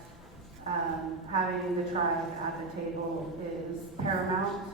having the tribe at the table is paramount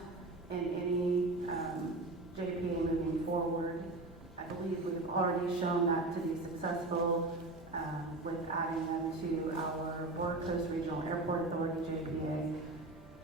in any JPA moving forward. I believe we've already shown that to be successful with adding them to our Board Coast Regional Airport Authority JPA.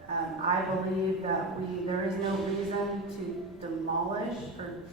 I believe that there is no reason to demolish or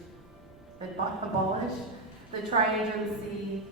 abolish the Tri-Agency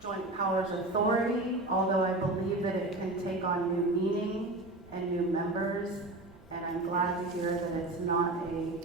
Joint Powers Authority, although I believe that it can take on new meaning and new members, and I'm glad to hear that it's not a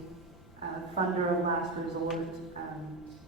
funder of last resort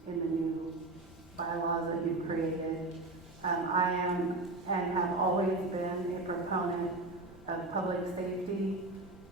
in the new bylaws that you've created. I am and have always been a proponent of public safety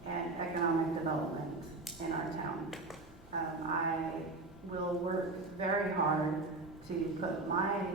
and economic development in our town. I will work very hard to put my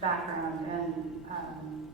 background and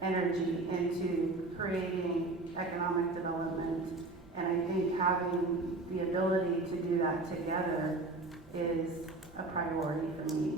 energy into creating economic development, and I think having the ability to do that together is a priority for me.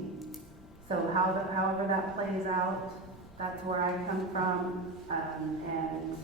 So however that plays out, that's where I come from, and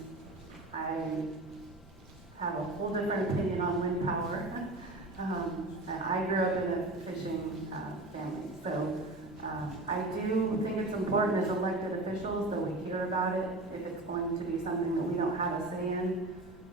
I have a whole different opinion on wind power. And I grew up in a fishing family, so I do think it's important as elected officials that we hear about it if it's going to be something that we don't have a say in.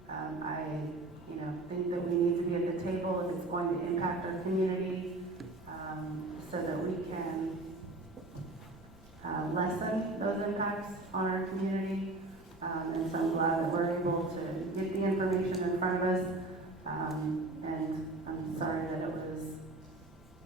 I think that we need to be at the table if it's going to impact our community, so that we can lessen those impacts on our community. And so I'm glad that we're able to get the information in front of us. And I'm sorry that it was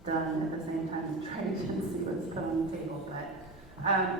done at the same time the Tri-Agency was put on the table, but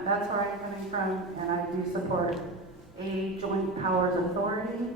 that's where I'm coming from, and I do support a joint powers authority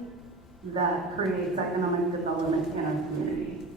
that creates economic development in our community.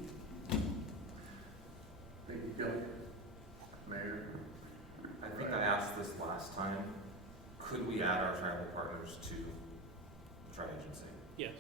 Thank you, Kelly. Mayor? I think I asked this last time. Could we add our tribal partners to the Tri-Agency? Yes.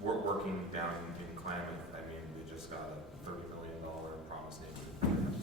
We're working down in Klamath. I mean, we just got a $30 million promise neighborhood.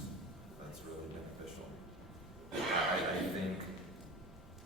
That's really beneficial. I think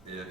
if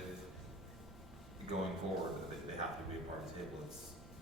going forward, they have to be a part of the table.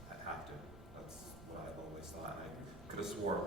I have to. That's what I've always thought. And I could have swore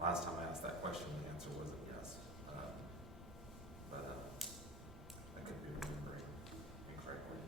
last time I asked that question, the answer wasn't yes. But I could be remembering incorrectly.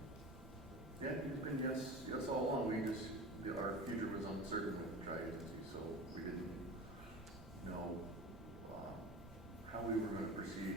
Yeah, it's been yes all along. Our future was uncertain with the Tri-Agency, so we didn't know how we were going to proceed.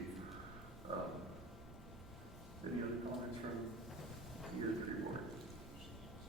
Any other comments from either three boards?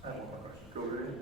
I have one more question. Go ahead.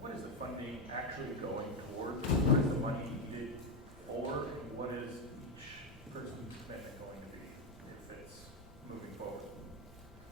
What is the funding actually going towards? What is the money needed for? And what is each person's commitment going to be if it's moving forward?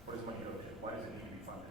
What does money go to? Why does it need to be funded?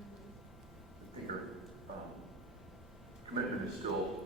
I think our commitment is still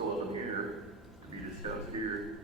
up in the air to be discussed here.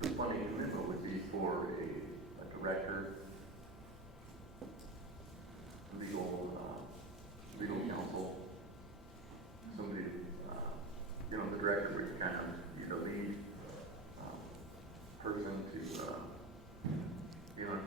The funding commitment would be for a director, legal counsel, somebody, the director would kind of be the lead person to,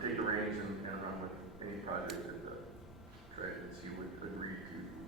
take the reins and run with any project that the Tri-Agency would agree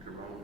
to run.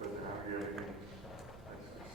But I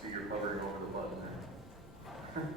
see you're hovering over the button there.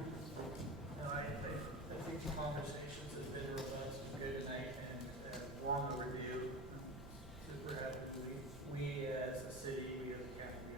No, I think the conversations have been robust and good tonight and long overdue. Super happy. We as a city, we as a county,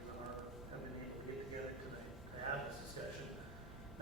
have been able to get together tonight to have this discussion.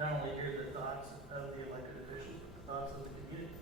Not only hear the thoughts of the elected officials, but the thoughts of the community.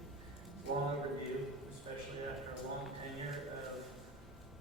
Long overdue, especially after a long tenure of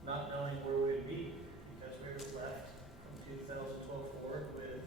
not knowing where we would be, because we were left from 2012 forward with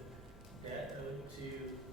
debt owed to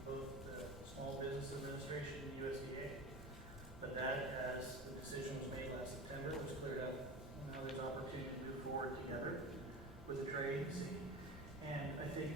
both the Small Business Administration and USDA. But that, as the decision was made last September, was cleared up. Now there's opportunity to move forward together with the Tri-Agency. And I think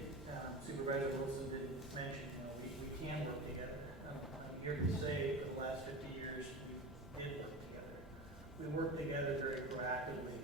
Supervisor Wilson didn't mention, we can work together. I'm here to say for the last 50 years, we did work together. We worked together very proactively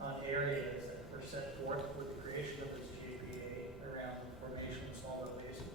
on areas that were set forth with the creation of this JPA around the formation of Small Belt Basin,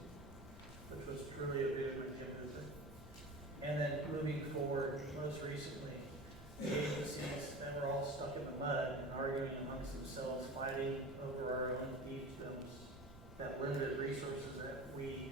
which was truly a vision of Jim Hoover. And then moving forward, most recently, the agencies that were all stuck in the mud and arguing amongst themselves, fighting over our own fiefdoms, that limited resources that we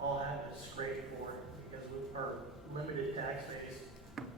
all have to scrape for because our limited tax base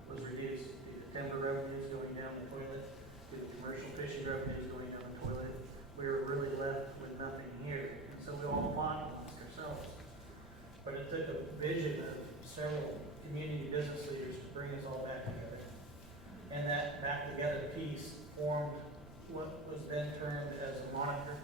was reduced due to timber revenues going down the toilet, due to commercial fishing revenues going down the toilet. We were really left with nothing here, and so we all fought amongst ourselves. But it took a vision of several community business leaders to bring us all back together. And that back together piece formed what was then termed as a moniker,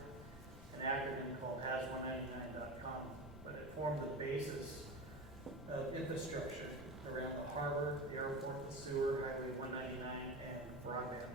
an acronym called HAS199.com, but it formed the basis of infrastructure around the harbor, the airport, the sewer, Highway 199, and broadband.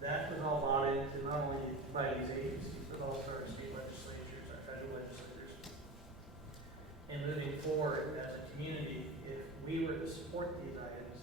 That was all bought into not only by these agencies, but also our state legislatures, our federal legislators. And moving forward as a community, if we were to support these items,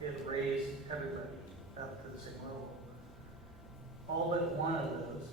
it would raise everybody up to the same level. All but one of those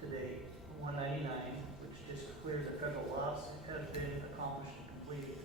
to date, 199, which just cleared the federal loss, has been accomplished and completed.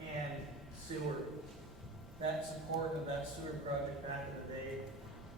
And sewer, that support of that sewer project back in the day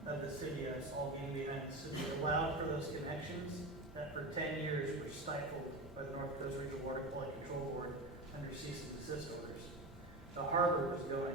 of the city, us all getting behind the city, allowed for those connections that for 10 years were stifled by the North Coast Regional Water Quality Control Board under cease and desist orders. The harbor was going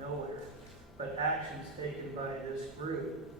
nowhere, but actions taken by this group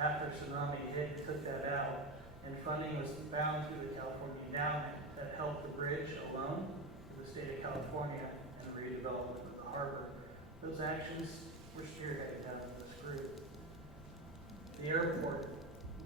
after tsunami hit took that out, and funding was found through the California Endowment that helped the bridge alone for the state of California and the redevelopment of the harbor. Those actions were spearheaded out of this group. The airport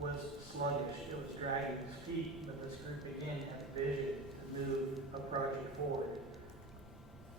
was sluggish, it was dragging its feet, but this group again had a vision to move a project forward.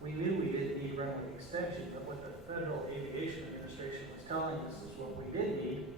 We knew we didn't need runway extension, but what the Federal Aviation Administration was telling us is what we did need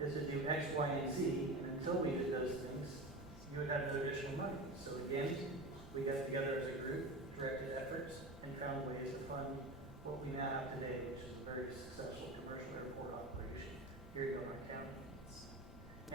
is to do X, Y, and Z, and until we did those things, you would have no additional money. So again, we got together as a group, directed efforts, and found ways to fund what we now have today, which is a very successful commercial airport operation here in Del Mar County.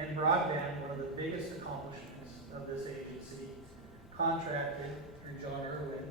And broadband, one of the biggest accomplishments of this agency, contracted through John Irwin.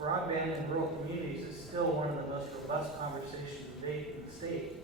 Broadband in rural communities is still one of the most robust conversations to date in the state.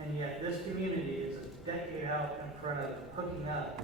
And yet this community is a decade out in front of hooking up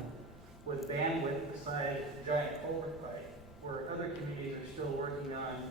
with bandwidth the size of a giant culvert pipe, where other communities are still working on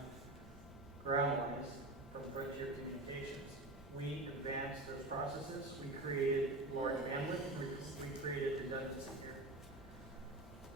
ground lines from Frontier Communications. We advanced those processes. We created large bandwidth. We created redundancy here.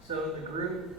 So the group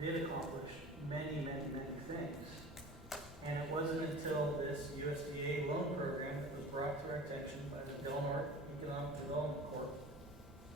did accomplish many, many, many things. And it wasn't until this USDA loan program that was brought to our attention by the Del Norte Economic Development Corp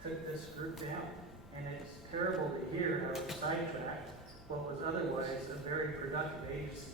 took this group down. And it's terrible to hear how it sidetracked what was otherwise a very productive agency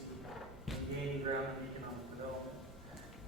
in gaining ground in economic development.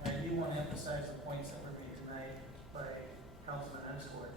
And I do want to emphasize the points that were made tonight by Councilman Unscourt.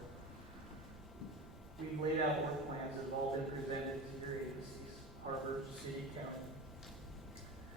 We've laid out work plans that have all been presented to your agencies, harbors, city, county.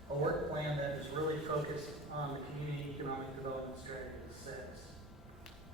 A work plan that is really focused on the community economic development strategy that sets.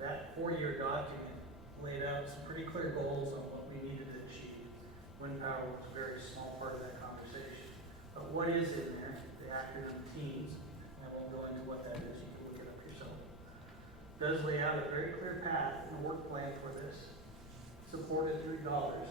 That 4-year document laid out some pretty clear goals on what we needed to achieve. Wind power was a very small part of that conversation. But what is in there, the acronym TEAMS, and I won't go into what that is, you can look it up yourself, does lay out a very clear path and a work plan for this. Supported through dollars.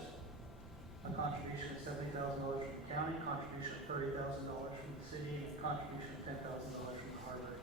A contribution of $70,000 from the county, contribution of $30,000 from the city, and a contribution of $10,000 from the harbor.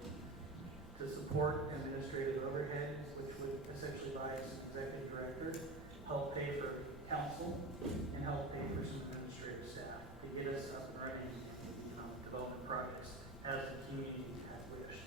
To support administrative overhead, which would essentially buy us an executive director, help pay for council, and help pay for some administrative staff to get us up and running in development projects as the community had wished,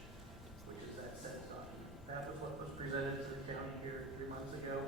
which is that SETS document. That was what was presented to the county here 3 months ago,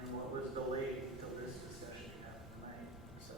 and what was delayed until this discussion happened tonight. So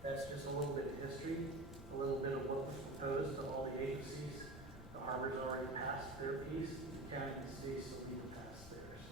that's just a little bit of history, a little bit of what was proposed to all the agencies. The harbor's already passed their piece, the county and the city still need to pass theirs.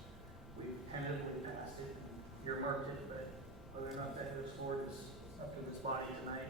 We've tentatively passed it, and earmarked it, but whether or not that goes forward is up to this body tonight.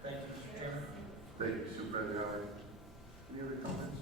Thank you, Mr. Chairman. Thank you, Supervisor Howard. Any other comments?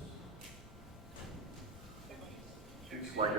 It's like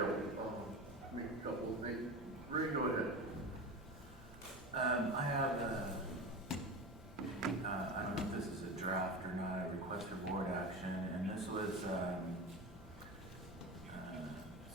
make a couple of things. Ray, go ahead. I have I don't know if this is a draft or not, a request for board action, and this was,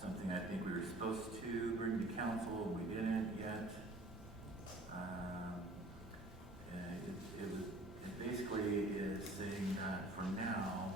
something I think we were supposed to bring to council, we didn't yet. It basically is saying that for now,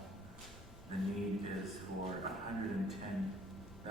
the need is for $110,000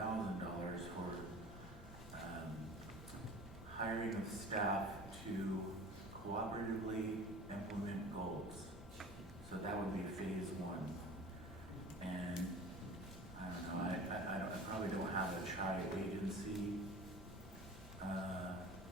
for, hiring of staff to cooperatively implement goals. So that would be phase one. And I don't know, I probably don't have a tri-agency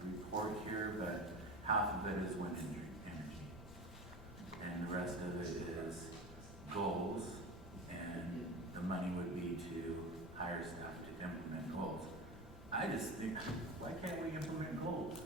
report here, but half of it is wind energy. And the rest of it is goals, and the money would be to hire staff to implement goals. I just think, why can't we implement goals?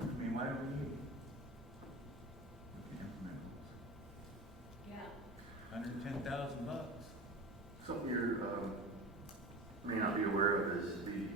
I mean, why don't we can implement goals? Yeah. $110,000. Something you may not be aware of is the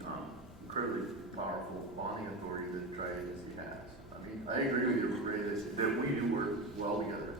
incredibly powerful bonding authority that the tri-agency has. I mean, I agree with you, Ray, that we do work well together.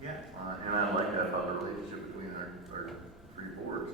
Yeah. And I like that about the relationship between our three boards.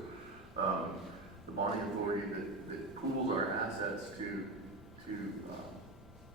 The bonding authority that pools our assets to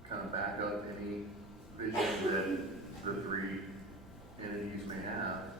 kind of back up any vision that the three entities may have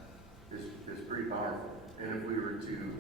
is pretty powerful. And if we were to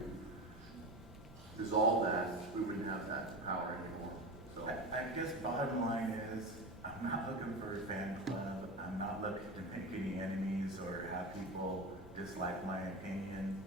dissolve that, we wouldn't have that power anymore. So I guess bottom line is, I'm not looking for a fan club. I'm not looking to make any enemies or have people dislike my opinion.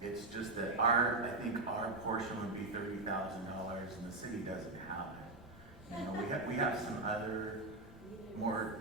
It's just that I think our portion would be $30,000 and the city doesn't have it. You know, we have some other more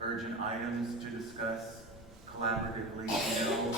urgent items to discuss collaboratively, you know,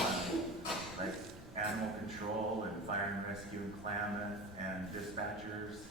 like animal control and fire and rescue in Klamath and dispatchers,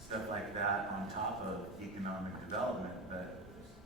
stuff like that on top of economic development. But,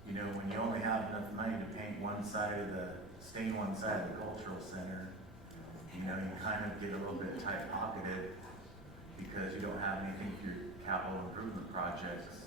you know, when you only have enough money to paint stain one side of the cultural center, you know, you kind of get a little bit tight-pocketed because you don't have anything for your capital improvement projects.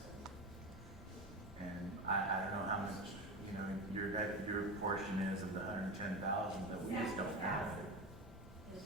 And I don't know how much, you know, your portion is of the $110,000, but we just don't have it.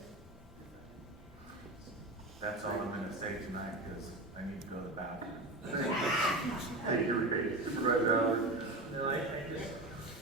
That's all I'm gonna say tonight, because I need to go to the bathroom. Thank you, Ray. Supervisor Howard. No,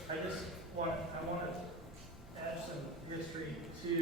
I want to add some history to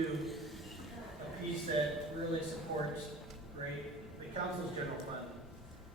a piece that really supports the council's general fund.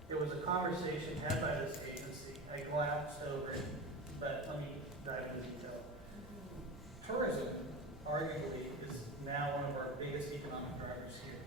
It was a conversation had by this agency. I glanced over it, but let me dive into detail. Tourism, arguably, is now one of our biggest economic drivers here.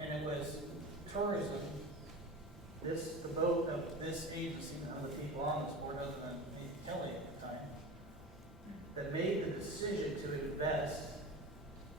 And it was tourism, the vote of this agency, none of the people on this board other than maybe Kelly at the time, that made the decision to invest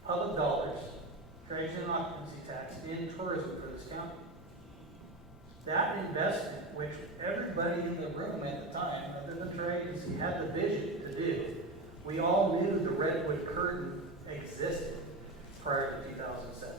public dollars, treasure and occupancy tax in tourism for this county. That investment, which everybody in the room at the time, other than the agency, had the vision to do, we all knew the Redwood Curtain existed prior to 2007.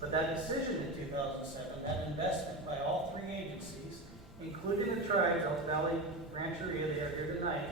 But that decision in 2007, that investment by all three agencies, including the tribes, Elk Valley Rancheria, they are here tonight,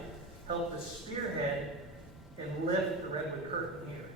helped to spearhead and lift the Redwood Curtain here.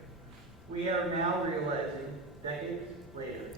We are now realizing, decades later,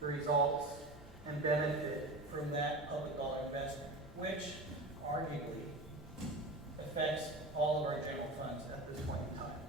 the results and benefit from that public dollar investment, which arguably affects all of our general funds at this point in time,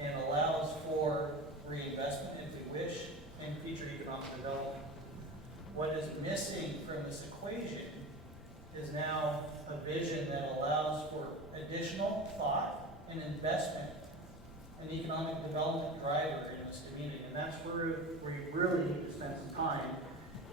and allows for reinvestment if we wish in future economic development. What is missing from this equation is now a vision that allows for additional thought and investment and economic development driver in this community. And that's where we really need to spend some time.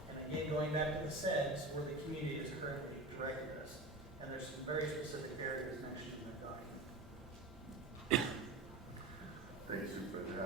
And again, going back to the SEDS, where the community is currently directing us. And there's some very specific areas mentioned in the document. Thanks, Supervisor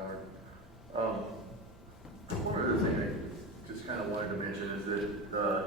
Howard. One other thing I just kind of wanted to mention is that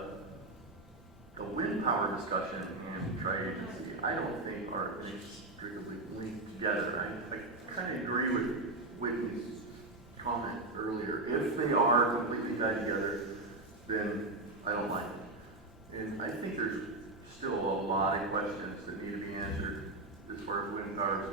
the wind power discussion and tri-agency, I don't think are inextricably linked together. I kind of agree with Whitney's comment earlier. If they are completely tied together, then I don't like it. And I think there's still a lot of questions that need to be answered as far as wind power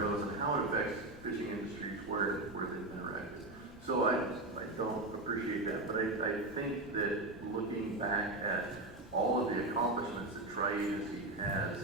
goes and how it affects fishing industries where they've been erected. So I don't appreciate that, but I think that looking back at all of the accomplishments that Tri-Agency has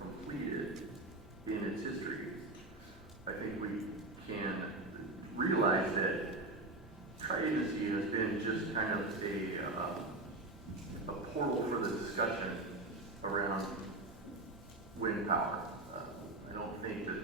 completed in its history, I think we can realize that Tri-Agency has been just kind of a portal for the discussion around wind power. I don't think that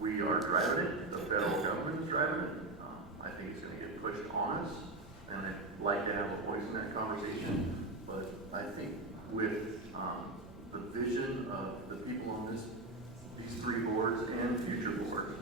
we are driving it, the federal government is driving it. I think it's going to get pushed on us, and I'd like to have a voice in that conversation. But I think with the vision of the people on these three boards and future boards,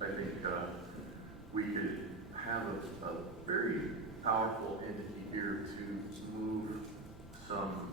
I think we could have a very powerful entity here to move some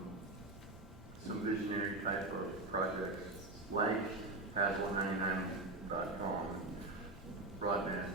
visionary type of projects like PAS199.com, broadband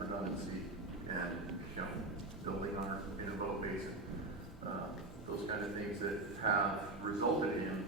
redundancy, and building our intervote basin. Those kind of things that have resulted in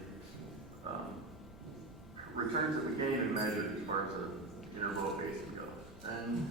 returns that we can't even measure as far as the intervote basin goes. And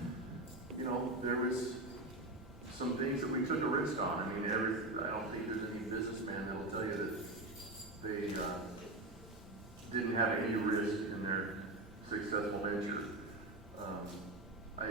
there was some things that we took a risk on. I mean, I don't think there's any businessman that will tell you that they didn't have any risk in their successful venture. I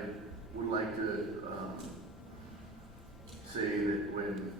would like to say that when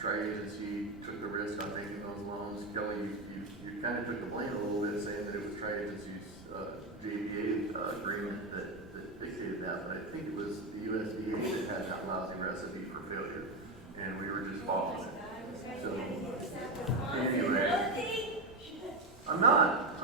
Tri-Agency took the risk on making those loans, Kelly, you kind of took the blame a little bit, saying that it was Tri-Agency's JPA agreement that dictated that, but I think it was the USDA that had that lousy recipe for failure, and we were just following it. So, anyway, I'm not,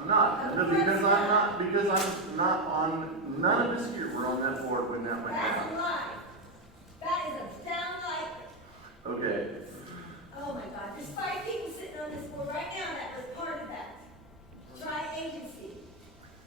because I'm not on, none of us here were on that board when that went down. That's a lie. That is a downright. Okay. Oh my God, there's 5 people sitting on this board right now that was part of that. Tri-Agency.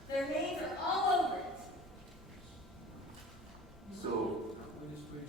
Their names are all over it. So,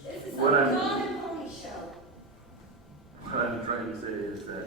This is a what dog and pony show. What I'm trying to say is that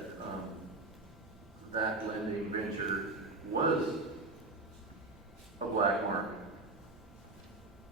that lending venture was a black mark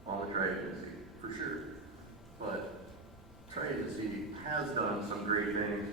on the Tri-Agency, for sure. But Tri-Agency has done some great things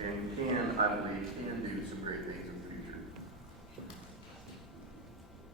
and I believe, can do some great things in the future.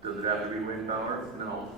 Does it have to be wind power? No.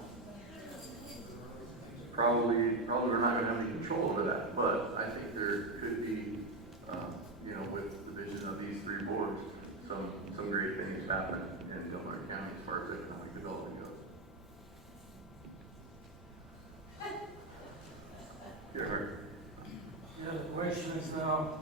Probably we're not going to have any control over that, but I think there could be, with the vision of these three boards, some great things happen in Del Norte County as far as economic development goes. Gerhard. Yeah, the question is now,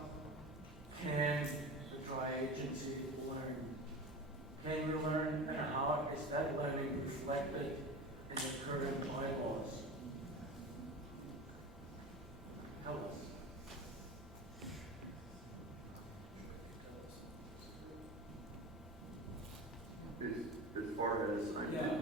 can the Tri-Agency learn? Can we learn, and how is that learning reflected in the current bylaws? Tell us. As far as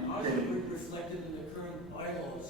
how is it reflected in the current bylaws,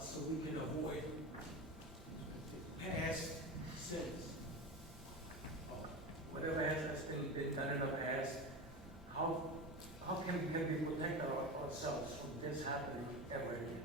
so we can avoid past sins? Whatever has been done in the past, how can we protect ourselves from this happening ever again?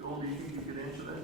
Joel, do you think you could answer that?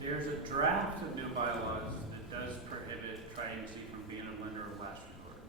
There's a draft of new bylaws that does prohibit Tri-Agency from being a lender of last resort.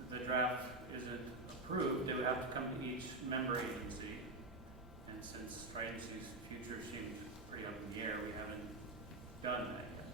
If the draft isn't approved, they would have to come to each member agency. And since Tri-Agency's future seems pretty up in the air, we haven't done that yet.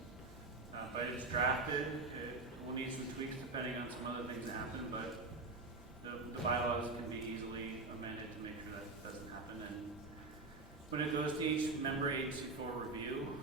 But it's drafted. It will need some tweaks depending on some other things that happen, but the bylaws can be easily amended to make sure that doesn't happen. And when it goes to each member agency for review,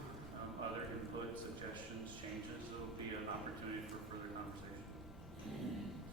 other input, suggestions, changes, there will be an opportunity for further conversation.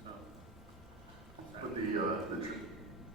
So, But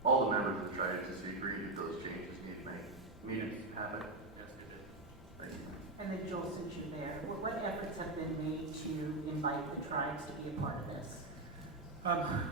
all the members of the Tri-Agency agreed that those changes need to happen. Yes, they did. Thank you. And then Joel, since you're there, what efforts have been made to invite the tribes to be a part of this?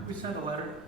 We sent a letter.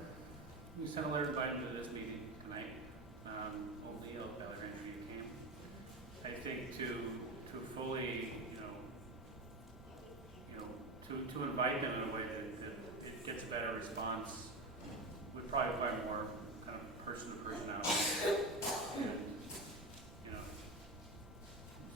We sent a letter inviting to this meeting tonight. O'Neill, Valley Energy came. I think to fully, to invite them in a way that it gets a better response, we'd probably find more kind of person to person out. And,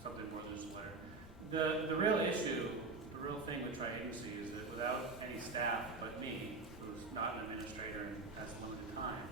something more than just a letter. The real issue, the real thing with tri-agency is that without any staff but me, who's not an administrator and has limited time,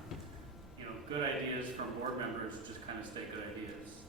good ideas from board members just kind of stay good ideas.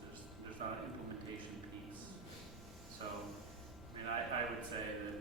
There's not an implementation piece. So, I would say that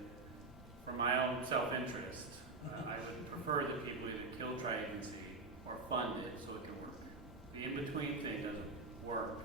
for my own self-interest, I would prefer that people either kill tri-agency or fund it so it can work. The in-between thing doesn't work.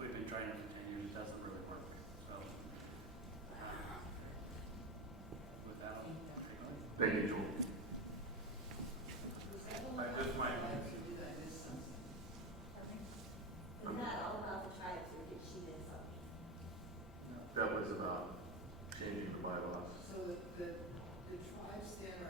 We've been trying it for 10 years, it doesn't really work. So, with that, Thank you, Joel. Is that all about the tribes, or did she miss something? That was about changing the bylaws. So the tribes then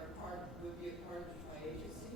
would be a part of the tri-agency?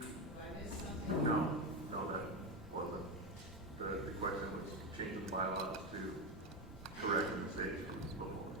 Did I miss something? No, that wasn't. The question was changing the bylaws to correct mistakes before.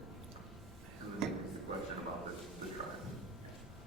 And then there was the question about the tribes.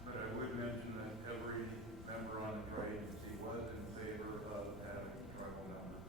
But I would mention that every member on the tri-agency was in favor of having tribal members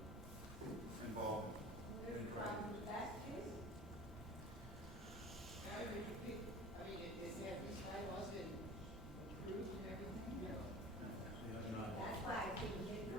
involved in tri-agency. Has these bylaws been approved and everything? No. That's why I couldn't get it.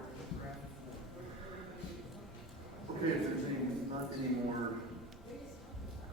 Okay, if there's not any more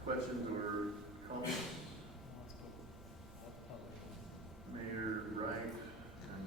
questions or comments, Mayor Wright and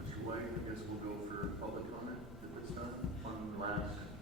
Mr. White, I guess we'll go for public comment at this time, one last time.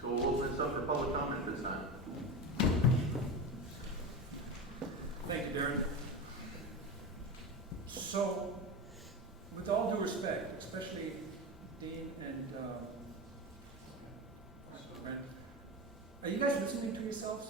So we'll open this up for public comment this time. Thank you, Darren. So, with all due respect, especially Dean and Brent, are you guys listening to yourselves?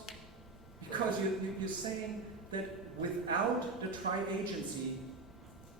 Because you're saying that without the tri-agency,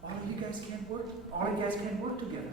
all you guys can't work together.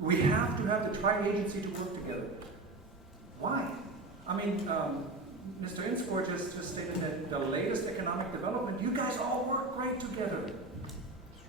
We have to have the tri-agency to work together. Why? Mr. Inscore just stated that the latest economic development, you guys all work great together.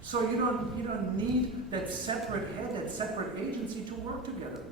So you don't need that separate head, that separate agency to work together.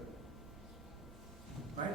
Right?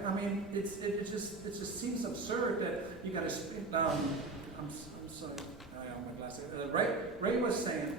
It just seems absurd that you got to spend. I'm sorry, I have my glasses. Ray was saying,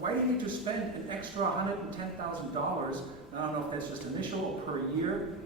why do you need to spend an extra $110,000? I don't know if that's just initial or per year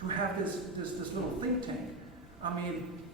to have this little think tank.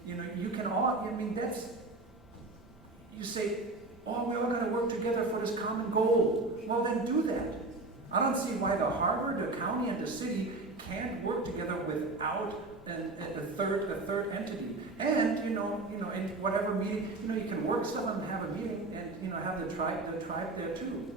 You can all. You say, oh, we're all going to work together for this common goal. Well, then do that. I don't see why the Harvard, the county, and the city can't work together without a third entity. And in whatever meeting, you can work stuff and have a meeting, and have the tribe there too.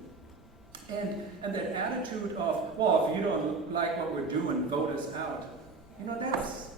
And that attitude of, well, if you don't like what we're doing, vote us out. That's,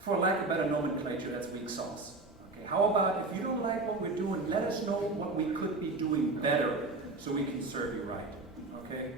for lack of better nomenclature, that's weak sauce. Okay, how about if you don't like what we're doing, let us know what we could be doing better so we can serve you right. Okay?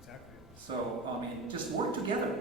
Exactly. So, just work together.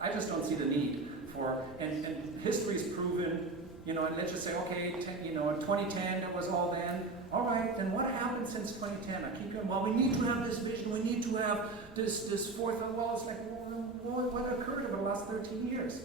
I just don't see the need for, and history's proven, and let's just say, okay, 2010, that was all then. All right, then what happened since 2010? I keep going, well, we need to have this vision, we need to have this fourth, well, it's like, well, what occurred over the last 13 years?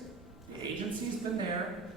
The agency's been there,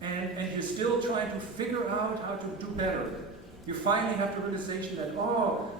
and you're still trying to figure out how to do better. You finally have the realization that,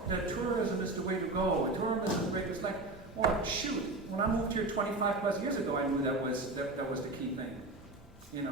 that tourism is the way to go. Tourism is the way to, it's like, well, shoot, when I moved here 25 plus years ago, I knew that was the key thing.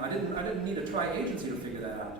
I didn't need a tri-agency to figure that out.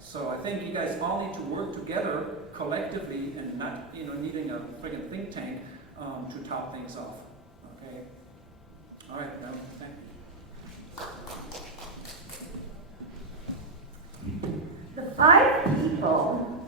So I think you guys all need to work together collectively and not, needing a friggin' think tank to top things off. Okay? All right, now, thank you. The 5 people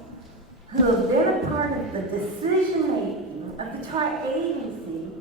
who have been a part of the decision-making of the tri-agency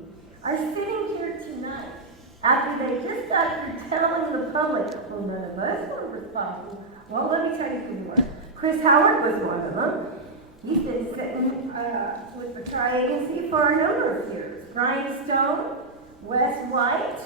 are sitting here tonight after they just got through telling the public well, none of us were responsible. Well, let me tell you who were. Chris Howard was one of them. He's been sitting with the Tri-Agency for a number of years. Brian Stone, Wes White,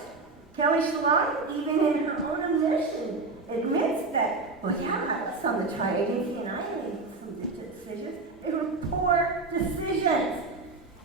Kelly Shalom, even in her own admission, admits that, well, yeah, I was on the Tri-Agency and I made some decisions. They were poor decisions.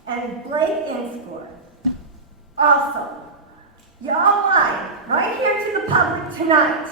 And Blake Inscore, also, y'all lied right here to the public tonight.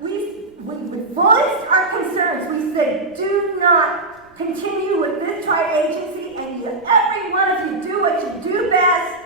We voiced our concerns. We said, do not continue with this Tri-Agency, and every one of you do what you do best.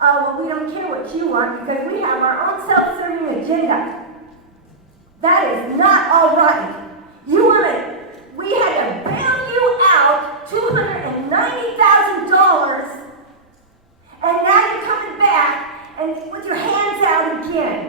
Well, we don't care what you want because we have our own self-serving agenda. That is not all right. We had to bail you out $290,000, and now you're coming back and with your hands out again.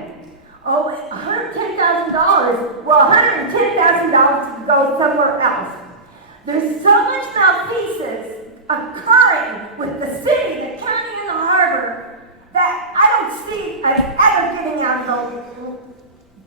Oh, $110,000. Well, $110,000 could go somewhere else. There's so much malfeasance occurring with the city, the county, and the harbor that I don't see us ever getting out of the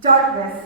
darkness.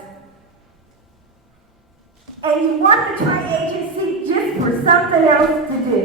And you want the Tri-Agency just for something else to do.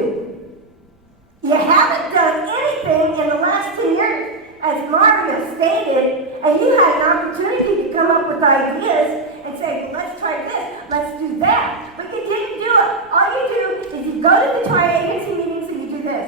You haven't done anything in the last 2 years, as Mario stated, and you had an opportunity to come up with ideas and say, well, let's try this, let's do that. But you didn't do it. All you do is you go to the Tri-Agency meetings and you do this.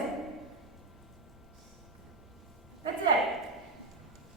That's it.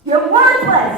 You're worthless.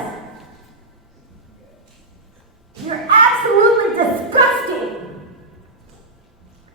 You're absolutely disgusting.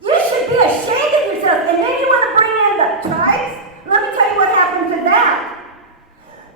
You should be ashamed of yourself. And then you want to bring in the tribes? Let me tell you what happened to that.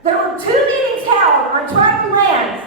There were 2 meetings held on tribal lands.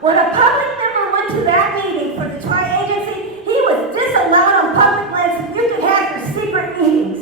When a public member went to that meeting for the Tri-Agency, he was disallowed on public lands so you could have your secret meetings.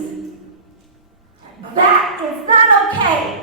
That is not okay.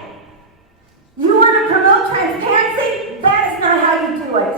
You want to promote transparency? That is not how you do it.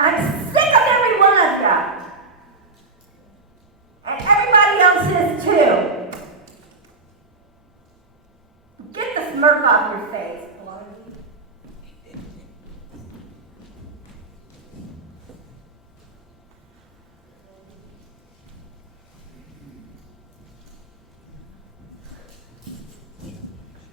I'm sick of every one of you. And everybody else is too. Get the smirk off your face.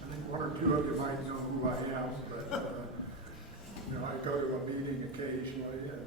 I think one or two of you might know who I am, but I go to a meeting occasionally, and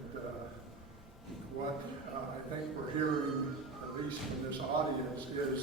what I think we're hearing, at least in this audience, is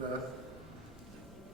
that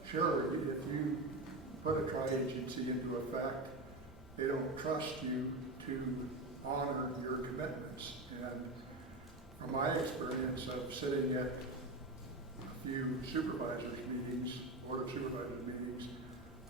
surely if you put a Tri-Agency into effect, they don't trust you to honor your commitments. And from my experience of sitting at a few supervisors meetings, Board of Supervisors meetings,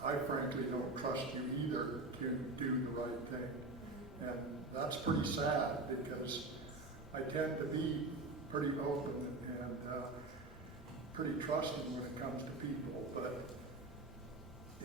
I frankly don't trust you either to do the right thing. And that's pretty sad because I tend to be pretty open and pretty trusting when it comes to people. But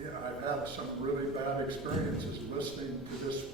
yeah, I've had some really bad experiences listening to this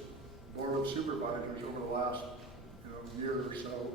Board of Supervisors over the last year or so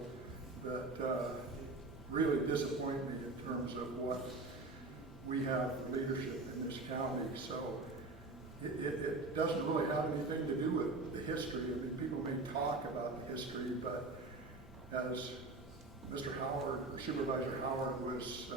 that really disappoint me in terms of what we have for leadership in this county. So it doesn't really have anything to do with the history. I mean, people may talk about the history, but as Mr. Howard, or Supervisor Howard, was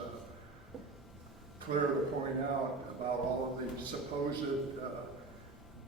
clear to point out about all of the supposed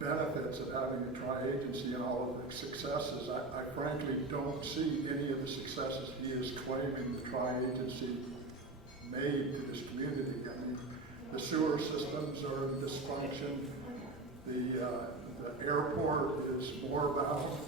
benefits of having a Tri-Agency and all of the successes, I frankly don't see any of the successes he is claiming the Tri-Agency made to this community. I mean, the sewer systems are in dysfunction. The airport is more bound.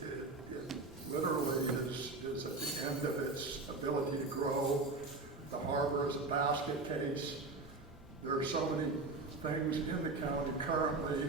It literally is at the end of its ability to grow. The harbor is a basket case. There are so many things in the county currently.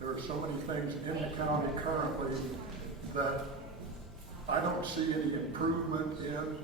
There are so many things in the county currently that I don't see any improvement in,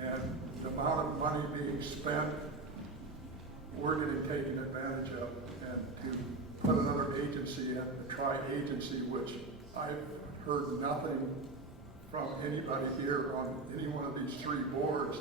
and the amount of money being spent, we're getting taken advantage of. And to put another agency in, the Tri-Agency, which I've heard nothing from anybody here on any one of these 3 boards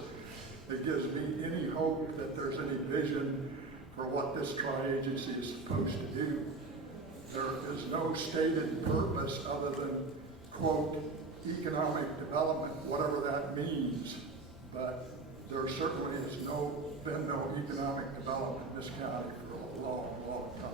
that gives me any hope that there's any vision for what this tri-agency is supposed to do. There is no stated purpose other than, quote, economic development, whatever that means. But there certainly has been no economic development in this county for a long, long time.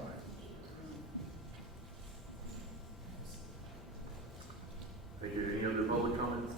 Thank you. Any other public comments?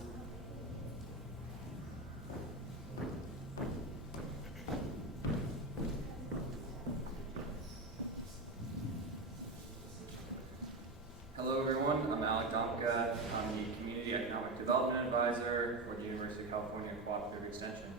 Hello everyone, I'm Alec Domka. I'm the Community Economic Development Advisor for the University of California Cooperative Extension.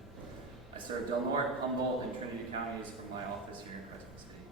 I serve Del Norte, Humboldt, and Trinity counties from my office here in Crescent City.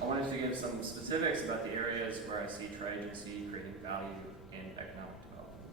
I wanted to give some specifics about the areas where I see tri-agency creating value in economic development.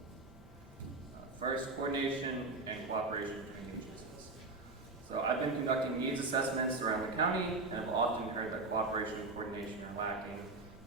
First, coordination and cooperation between agencies. So I've been conducting needs assessments around the county and have often heard that cooperation and coordination are lacking,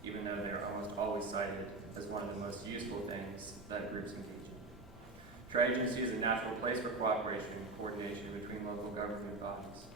even though they are almost always cited as one of the most useful things that groups engage in. Tri-agency is a natural place for cooperation and coordination between local government bodies.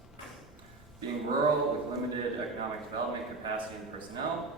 Being rural with limited economic development capacity and personnel,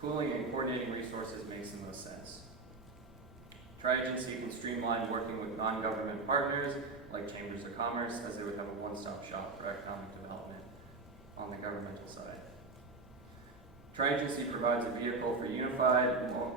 pooling and coordinating resources makes the most sense. Tri-agency can streamline working with non-government partners like chambers of commerce, as they would have a one-stop shop for economic development on the governmental side. Tri-agency provides a vehicle for a unified, more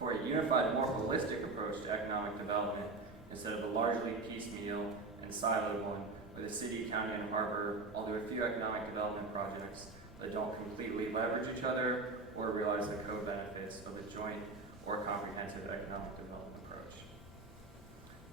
holistic approach to economic development instead of a largely piecemeal and siloed one where the city, county, and harbor all do a few economic development projects that don't completely leverage each other or realize the co-benefits of a joint or comprehensive economic development approach.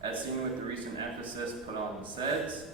As seen with the recent emphasis put on the SEDS,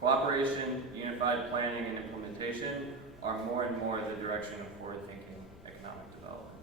cooperation, unified planning, and implementation are more and more the direction of forward-thinking economic development.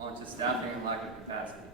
On to staffing and lack of capacity.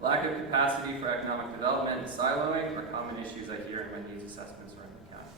Lack of capacity for economic development and siloing are common issues I hear in my needs assessments around the county.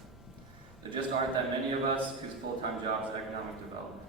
There just aren't that many of us whose full-time job is economic development.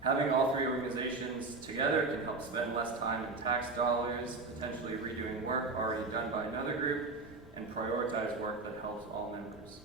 Having all three organizations together can help spend less time in tax dollars, potentially redoing work already done by another group, and prioritize work that helps all members.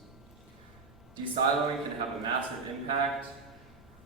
De-siloing can have a massive impact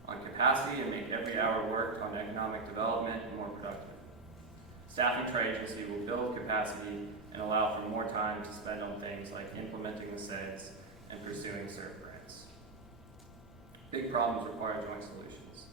on capacity and make every hour worked on economic development more productive. Staffing tri-agency will build capacity and allow for more time to spend on things like implementing the SEDS and pursuing CERT grants. Big problems require joint solutions.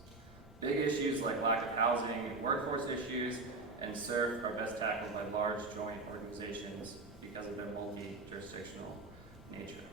Big issues like lack of housing and workforce issues and CERT are best tackled by large joint organizations because of their multi-jurisdictional nature.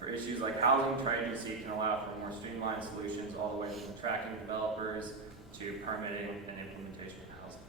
For issues like housing, tri-agency can allow for more streamlined solutions all the way from tracking developers to permitting and implementation of housing.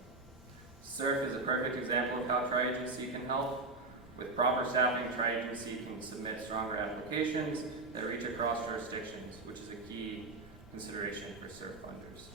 CERF is a perfect example of how tri-agency can help. With proper staffing, tri-agency can submit stronger applications that reach across jurisdictions, which is a key consideration for CERF funders.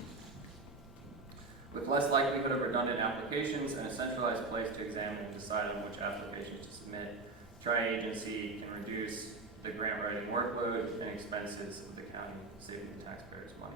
With less likelihood of redundant applications and a centralized place to examine and decide on which applications to submit, tri-agency can reduce the grant writing workload and expenses of the county, saving the taxpayers money.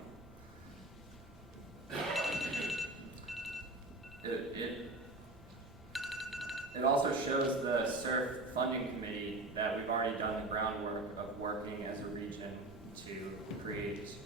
It also shows the CERF funding committee that we've already done the groundwork of working as a region to create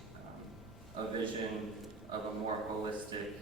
a vision of a more holistic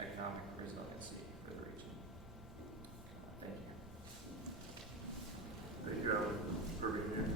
economic resiliency for the region. Thank you. Thank you, Alan, for being here.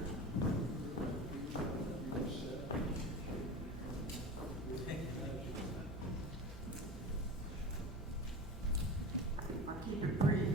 I'll keep it brief.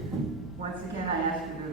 Once again, I ask you to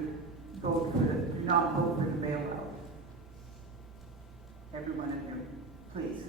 do not vote for the bailout. Every one of you, please.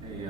Hey,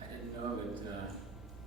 I didn't know that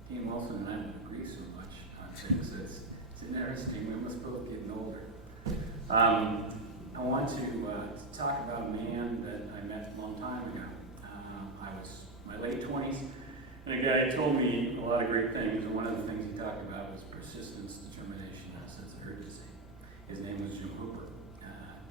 Dean Wilson and I would agree so much on things. It's interesting. We must both getting older. I want to talk about a man that I met a long time ago. I was in my late 20s, and a guy told me a lot of great things, and one of the things he talked about was persistence, determination, and a sense of urgency. His name was Jim Hooper.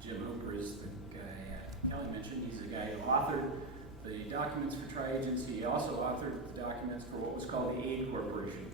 Jim Hooper is the guy Kelly mentioned. He's the guy who authored the documents for tri-agency. He also authored the documents for what was called the Aid Corporation.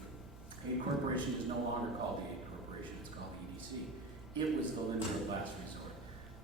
Aid Corporation is no longer called the Aid Corporation, it's called the EDC. It was the lender of last resort.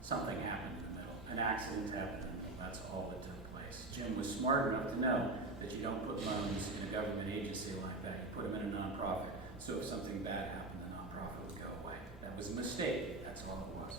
Something happened in the middle, an accident happened in the middle, that's all that took place. Jim was smart enough to know that you don't put loans in a government agency like that, you put them in a nonprofit. So if something bad happened, the nonprofit would go away. That was a mistake, that's all it was.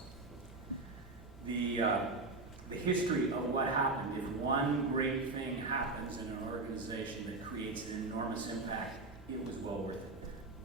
The history of what happened, if one great thing happens in an organization that creates an enormous impact, it was well worth it.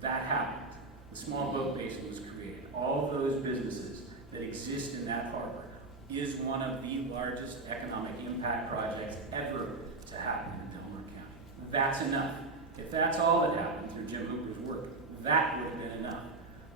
That happened. The small boat basin was created. All of those businesses that exist in that harbor is one of the largest economic impact projects ever to happen in Delaware County. That's enough. If that's all that happened through Jim Hooper's work, that would have been enough.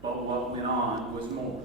But what went on was more.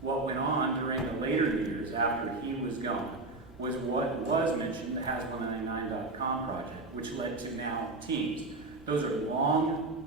What went on during the later years after he was gone was what was mentioned, the Has199.com project, which led to now teams. Those are long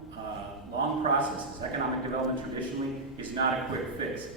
processes. Economic development traditionally is not a quick fix.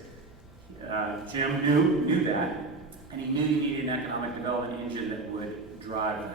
Jim knew that, and he knew you needed an economic development engine that would drive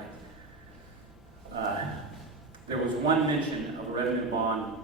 that. There was one mention of a revenue bond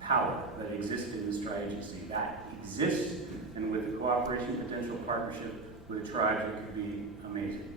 power that existed in this tri-agency. That exists, and with the cooperation, potential partnership with the tribes, it could be amazing.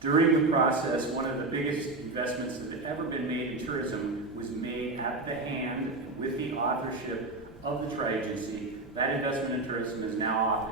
During the process, one of the biggest investments that had ever been made in tourism was made at the hand with the authorship of the tri-agency. That investment in tourism is now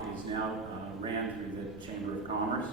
ran through the Chamber of Commerce.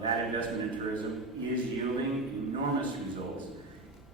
That investment in tourism is yielding enormous results.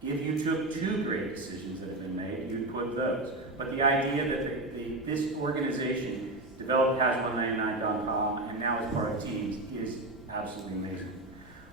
If you took two great decisions that have been made, you'd put those. But the idea that this organization developed Has199.com and now is part of Teams is absolutely amazing.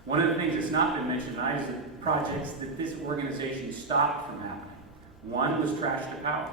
One of the things that's not been mentioned tonight is the projects that this organization stopped from happening. One was Trash to Power.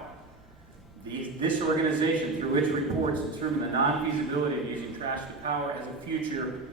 This organization, through its reports, determined the non-feasibility of using trash to power as a future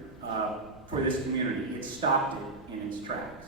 for this community. It stopped it in its tracks.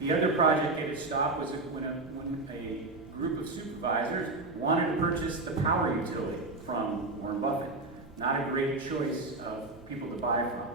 The other project it stopped was when a group of supervisors wanted to purchase the power utility from Warren Buffett. Not a great choice of people to buy from.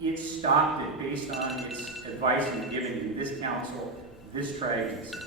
It stopped it based on its advice and given to this council, this tri-agency.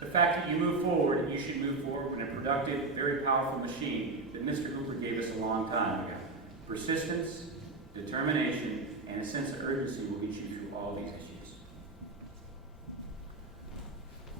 The fact that you move forward, you should move forward in a productive, very powerful machine that Mr. Hooper gave us a long time ago. Persistence, determination, and a sense of urgency will get you through all these issues.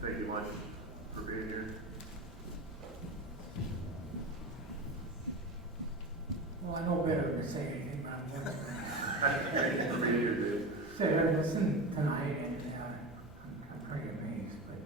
Thank you much for being here. Well, I know better than to say anything, but I'm never Thank you for being here, Dave. said I listened tonight and I'm pretty amazed, but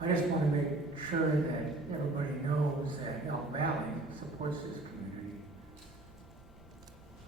I just want to make sure that everybody knows that Elk Valley supports this community.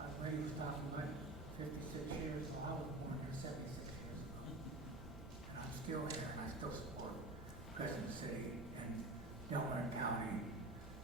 I've been talking about 56 years, so I was born here 76 years ago. And I'm still here and I still support Crescent City and Delaware County.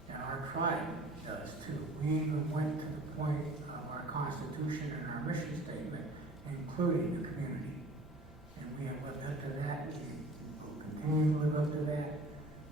And our tribe does too. We even went to the point of our Constitution and our mission statement, including the community. And we have lived up to that. We will continue to live up to that.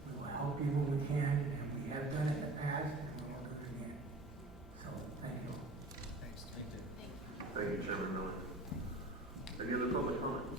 We will help you when we can, and we have done it in the past, and we will do it again. So, thank you. Thanks. Thank you. Thank you, Chairman Miller. Any other public comment?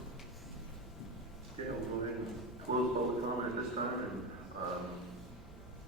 Okay, we'll go ahead and close public comment at this time and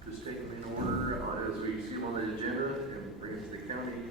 just take them in order as we see them on the agenda and bring it to the county.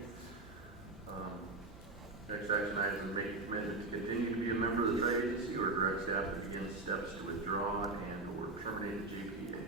Next action item is make a commitment to continue to be a member of the trade agency or direct staff to begin steps to withdraw and or terminate the JPA.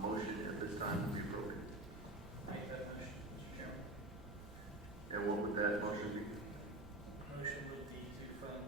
Motion at this time would be appropriate. Make that motion, Mr. Chairman. And what would that motion be? Motion would be to fund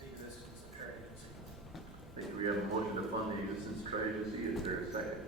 the existence of trade agency. I think we have a motion to fund the existence of trade agency. Is there a second?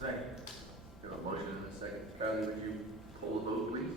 Second. We have a motion and a second. Kylie, would you poll the vote, please?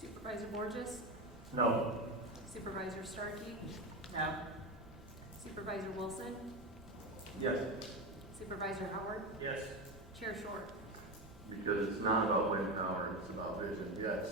Supervisor Borges? No. Supervisor Starkey? No. Supervisor Wilson? Yes. Supervisor Howard? Yes. Chair Short? Because it's not about wind power, it's about vision, yes.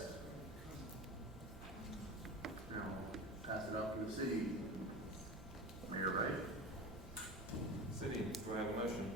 Now, pass it out to the city. Mayor Wright? City, do I have a motion?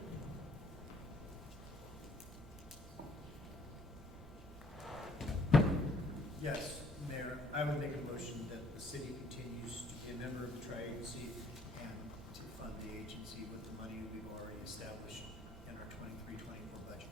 Yes, Mayor, I would make a motion that the city continues to be a member of the tri-agency and to fund the agency with the money we've already established in our 23-24 budget.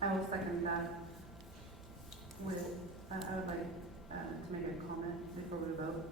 I will second that with, I would like to make a comment before we vote.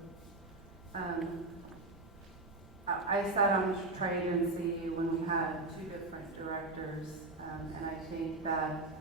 I sat on the tri-agency when we had two different directors, and I think that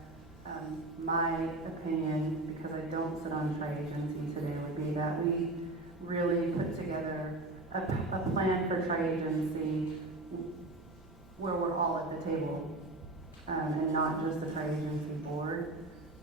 my opinion, because I don't sit on tri-agency today, would be that we really put together a plan for tri-agency where we're all at the table, and not just the tri-agency board,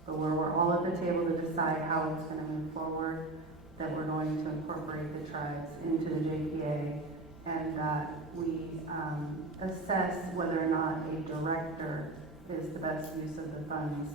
but where we're all at the table to decide how it's going to move forward, that we're going to incorporate the tribes into the JPA, and that we assess whether or not a director is the best use of the funds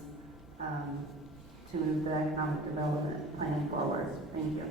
to move the economic development plan forward. Thank you.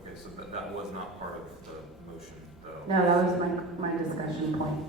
Okay, so that was not part of the motion, though. No, that was my discussion point.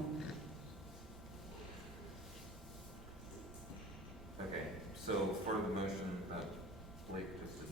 Okay, so for the motion that Blake just did,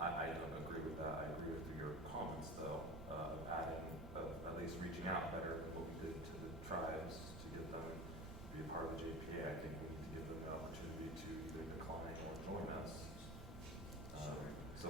I don't agree with that. I agree with your comments, though, of adding, at least reaching out better than what we did to the tribes to get them to be a part of the JPA. I think we need to give them the opportunity to either decline or join us.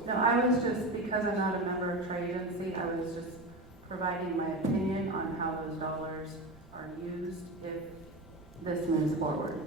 No, I was just, because I'm not a member of tri-agency, I was just providing my opinion on how those dollars are used if this moves forward.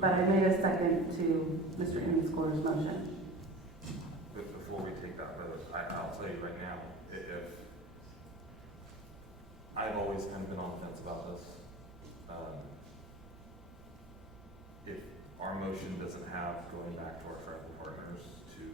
But I made a second to Mr. Inscore's motion. Before we take that vote, I'll tell you right now, if I've always kind of been on the fence about this. If our motion doesn't have going back to our tribal partners to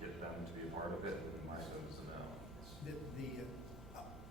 get them to be a part of it, then my vote is a no.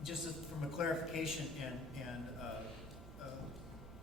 Just from a clarification, and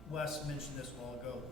Wes mentioned this a while ago,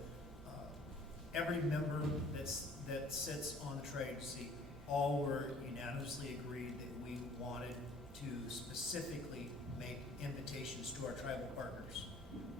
every member that sits on the tri-agency, all were unanimously agreed that we wanted to specifically make invitations to our tribal partners.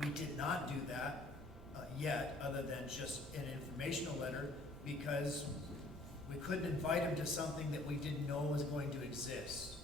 We did not do that yet, other than just an informational letter, because we couldn't invite them to something that we didn't know was going to exist.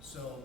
So,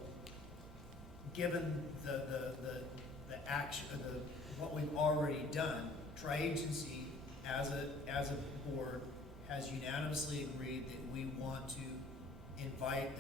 given the action, what we've already done, tri-agency as a board has unanimously agreed that we want to invite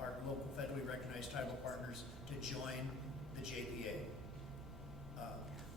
our local federally recognized tribal partners to join the JPA.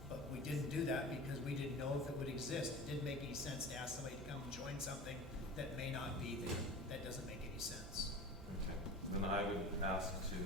But we didn't do that because we didn't know if it would exist. It didn't make any sense to ask somebody to come and join something that may not be there. That doesn't make any sense. Okay, then I would ask to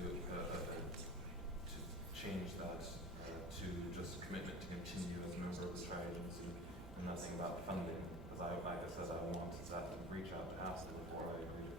change that to just commitment to continue as a member of the tri-agency and nothing about funding, because like I said, I want to reach out to ask them before I agree to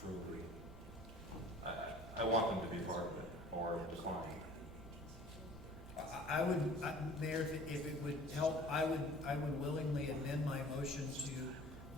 truly. I want them to be part of it or decline. I would, Mayor, if it would help, I would willingly amend my motion to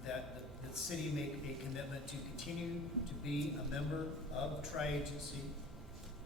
that the city make a commitment to continue to be a member of tri-agency,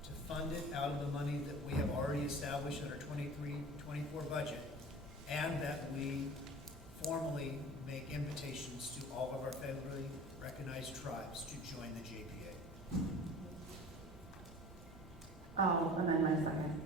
to fund it out of the money that we have already established in our 23-24 budget, and that we formally make invitations to all of our federally recognized tribes to join the JPA. I'll amend my second.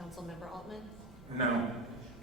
Councilmember Altman? No.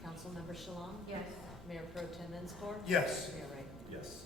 Councilmember Shalom? Yes. Mayor Pro Tem Inscore? Yes. Mayor Wright? Yes.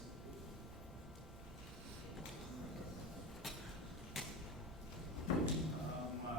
I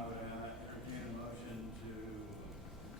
would entertain a motion to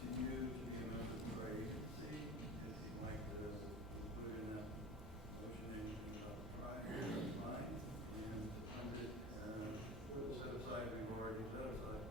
continue to be a member of the agency, if you'd like to include in that motion anything about the tribe, that's fine, and to fund it, with the set aside we've already set aside.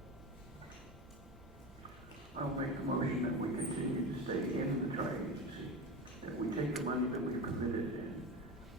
I'll make a motion that we continue to stay in the tri-agency, that we take the money that we've committed and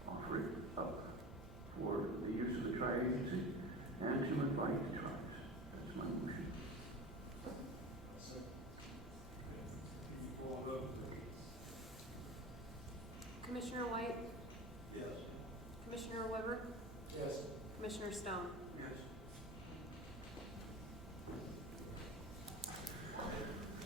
offer it up for the use of the tri-agency and to invite the tribes. That's my motion. Commissioner White? Yes. Commissioner Weber? Yes. Commissioner Stone? Yes.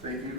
Thank you